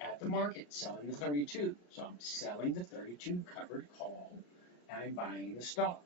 At the market, selling the 32. So I'm selling the 32 covered call, and I'm buying the stock.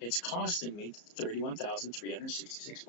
It's costing me $31,366.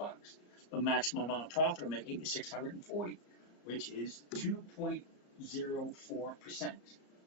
The maximum amount of profit I'm making is $640, which is 2.04%. A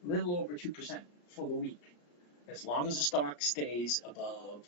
little over 2% for the week. As long as the stock stays above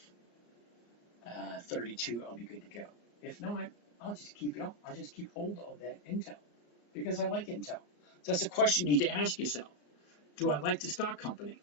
32, I'll be good to go. If not, I'll just keep it up. I'll just keep hold of that Intel because I like Intel. So that's a question you need to ask yourself. Do I like the stock company?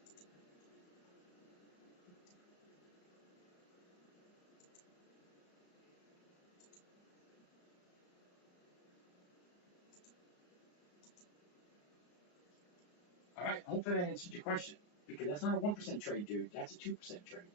All right, hopefully that answered your question because that's not a 1% trade, dude. That's a 2% trade.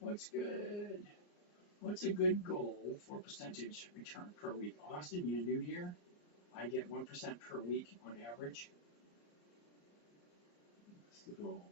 What's good? What's a good goal for percentage return per week? Austin, you're new here. I get 1% per week on average. What's the goal?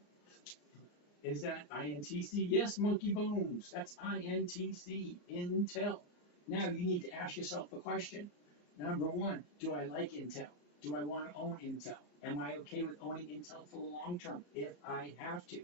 Is that INTC? Yes, Monkey Bones. That's INTC, Intel. Now you need to ask yourself a question. Number one, do I like Intel? Do I want to own Intel? Am I okay with owning Intel for the long term if I have to?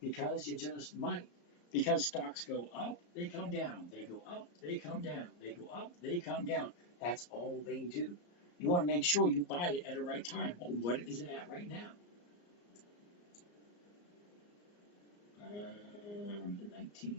Because you just might. Because stocks go up, they come down. They go up, they come down. They go up, they come down. That's all they do. You wanna make sure you buy it at the right time. Well, what is it at right now? The 19th.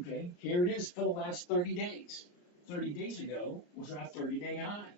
Okay, here it is for the last 30 days. 30 days ago was our 30-day high.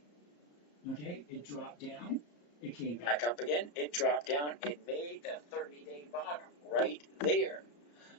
Okay, it dropped down, it came back up again, it dropped down, it made the 30-day bottom right there.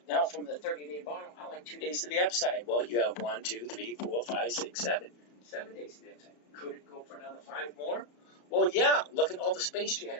Now from the 30-day bottom, I like 2 days to the upside. Well, you have 1, 2, 3, 4, 5, 6, 7. 7 days to the upside. Could it go for another 5 more? Well, yeah, look at all the space you have.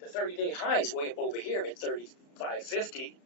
The 30-day high is way up over here at 35.50.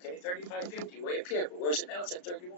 Okay, 35.50, way up here. But where's it now? It's at 31.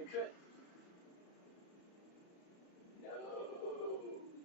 It could. No,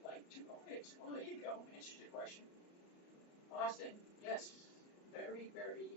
like 2 minutes. Well, there you go. Answers your question. Austin, yes, very, very,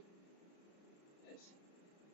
yes,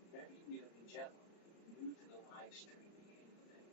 very new and gentle. New to the live streaming anything,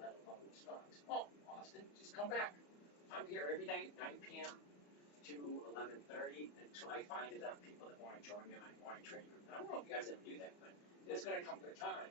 let alone stocks. Oh, Austin, just come back. I'm here every night, 9 p.m. to 11:30 until I find enough people that want to join me on my morning trading group. I don't know if you guys ever do that, but there's going to come to a time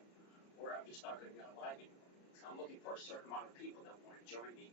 where I'm just not going to be on live anymore. I'm looking for a certain amount of people that want to join me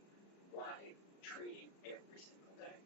live trading every single day.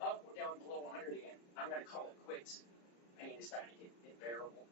Up, we're down below 100 again. I'm going to call it quits. Pain is starting to get unbearable.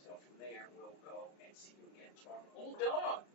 So from there, we'll go and see you again tomorrow. Old dog!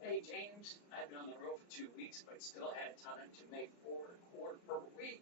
Hey, James, I've been on the road for 2 weeks, but still had time to make 4.25 per week.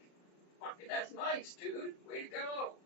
Fucking, that's nice, dude. Way to go.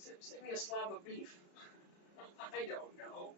Send me a slab of beef. I don't know.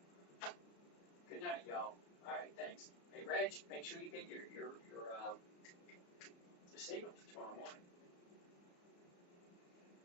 Good night, y'all. Alright, thanks. Hey, Reg, make sure you get your statement for tomorrow morning.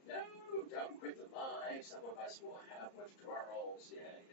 No, don't quit the live. Some of us will have withdrawals. Yeah.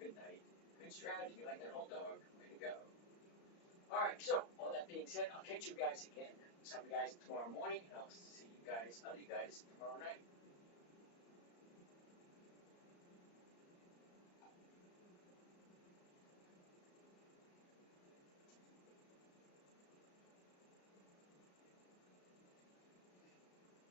Good night. Good strategy, like that old dog. Way to go. Alright, so, all that being said, I'll catch you guys again. Some of you guys tomorrow morning, and I'll see you guys, other you guys, tomorrow night.